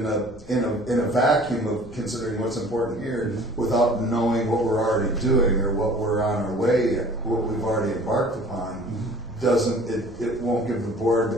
in a vacuum of considering what's important here, without knowing what we're already doing or what we're on our way, what we've already embarked upon, it won't give the board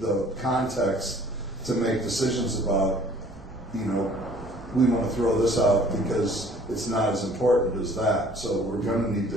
the context to make decisions about, we want to throw this out because it's not as important as that. So we're going to need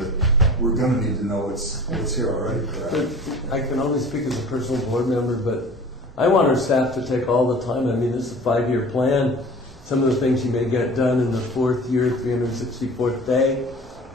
to know what's here already. Correct? I can only speak as a personal board member, but I want our staff to take all the time. I mean, this is a 5-year plan. Some of the things you may get done in the 4th year, 364th day.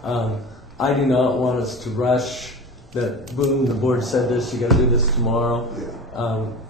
I do not want us to rush that, boom, the board said this, you got to do this tomorrow.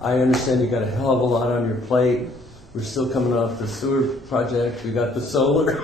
I understand you got a hell of a lot on your plate. We're still coming off the sewer project. We got the solar.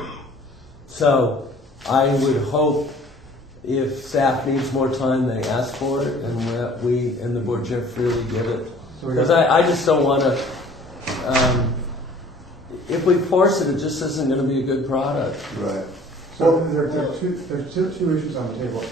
So I would hope if staff needs more time, they ask for it, and that we and the board chair freely give it. Because I just don't want to, if we force it, it just isn't going to be a good product. Right. So there's two issues on the table.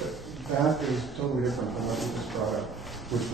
That is totally different from what you just brought up, which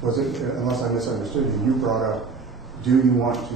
was it, unless I misunderstood you brought up, do you want to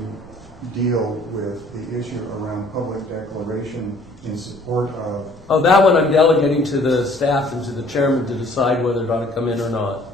deal with the issue around public declaration in support of... Oh, that one I'm delegating to the staff and to the chairman to decide whether it ought to come in or not.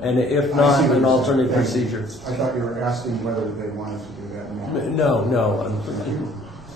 And if I see not, what an you're alternate saying. procedure. I thought you were asking whether they wanted to do that. No,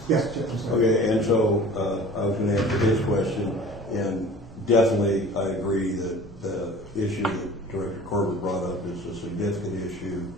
Yes, Jeff, I'm sorry. Okay, and so I was going to answer his question, and definitely I agree that the issue that Director Corbett brought up is a significant issue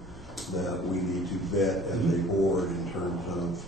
that we need to vet as a board in terms of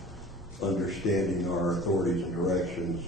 understanding our authorities and directions,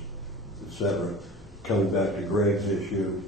et cetera. Coming back to Greg's issue,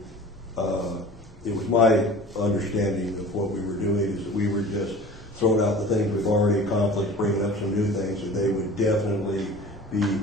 it was my understanding of what we were doing is that we were just throwing out the things we've already accomplished, bringing up some new things, and they would definitely be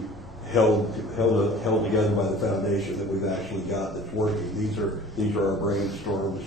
held together by the foundation that we've actually got that's working. These are our brainstorms,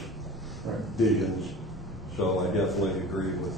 visions. So I definitely agree with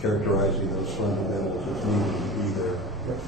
characterizing those fundamentals as needing to be there. Yep.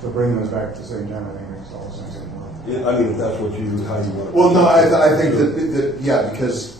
So bringing those back at the same time, I think makes all sense in the world. Yeah, I mean, if that's how you want to. Well, no, I think that yeah, because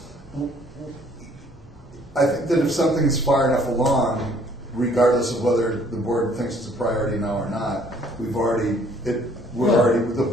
I think that if something's far enough along, regardless of whether the board thinks it's a priority now or not, the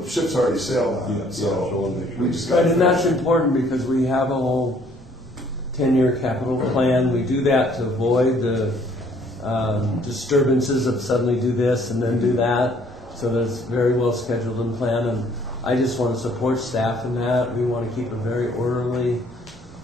ship's already sailed on it. So we just got. and that's important because we have a whole 10-year capital plan. We do that to avoid the disturbances of suddenly do this and then do that. So that's very well scheduled and planned. And I just want to support staff in that. We want to keep a very orderly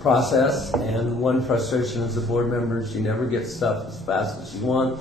process. And one frustration as a board member is you never get stuff as fast as you want.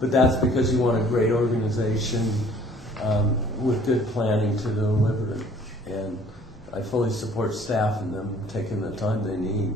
But that's because you want a great organization with good planning to deliver it. And I fully support staff in them taking the time they need.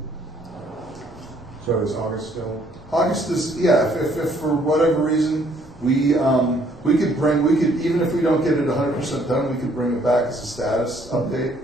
So is August still? August is, yeah, if for whatever reason we could even if we don't get it 100% done, we could bring it back as a status update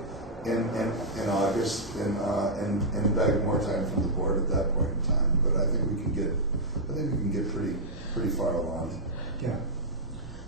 in August and beg more time from the board at that point in time. But I think we can get pretty far along. Yeah.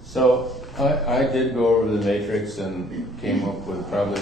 So I did go over the matrix and came up with probably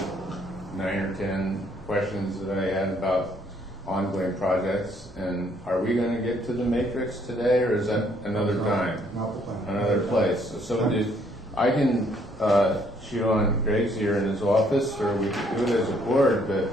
9 or 10 questions that I had about ongoing projects. And are we going to get to the matrix today, or is that another time, another place? So I can chew on Greg's here in his office, or we can do it as a board. But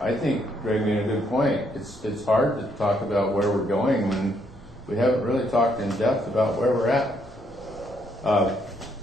I think Greg made a good point. It's hard to talk about where we're going when we haven't really talked in depth about where we're at.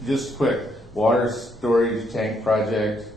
Just quick, water storage tank project,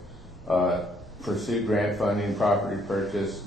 pursue grant funding, property purchase,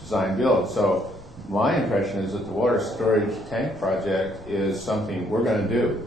design build. So my impression is that the water storage tank project is something we're going to do,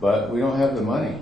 but we don't have the money.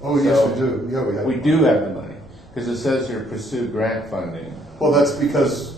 Oh, yes, we do. Yeah, we have. We do have the money because it says here pursue grant funding. Well, that's because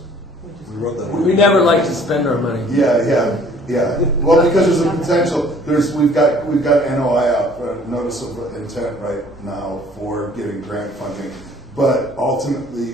We wrote that. We never like to spend our money. yeah. Well, because there's a potential. We've got NOI out, notice of intent right now for getting grant funding, but ultimately,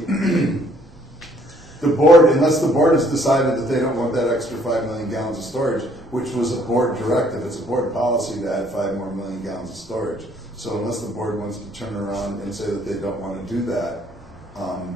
the board, unless the board has decided that they don't want that extra 5 million gallons of storage, which was a board directive, it's a board policy to add 5 more million gallons of storage. So unless the board wants to turn around and say that they don't want to do that,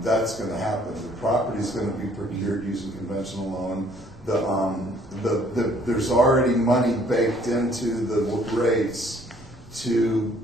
that's going to happen. The property is going to be procured using conventional loan. There's already money baked into the rates to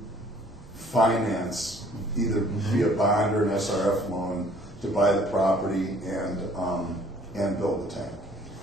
finance either via bond or an SRF loan to buy the property and build the tank.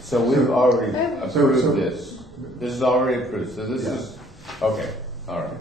So we've already approved this. This is already approved. So this is okay. All right.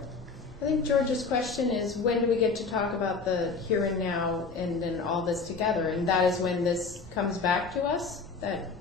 I think George's question is, when do we get to talk about the here and now and then all this together? And that is when this comes back to us?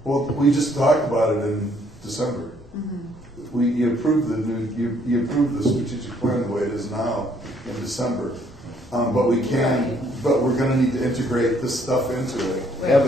Well, we just talked about it in December. Mm-hmm. You approved you approved the strategic plan the way it is now in December. But we're going to need to integrate this stuff into it. Yeah,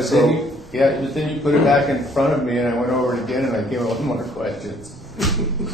but then you put it back in front of me, and I went over it again, and I came up with more questions.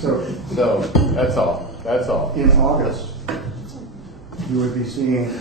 So that's all. That's all. In August, you would be seeing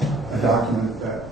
a document that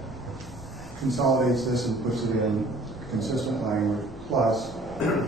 consolidates this and puts it in consistent language, plus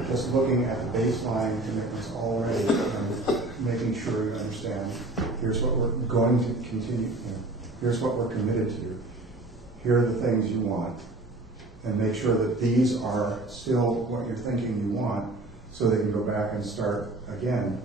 just looking at the baseline commitments already and making sure you understand, here's what we're going to continue, here's what we're committed to, here are the things you want, and make sure that these are still what you're thinking you want, so they can go back and start again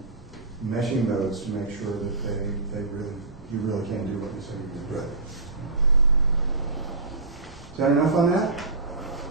meshing those to make sure that you really can do what you say you do. Right. Is that enough on that?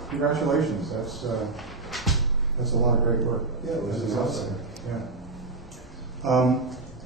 congratulations. That's a lot of great work. Yeah, it was This is awesome. Yeah.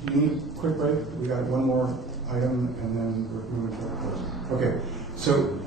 Do you need a quick break? We got one more item, and then we're moving to a close. Okay. So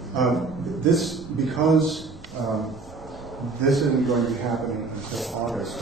because this isn't going to be happening until August.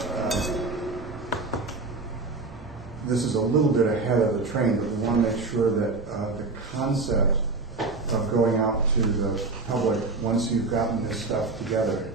This is a little bit ahead of the train, but we want to make sure that the concept of going out to the public, once you've gotten this stuff together,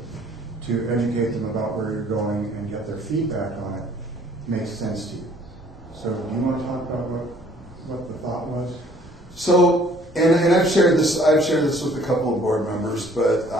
to educate them about where you're going and get their feedback on it, makes sense to you. So do you want to talk about what the thought was? So, and I've shared this with a couple of board members, but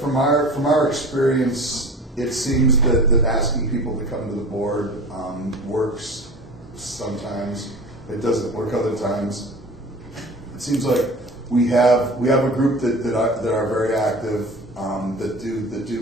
from our experience, it seems that asking people to come to the board works sometimes. It doesn't work other times. It seems like we have a group that are very active, that do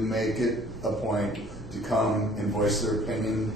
make it a point to come and voice their opinion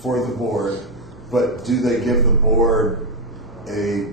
for the board. But do they give the board a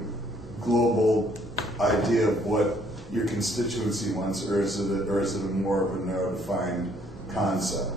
global idea of what your constituency wants, or is it a more of a narrow defined concept?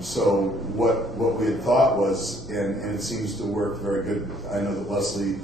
So what we had thought was, and it seems to work very good. I know that Leslie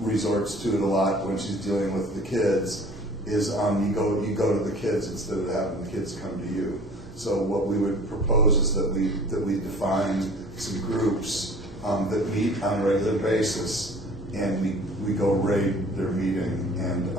resorts to it a lot when she's dealing with the kids. Is you go to the kids instead of having the kids come to you. So what we would propose is that we define some groups that meet on a regular basis, and we go raid their meeting, and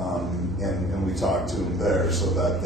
we talk to them there so that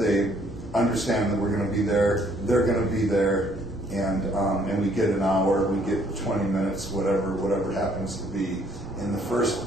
they understand that we're going to be there, they're going to be there, and we get an hour, we get 20 minutes, whatever it happens to be. And the first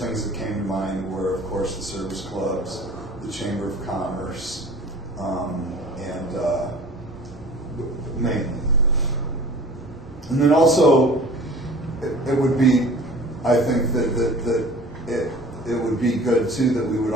things that came to mind were, of course, the service clubs, the Chamber of Commerce, and mainly. And then also, it would be, I think that it would be good too that we would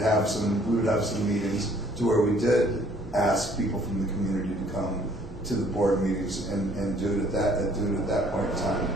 have some meetings to where we did ask people from the community to come to the board meetings and do it at that point in time.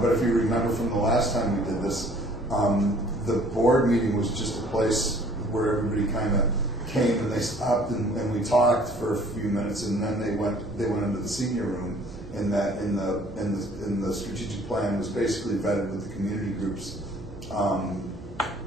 But if you remember from the last time we did this, the board meeting was just a place where everybody kind of came and they stopped and we talked for a few minutes, and then they went into the senior room. In the strategic plan was basically vetted with the community groups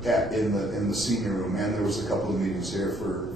in the senior room, and there was a couple of meetings here for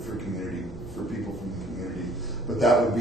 people from the community. But that would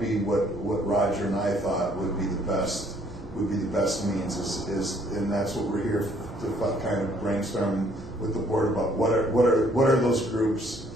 be what Roger and I thought would be the best means is and that's what we're here to kind of brainstorm with the board about what are those groups,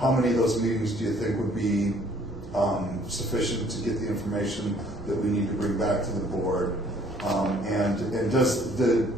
how many of those meetings do you think would be sufficient to get the information that we need to bring back to the board, and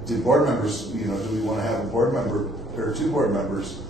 do board members, do we want to have a board member or two board members,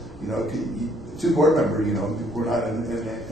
two board members, we're not in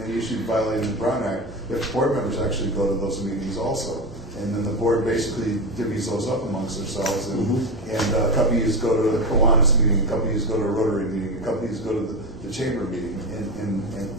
any issue violating the Brown Act if board members actually go to those meetings also. And then the board basically divvies those up amongst themselves, and a couple of you go to the Kiwanis meeting, a couple of you go to a Rotary meeting, a couple of you go to the Chamber meeting,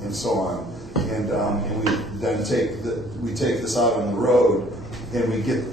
and so on. And we then take this out on the road, and we get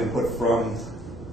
input from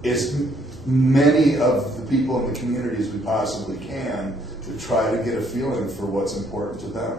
as many of the people in the community as we possibly can to try to get a feeling for what's important to them.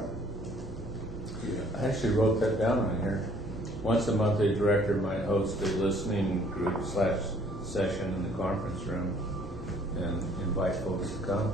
I actually wrote that down on here. Once a month, a director might host a listening group / session in the conference room and invite folks to come.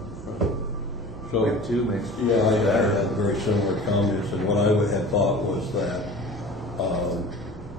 So, Point two makes I had very similar comments, and what I would have thought was that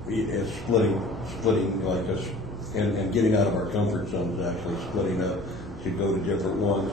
it's splitting like this, and getting out of our comfort zones, actually splitting up to go to different ones,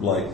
like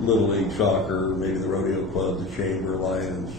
Little League Soccer, maybe the Rodeo Club, the Chamber, Lions,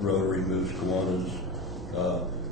Rotary, Moose, Kiwanis,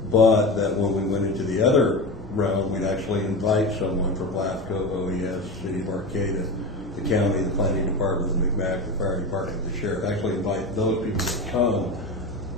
but that when we went into the other round, we'd actually invite someone from LAFCO, OES, City of Arcata, the county, the planning department, the McMack, the fire department, the sheriff, actually invite those people to come,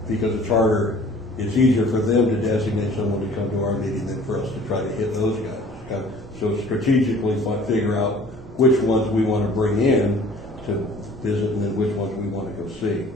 because it's harder, it's easier for them to designate someone to come to our meeting than for us to try to hit those guys. So strategically figure out which ones we want to bring in to visit, and then which ones we want to go see.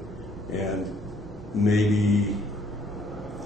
And maybe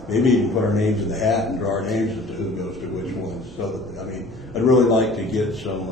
even put our names in the hat and draw our names as to who goes to which ones. So that, I'd really like to get some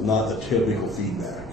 not the typical feedback.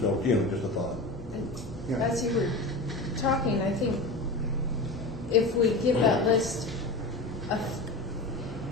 So, just a thought. As you were talking, I think if we give that list,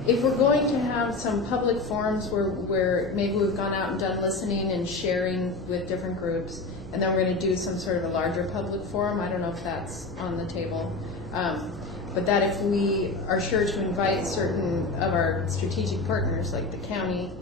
if we're going to have some public forums where maybe we've gone out and done listening and sharing with different groups, and then we're going to do some sort of a larger public forum, I don't know if that's on the table, but that if we are sure to invite certain of our strategic partners, like the county,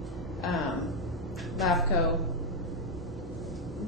LAFCO,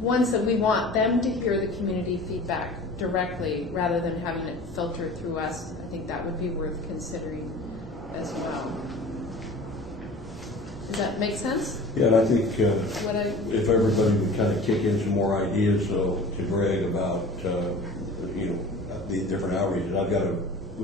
ones that we want them to hear the community feedback directly rather than having it filtered through us, I think that would be worth considering as well. Does that make sense? Yeah, and I think What if everybody would kind of kick in some more ideas, to Greg about the different outreaches. I've got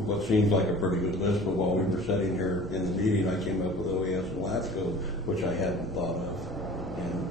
what seems like a pretty good list, but while we were sitting here in the meeting, I came up with OES and LAFCO, which I hadn't thought of.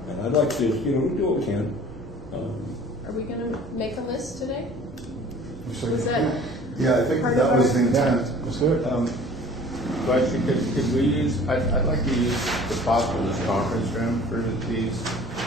And I'd like to, do what we can. Are we going to make a list today? So, Was that Yeah, I think part that of was our- the intent. let's do it. Question, could we use, I'd like to use the possible conference room for these.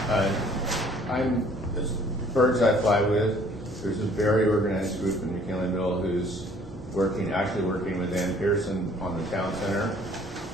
As birds I fly with, there's a very organized group in McKinleyville who's actually working with Ann Pearson on the town center.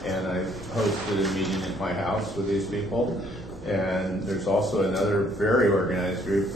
And I hosted a meeting at my house with these people. And there's also another very organized group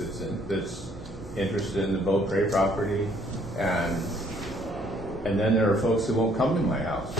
that's interested in the Beaupre property. And then there are folks who won't come to my house.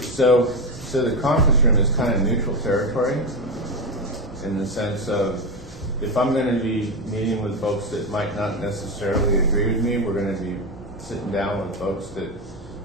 So the conference room is kind of neutral territory in the sense of if I'm going to be meeting with folks that might not necessarily agree with me, we're going to be sitting down with folks that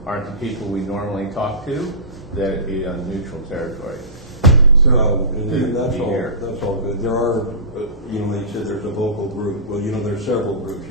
aren't the people we normally talk to, that it'd be on neutral territory. So that's all good. There are, they said there's a local group. Well, there's several groups.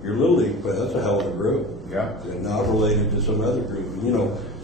Your Little League, but that's a hell of a group. Yeah. And not related to some other group.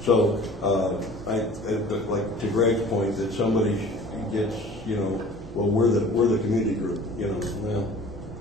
So but like to Greg's point, that somebody gets, well, we're the community group. Well,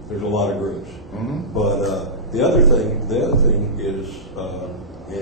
there's a lot of groups. Mm-hmm. But the other thing is,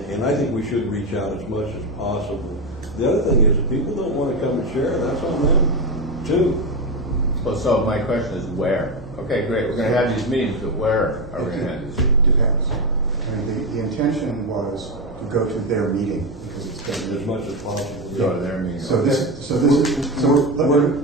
and I think we should reach out as much as possible. The other thing is, if people don't want to come and share, that's on them too. Well, so my question is where? Okay, great. We're going to have these meetings, but where are we going to have these? It depends. And the intention was to go to their meeting because it's As much as possible. Go to their meeting.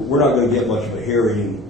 We're not going to get much of a hearing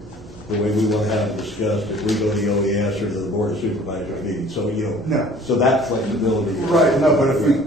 the way we want to have it discussed if we go to the OES or to the Board of Supervisors meeting. So No. So that flexibility. Right, no,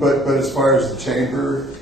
but as far as the chamber,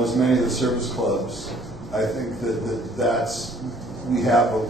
as many of the service clubs, I think that's we have an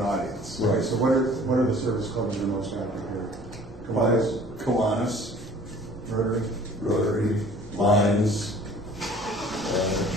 audience. Right. So what are the service clubs that are most active here? Kiwanis, Rotary, Lions,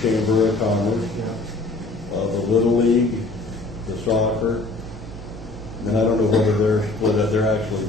Chamber of Commerce, the Little League, the soccer. And I don't know whether they're split up. They're actually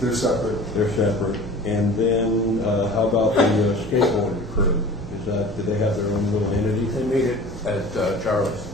they're separate. They're separate. And then how about the skateboard crew? Do they have their own little entity? They meet at Charlie's.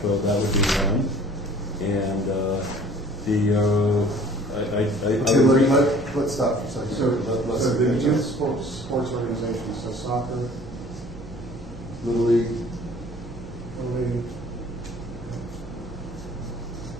So that would be one. And let's stop for a second. So the youth sports organizations, so soccer, Little League,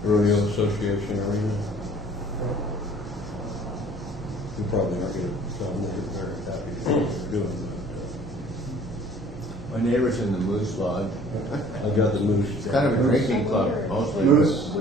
Rodeo Association Arena. You probably aren't going to tell them they're very happy to what they're doing. My neighbor's in the Moose Lodge. I got the Moose. It's kind of a drinking club, mostly. Moose.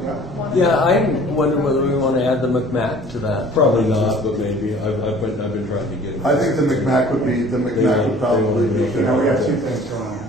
Yeah, I wonder whether we want to add the McMac to that. Probably not, but maybe. I've been trying to get it. I think the McMac would probably be. Now we have two things going on.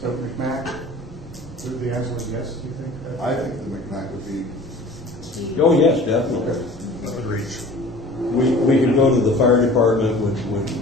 So McMac, would the answer was yes, do you think? I think the McMac would be. Oh, yes, definitely. We could go to the fire department,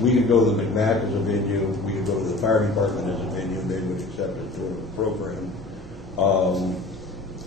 we could go to the McMac as a venue, we could go to the fire department as a venue, and they would accept it for the program.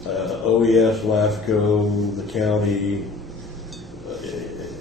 OES, LAFCO, the county,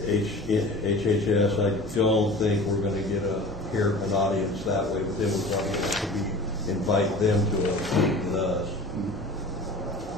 HHS, I don't think we're going to get an audience that way, but then we're going to have to invite them to a meeting with us.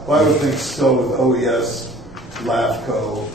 Well, I would think still with OES, LAFCO,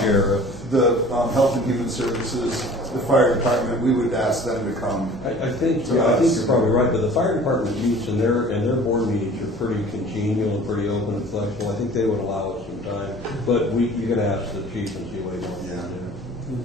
Sheriff. the Health and Human Services, the fire department, we would ask them to come. I think To yeah, I think us. you're probably right, but the fire department meets and their board meetings are pretty congenial and pretty open and flexible. I think they would allow us some time, but you can ask the chief and see what he wants to do.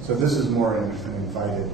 So this is more an invited.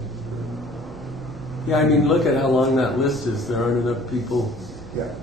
Yeah, I mean, look at how long that list is. There aren't enough people. Yeah.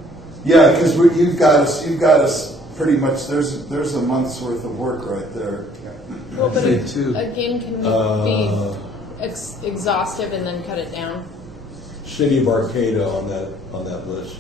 Yeah, because you've got us pretty much, there's a month's worth of work right there. Well, but Say two. again, can we be exhaustive and then cut it down? City of Arcata on that list.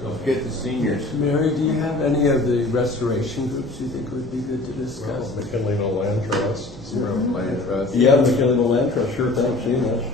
Don't forget the seniors. Mary, do you have any of the restoration groups you think would be good to discuss? McKinleyville Land Trust. Land Trust. Yeah, the McKinleyville Land Trust, sure thing, see, that's.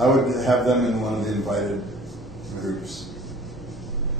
I would have them in one of the invited groups.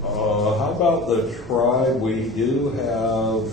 How about the tribe? We do have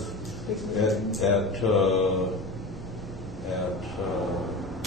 at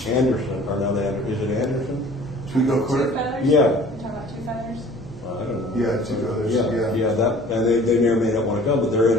Anderson, or not Anderson, is it Anderson? Should we go Two quick? feathers? Yeah. You talking about two feathers? I don't know. Yeah, 2 others, Yeah, yeah. that, and they may or may not want to come, but they're in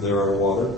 they're our water.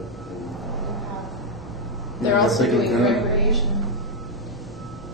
They're Yeah, also I think doing they're- recreation.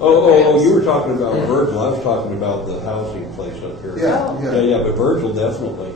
Oh, you were talking about Virgil, I was talking about the housing place up here. Yeah, Yeah, but Virgil definitely.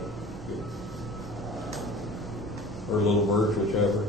Or Little Birch, whichever.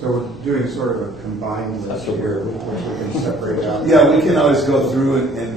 So we're doing sort of a combined list That's a here, weird which we can separate out. Yeah, we can always go through and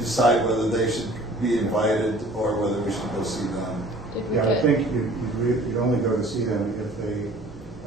decide whether they should be invited or whether we should go see them. Did we Yeah, I get? think you'd only go to see them if they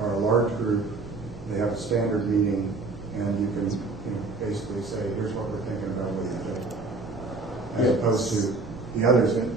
are a large group, they have a standard meeting, and you can basically say, here's what we're thinking about what you think. As opposed to the others. And,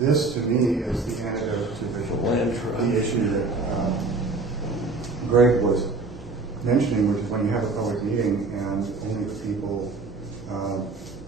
this to me is the antidote to the issue that Greg was mentioning, which is when you have a public meeting and only the people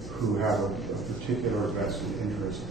who have a particular vested interest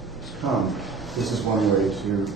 come. This is one way to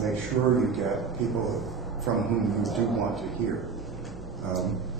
make sure you get people from whom you do want to hear.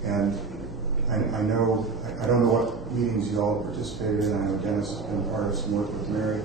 And I know, I don't know what meetings you all participated in. I know Dennis has been part of some work with Mary.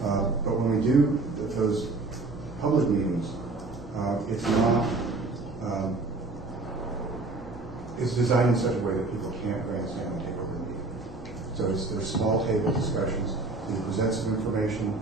But when we do those public meetings, it's not, it's designed in such a way that people can't grandstand and take over the meeting. So there's small table discussions. You present some information,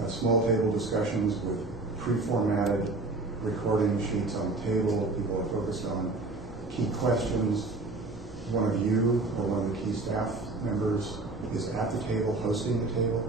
have small table discussions with pre-formatted recording sheets on the table. People are focused on key questions. One of you or one of the key staff members is at the table, hosting the table.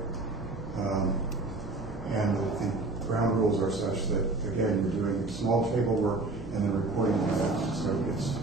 And the ground rules are such that, again, you're doing small table work and then reporting it back. So it's,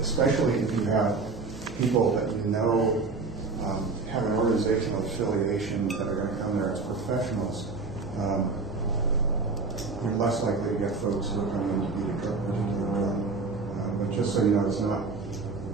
especially if you have people that you know have an organizational affiliation that are going to come there as professionals, you're less likely to get folks who are coming in to beat a particular drum. But just so you know,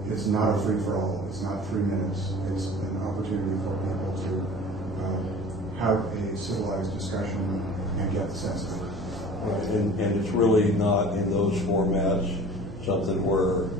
it's not a free-for-all. It's not 3 minutes. It's an opportunity for people to have a civilized discussion and get the sense of it. Right, and it's really not in those formats something where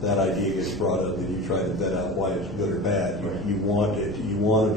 that idea gets brought up and you try to vet out why it's good or bad. You want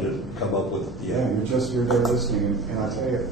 to come up with You're there listening, and I tell you,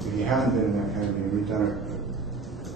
if you haven't been in that kind of meeting, we've done it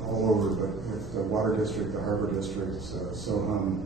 all over, but with the Water District, the Harbor District, Soham,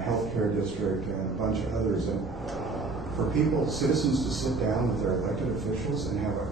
Healthcare District, and a bunch of others. And for people, citizens to sit down with their elected officials and have a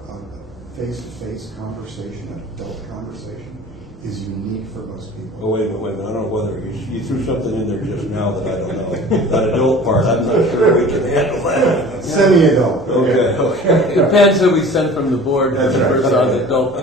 face-to-face conversation, an adult conversation, is unique for most people. Oh, wait a minute. I don't know whether you threw something in there just now that I don't know. That adult part, I'm not sure we can handle that. Semi-adult. Okay. Depends who we send from the board. That's right. Members on the adult.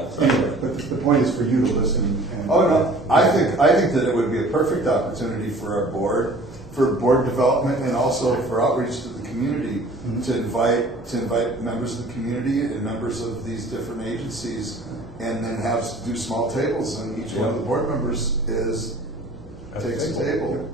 But the point is for you to listen. And, Oh, no, I think that it would be a perfect opportunity for our board, for board development, and also for outreach to the community, to invite members of the community and members of these different agencies, and then do small tables, and each one of the board members takes a table,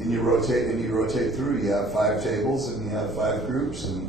and you rotate through. You have 5 tables, and you have 5 groups, And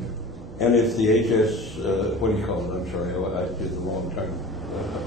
if the HS, what do you call it? I'm sorry, I did the wrong term.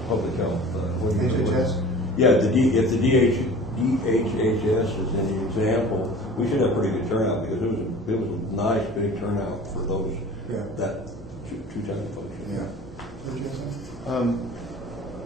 Public health. What do you call it? HHS? Yeah, if the DHHS is any example, we should have pretty good turnout because it was a nice big turnout for those Yeah. that two-time folks. Yeah.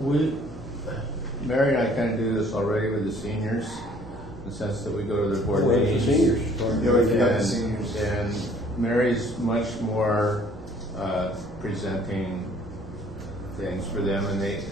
Mary and I kind of do this already with the seniors, in the sense that we go to the board Well, meetings. the seniors. Yeah, we got the seniors. And Mary's much more presenting things for them, and they,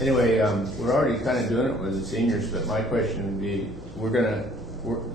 anyway, we're already kind of doing it with the seniors, but my question would be,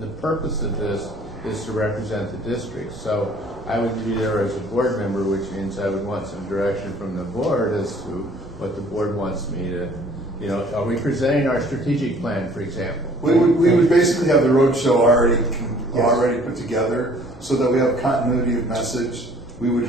the purpose of this is to represent the district, so I would be there as a board member, which means I would want some direction from the board as to what the board wants me to, are we presenting our strategic plan, for example? We would basically have the roadshow already put together, so that we have continuity of message. We would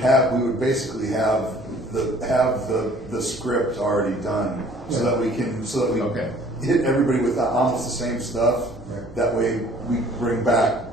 basically have the script already done, so that we hit everybody with almost the same stuff. Right. That way we bring back.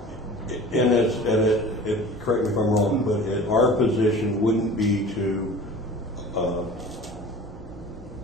Correct me if I'm wrong, but our position wouldn't be to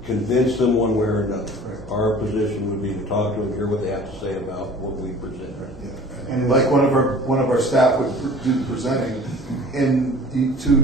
convince them one way or another. Right. Our position would be to talk to them, hear what they have to say about what we present. Right? Yeah. And like one of our staff would do the presenting, and the two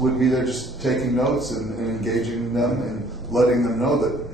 would be there just taking notes and engaging them and letting them know that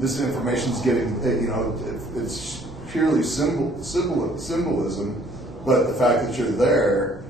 this information is getting, it's purely symbolism, but the fact that you're there,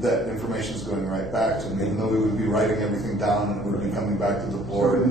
that information is going right back to them, even though we would be writing everything down and it would be coming back to the board. So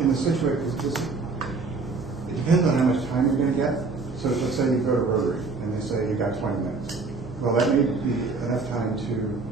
in the situation, it depends on how much time you're going to get. So let's say you go to Rotary and they say you got 20 minutes. Well, that may be enough time to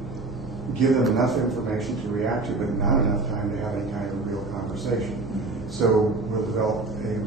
give them enough information to react to, but not enough time to have any kind of real conversation. So we'll develop a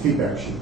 feedback sheet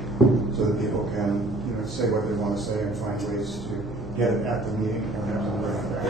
so that people can say what they want to say and find ways to get it at the meeting and have them write back.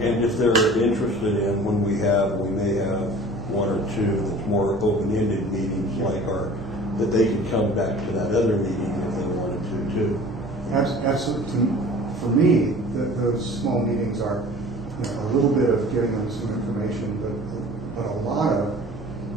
And if they're interested in, when we may have one or two that's more open-ended meetings, like that they could come back to that other meeting if they wanted to too. Absolutely. For me, those small meetings are a little bit of giving them some information, but a lot of,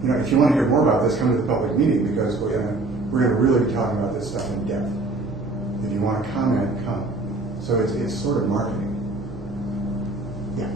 if you want to hear more about this, come to the public meeting, because we're going to really be talking about this stuff in depth. If you want to comment, come. So it's sort of marketing. Yeah.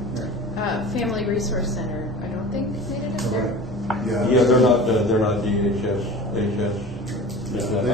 Family Resource Center, I don't think made it up there. Yeah, they're not DHS. They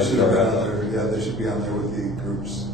should be on there. Yeah, they should be on there with the groups.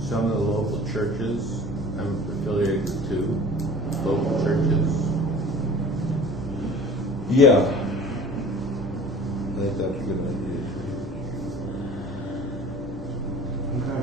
Some of the local churches, I'm affiliated with two local churches. Yeah. I think that's a good idea. Okay.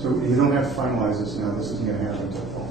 So you don't have to finalize this now. This isn't going to happen until fall.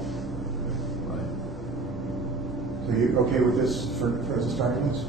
Right. So you okay with this as a starting list?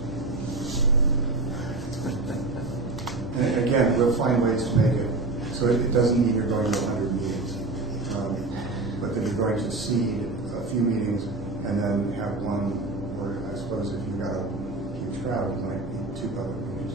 And again, we'll find ways to make it so it doesn't mean you're going to 100 meetings, but that you're going to seed a few meetings and then have one, or I suppose if you've got a huge crowd, it might be 2 public meetings.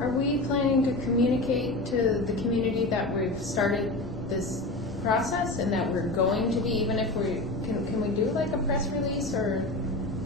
Are we planning to communicate to the community that we've started this process and that we're going to be, even if can we do like a press release or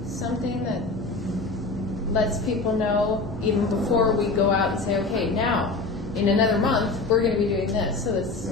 something that lets people know even before we go out and say, okay, now in another month we're going to be doing this. So it's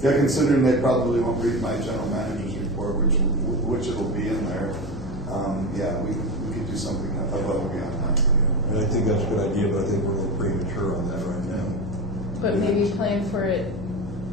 considering they probably won't read my general manager's report, which it'll be in there. We could do something above and beyond that. And I think that's a good idea, but I think we're a little premature on that right now. But maybe plan for it.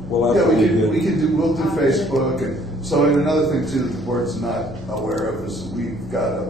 Well, we'll do Facebook, and so another thing too that the board's not aware of is we've got a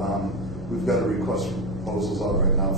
request for proposals out right now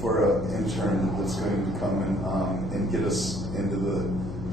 for an intern that's going to come and get us into the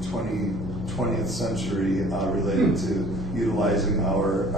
20th century related to utilizing our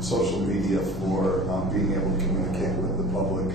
social media for being able to communicate with the public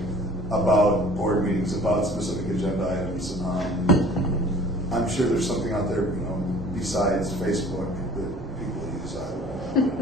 about board meetings, about specific agenda items. I'm sure there's something out there, besides Facebook that people use.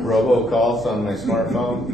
Robocalls on my smartphone.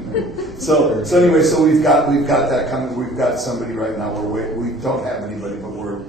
So anyway, we've got that coming. We've got somebody right now. We don't have anybody, but we're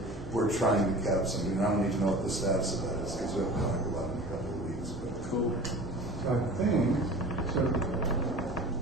trying to have somebody. And I don't even know what the status of that is because we haven't talked about it in a couple of weeks. But Cool. So I think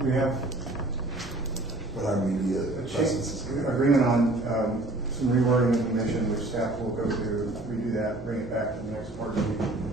we have with our media presence agreement on some rewording of the mission, which staff will go through, redo that, bring it back to the next board meeting.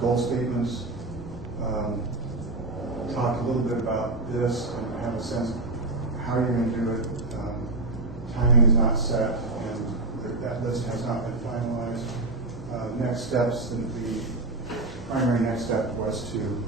Goal statements, talk a little bit about this and have a sense of how you're going to do it. Timing is not set, and that list has not been finalized. Next steps, the primary next step was to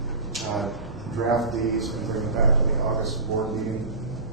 draft these and bring them back to the August board meeting,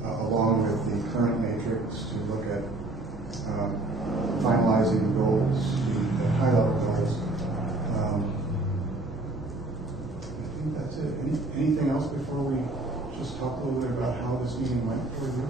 along with the current matrix to look at finalizing the goals, the high-level goals. I think that's it. Anything else before we just talk a little bit about how this meeting went for you?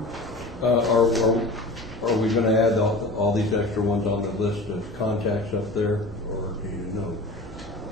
Are we going to add all these extra ones on the list of contacts up there, or do you know?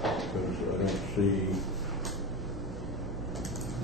Because I don't see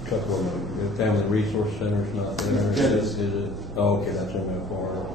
a couple of the Family Resource Center's not there. Is it? Oh, okay, that's in that corner.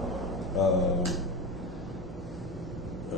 The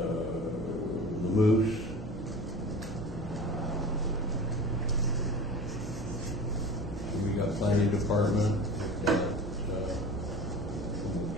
Moose. We got Planning Department.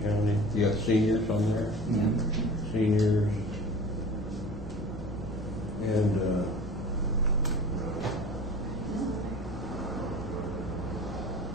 County. You got seniors on there? Mm-hmm. Seniors. And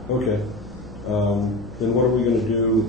okay. Then what are we going to do?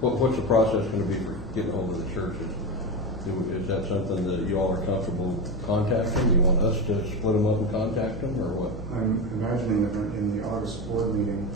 What's the process going to be for getting hold of the churches? Is that something that you all are comfortable contacting? You want us to split them up and contact them, or what? I'm imagining that in the August board meeting,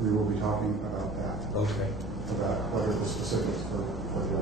we will be talking about that. Okay. About what are the specifics for the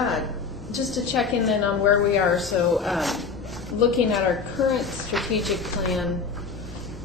other. Just to check in then on where we are. So looking at our current strategic plan,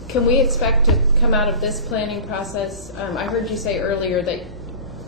can we expect to come out of this planning process? I heard you say earlier that,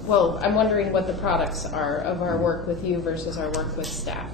well, I'm wondering what the products are of our work with you versus our work with staff,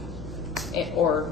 or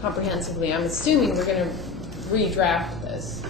comprehensively. I'm assuming we're going to redraft this.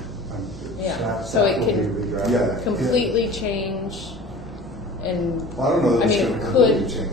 Yeah, so it can completely change. And Well, I don't know that I it's mean, going to it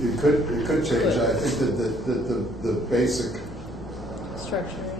completely could change. It could change. Could. I think that the basic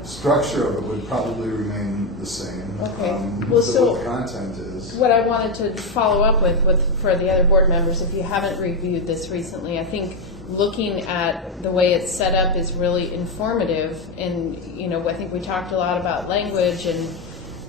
structure of it would probably remain the same. Okay. Well, so what the content is. What I wanted to follow up with for the other board members, if you haven't reviewed this recently, I think looking at the way it's set up is really informative. And I think we talked a lot about language, and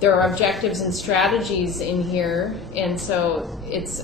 there are objectives and strategies in here, and so it's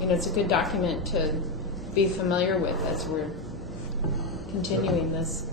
it's a good document to be familiar with as we're continuing this.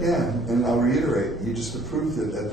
Yeah, and I'll reiterate, you just approved it at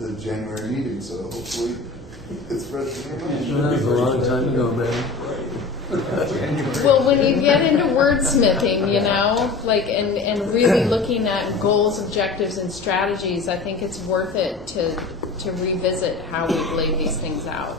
the January meeting, so hopefully it's fresh in your mind. That was a long time ago, man. Well, when you get into wordsmithing, and really looking at goals, objectives, and strategies, I think it's worth it to revisit how we've laid these things out.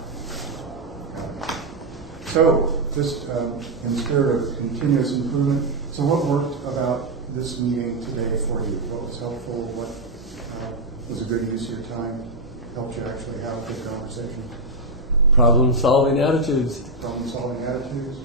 So, just in the spirit of continuous improvement, so what worked about this meeting today for you? What was helpful? What was a good use of your time? Helped you actually have a good conversation? Problem-solving attitudes. Problem-solving attitudes.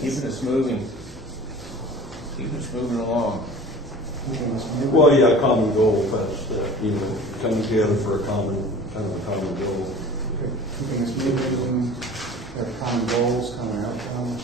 Keeping us moving. Keeping us moving along. Well, yeah, common goal. That's coming together for a common goal. Okay. Keeping us moving. Have common goals, common outcomes.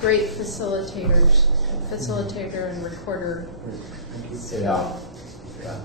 Great facilitator and recorder. Thank you. Yeah.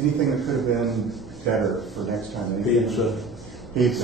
Anything that could have been better for next time? Pizza. Pizza.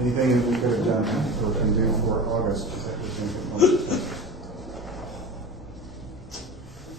Anything that we could have done or can do for August that we think it most.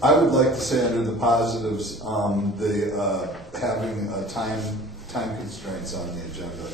I would like to say under the positives, the having time constraints on the agenda.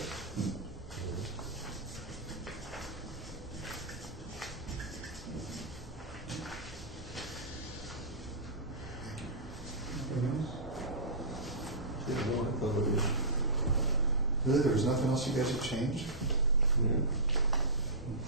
Really, there was nothing else you guys had changed?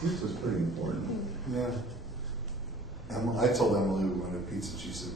This was pretty important. Yeah. I told Emily we wanted pizza. She said,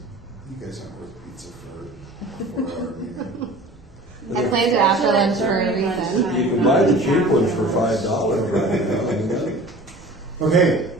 "You guys aren't worth pizza for 4 hour meeting." I planned it after lunch for a reason. You can buy the cheap ones for $5 right now. Okay.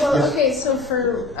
Well, okay. So for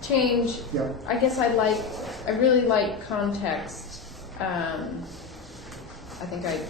change, Yeah. I guess I really like context. I think I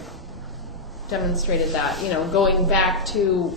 demonstrated that. Going back to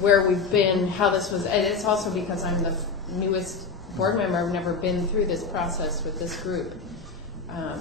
where we've been, how this was, and it's also because I'm the newest board member. I've never been through this process with this group.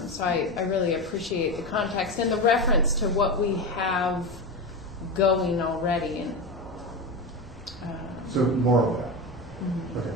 So I really appreciate the context and the reference to what we have going already. And So more of that. Okay.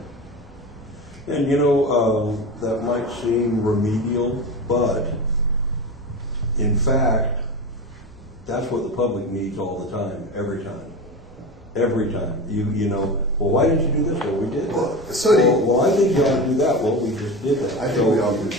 And that might seem remedial, but in fact, that's what the public needs all the time, every time. Every time. Well, why didn't you do this? Well, we did. Well, so do you. Well, I think you ought to do that. Well, we just did that. I think we all do.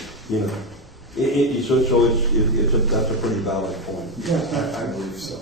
That's a pretty valid point. Yeah, it's not, I believe so.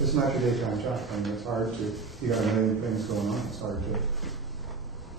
it's not your daytime job. I mean, it's hard to, you got a million things going on. It's hard to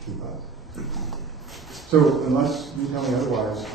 keep up. So unless you tell me otherwise,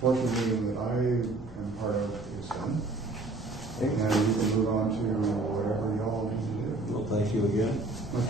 fortunately, meeting that I am part of is done. And we can move on to whatever y'all need to do. Well, thank you again.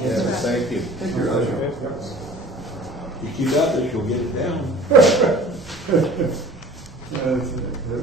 Yeah, thank you. Thank you. If you keep at this, you'll get it down.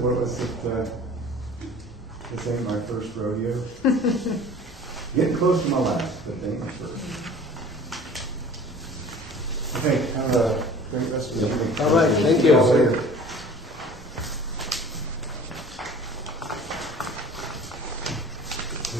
What was it? This ain't my first rodeo. Getting close to my last, but ain't my first. Okay, have a great rest of the evening. All right, thank you. Later.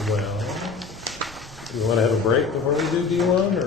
Well, you want to have a break before we do D1, or?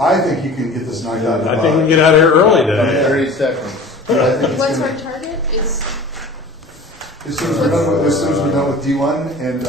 I think you can get this knocked out. I think we can get out of here early today. 30 seconds. I think it's what's gonna- our target? Is As soon as we're done with D1, and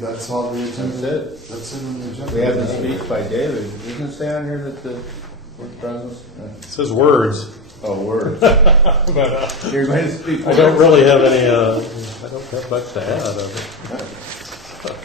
that's all the agenda. That's it. That's it on the agenda. We have the speech by David. Doesn't it say on here that the word presence? It says words. Oh, words. But You're going to speak I don't words? really have any, I don't have much to add of it.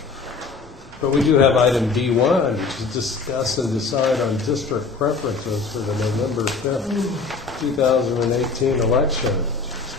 But we do have item D1, which is discuss and decide on district preferences for the November 5th, 2018 election.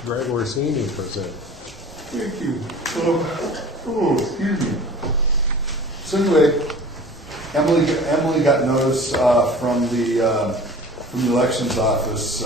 Greg Orsini present. Thank you. Excuse me. So anyway, Emily got notice from the elections office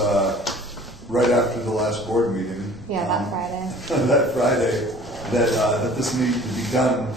right after the last board meeting. Yeah, that Friday. That Friday, that this needed to be done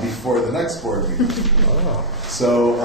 before the next board meeting. Oh. So,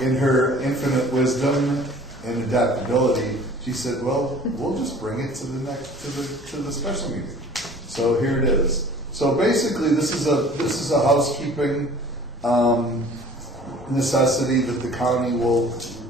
in her infinite wisdom and adaptability, she said, "Well, we'll just bring it to the special meeting." So here it is. So basically, this is a housekeeping necessity that the county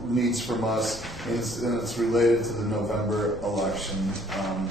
needs from us, and it's related to the November election,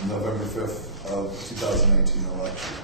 November 5th of 2018 election.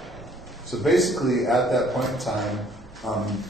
So basically, at that point in time,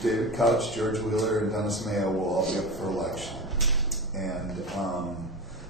David Couch, George Wheeler, and Dennis Mayo will all be up for election. And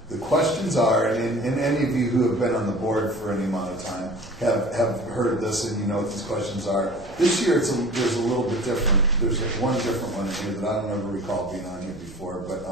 the questions are, and any of you who have been on the board for any amount of time have heard this, and you know what these questions are. This year, there's a little bit different. There's one different one in here that I don't ever recall being on here before. But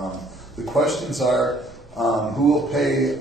the questions are, who will pay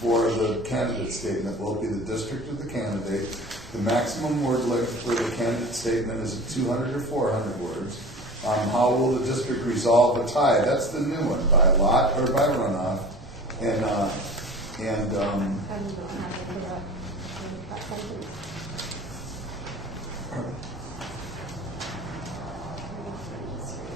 for the candidate statement? Will it be the district or the candidate? The maximum word length for the candidate statement is 200 or 400 words. How will the district resolve a tie? That's the new one, by a lot or by runoff. And oh,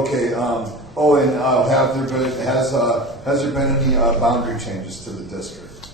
okay. Has there been any boundary changes to the district?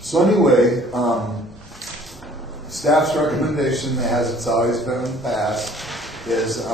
So anyway, staff's recommendation, as it's always been in the past, is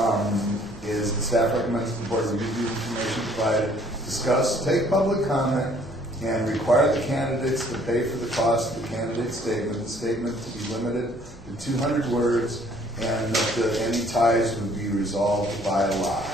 the staff recommends the board review the information provided, discuss, take public comment, and require the candidates to pay for the cost of the candidate statement. The statement to be limited to 200 words, and that any ties would be resolved by a lot.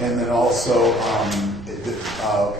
And then also,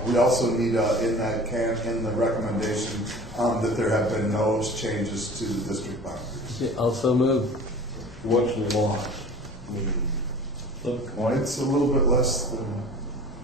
we also need in the recommendation that there have been no changes to the district boundaries. Also move. What's lost mean? It's a little bit less than.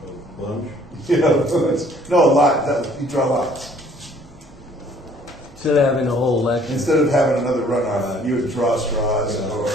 A bunch? Yeah, no, a lot. You draw lots. Instead of having a whole election. Instead of having another runoff, you would draw straws or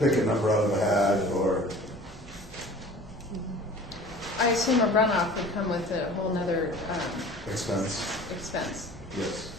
pick a number out of a hat or. I assume a runoff would come with a whole nother Expense. expense. Yes.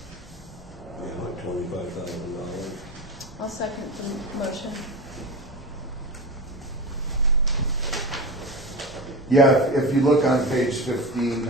Yeah, like $25,000. I'll second the motion. Yeah, if you look on page 15,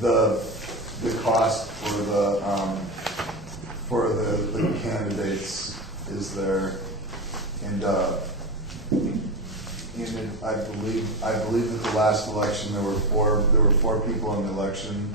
the cost for the candidates is there, and I believe at the last election there were four people in the election,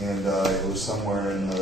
and it was somewhere in the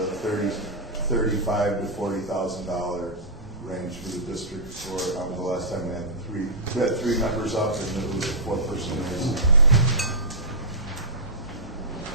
$35,000 to $40,000 range for the district. For the last time we had three members up, and it was a 4-person race.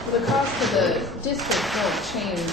Well, the cost of the district won't change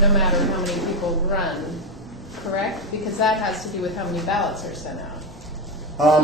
no matter how many people run, correct? Because that has to do with how many ballots are sent out. I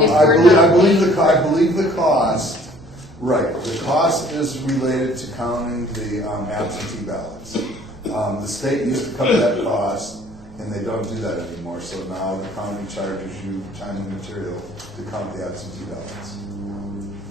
believe the cost. Right, the cost is related to counting the absentee ballots. The state used to cover that cost, and they don't do that anymore. So now the county charges you time and material to count the absentee ballots.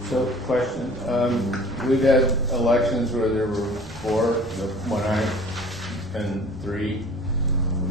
So, question, we've had elections where there were 4, when I and 3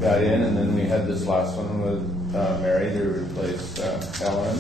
got in, and then we had this last one with Mary to replace Ellen.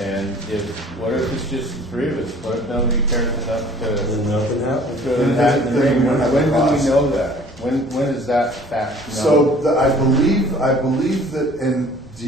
And what if it's just the 3 of us? What if nobody cares enough to Nothing happens. throw that in the ring? When do we know that? When is that fact known? So I believe that, and did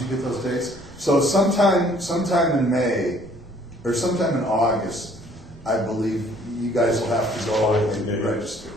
you get those dates? So sometime in May, or sometime in August, I believe you guys will have to go and register.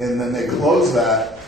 And then they close that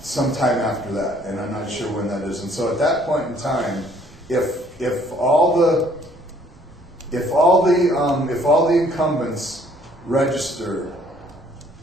sometime after that, and I'm not sure when that is. And so at that point in time, if all the incumbents register,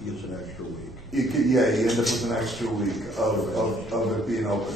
He gets an extra week. you end up with an extra week of it being open,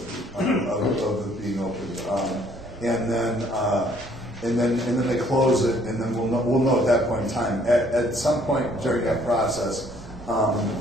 and then they close it, and then we'll know at that point in time. At some point during that process,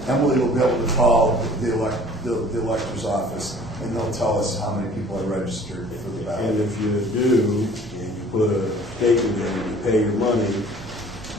Emily will be able to call the elector's office, and they'll tell us how many people are registered for the ballot. And if you do, and you put a statement in and you pay your money,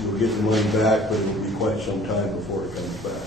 you'll get the money back, but it'll be quite some time before it comes back.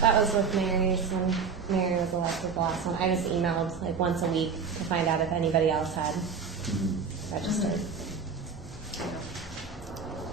That was with Mary's when Mary was elected the last one. I just emailed like once a week to find out if anybody else had registered.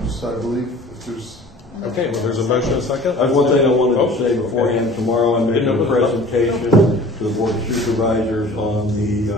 So I believe if there's Okay, well, there's a motion, a second. That's one thing I wanted Oh, to say beforehand. okay. Tomorrow I'm making Didn't a open it up. presentation to the Board of Supervisors on the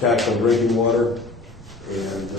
tax on drinking water. And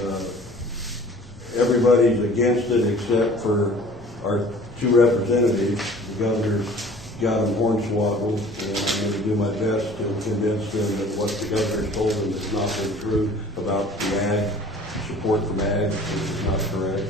everybody's against it except for our 2 representatives. The governor's got them hornswoggled, and I'm going to do my best to convince them that what the governor's told them has not been true about the ag, support for ag, which is not correct.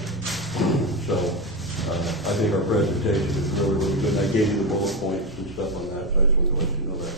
So I think our presentation is really, really good. And I gave you the bullet points and stuff on that, so I just wanted to let you know that.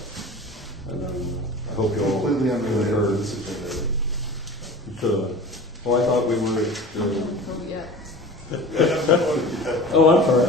And I hope you all completely unrelated to heard. this agenda. Oh, I thought we were. Yeah. Oh, I'm sorry.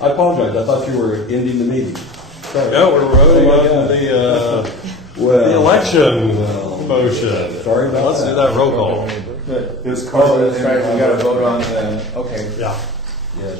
I apologize. I thought you were ending the meeting. Sorry. No, we're voting Oh, my on God. the election Well, motion. sorry about Let's that. do that roll call. Good. There's Oh, that's right, we gotta vote on the, okay. Yeah.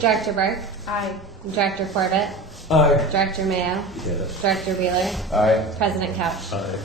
Director Burke, Aye. Director Corbett, Aye. Director Mayo, Yes. Director Wheeler, Aye. President Couch. Aye.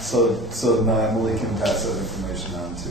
So now Emily can pass that information on to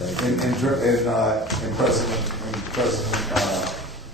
and President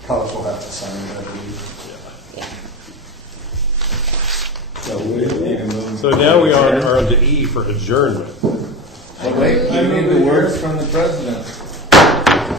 Couch will have to sign it, I believe. Yeah. So we need to move. So now we are on to E for adjournment. But wait, I need the words from the president.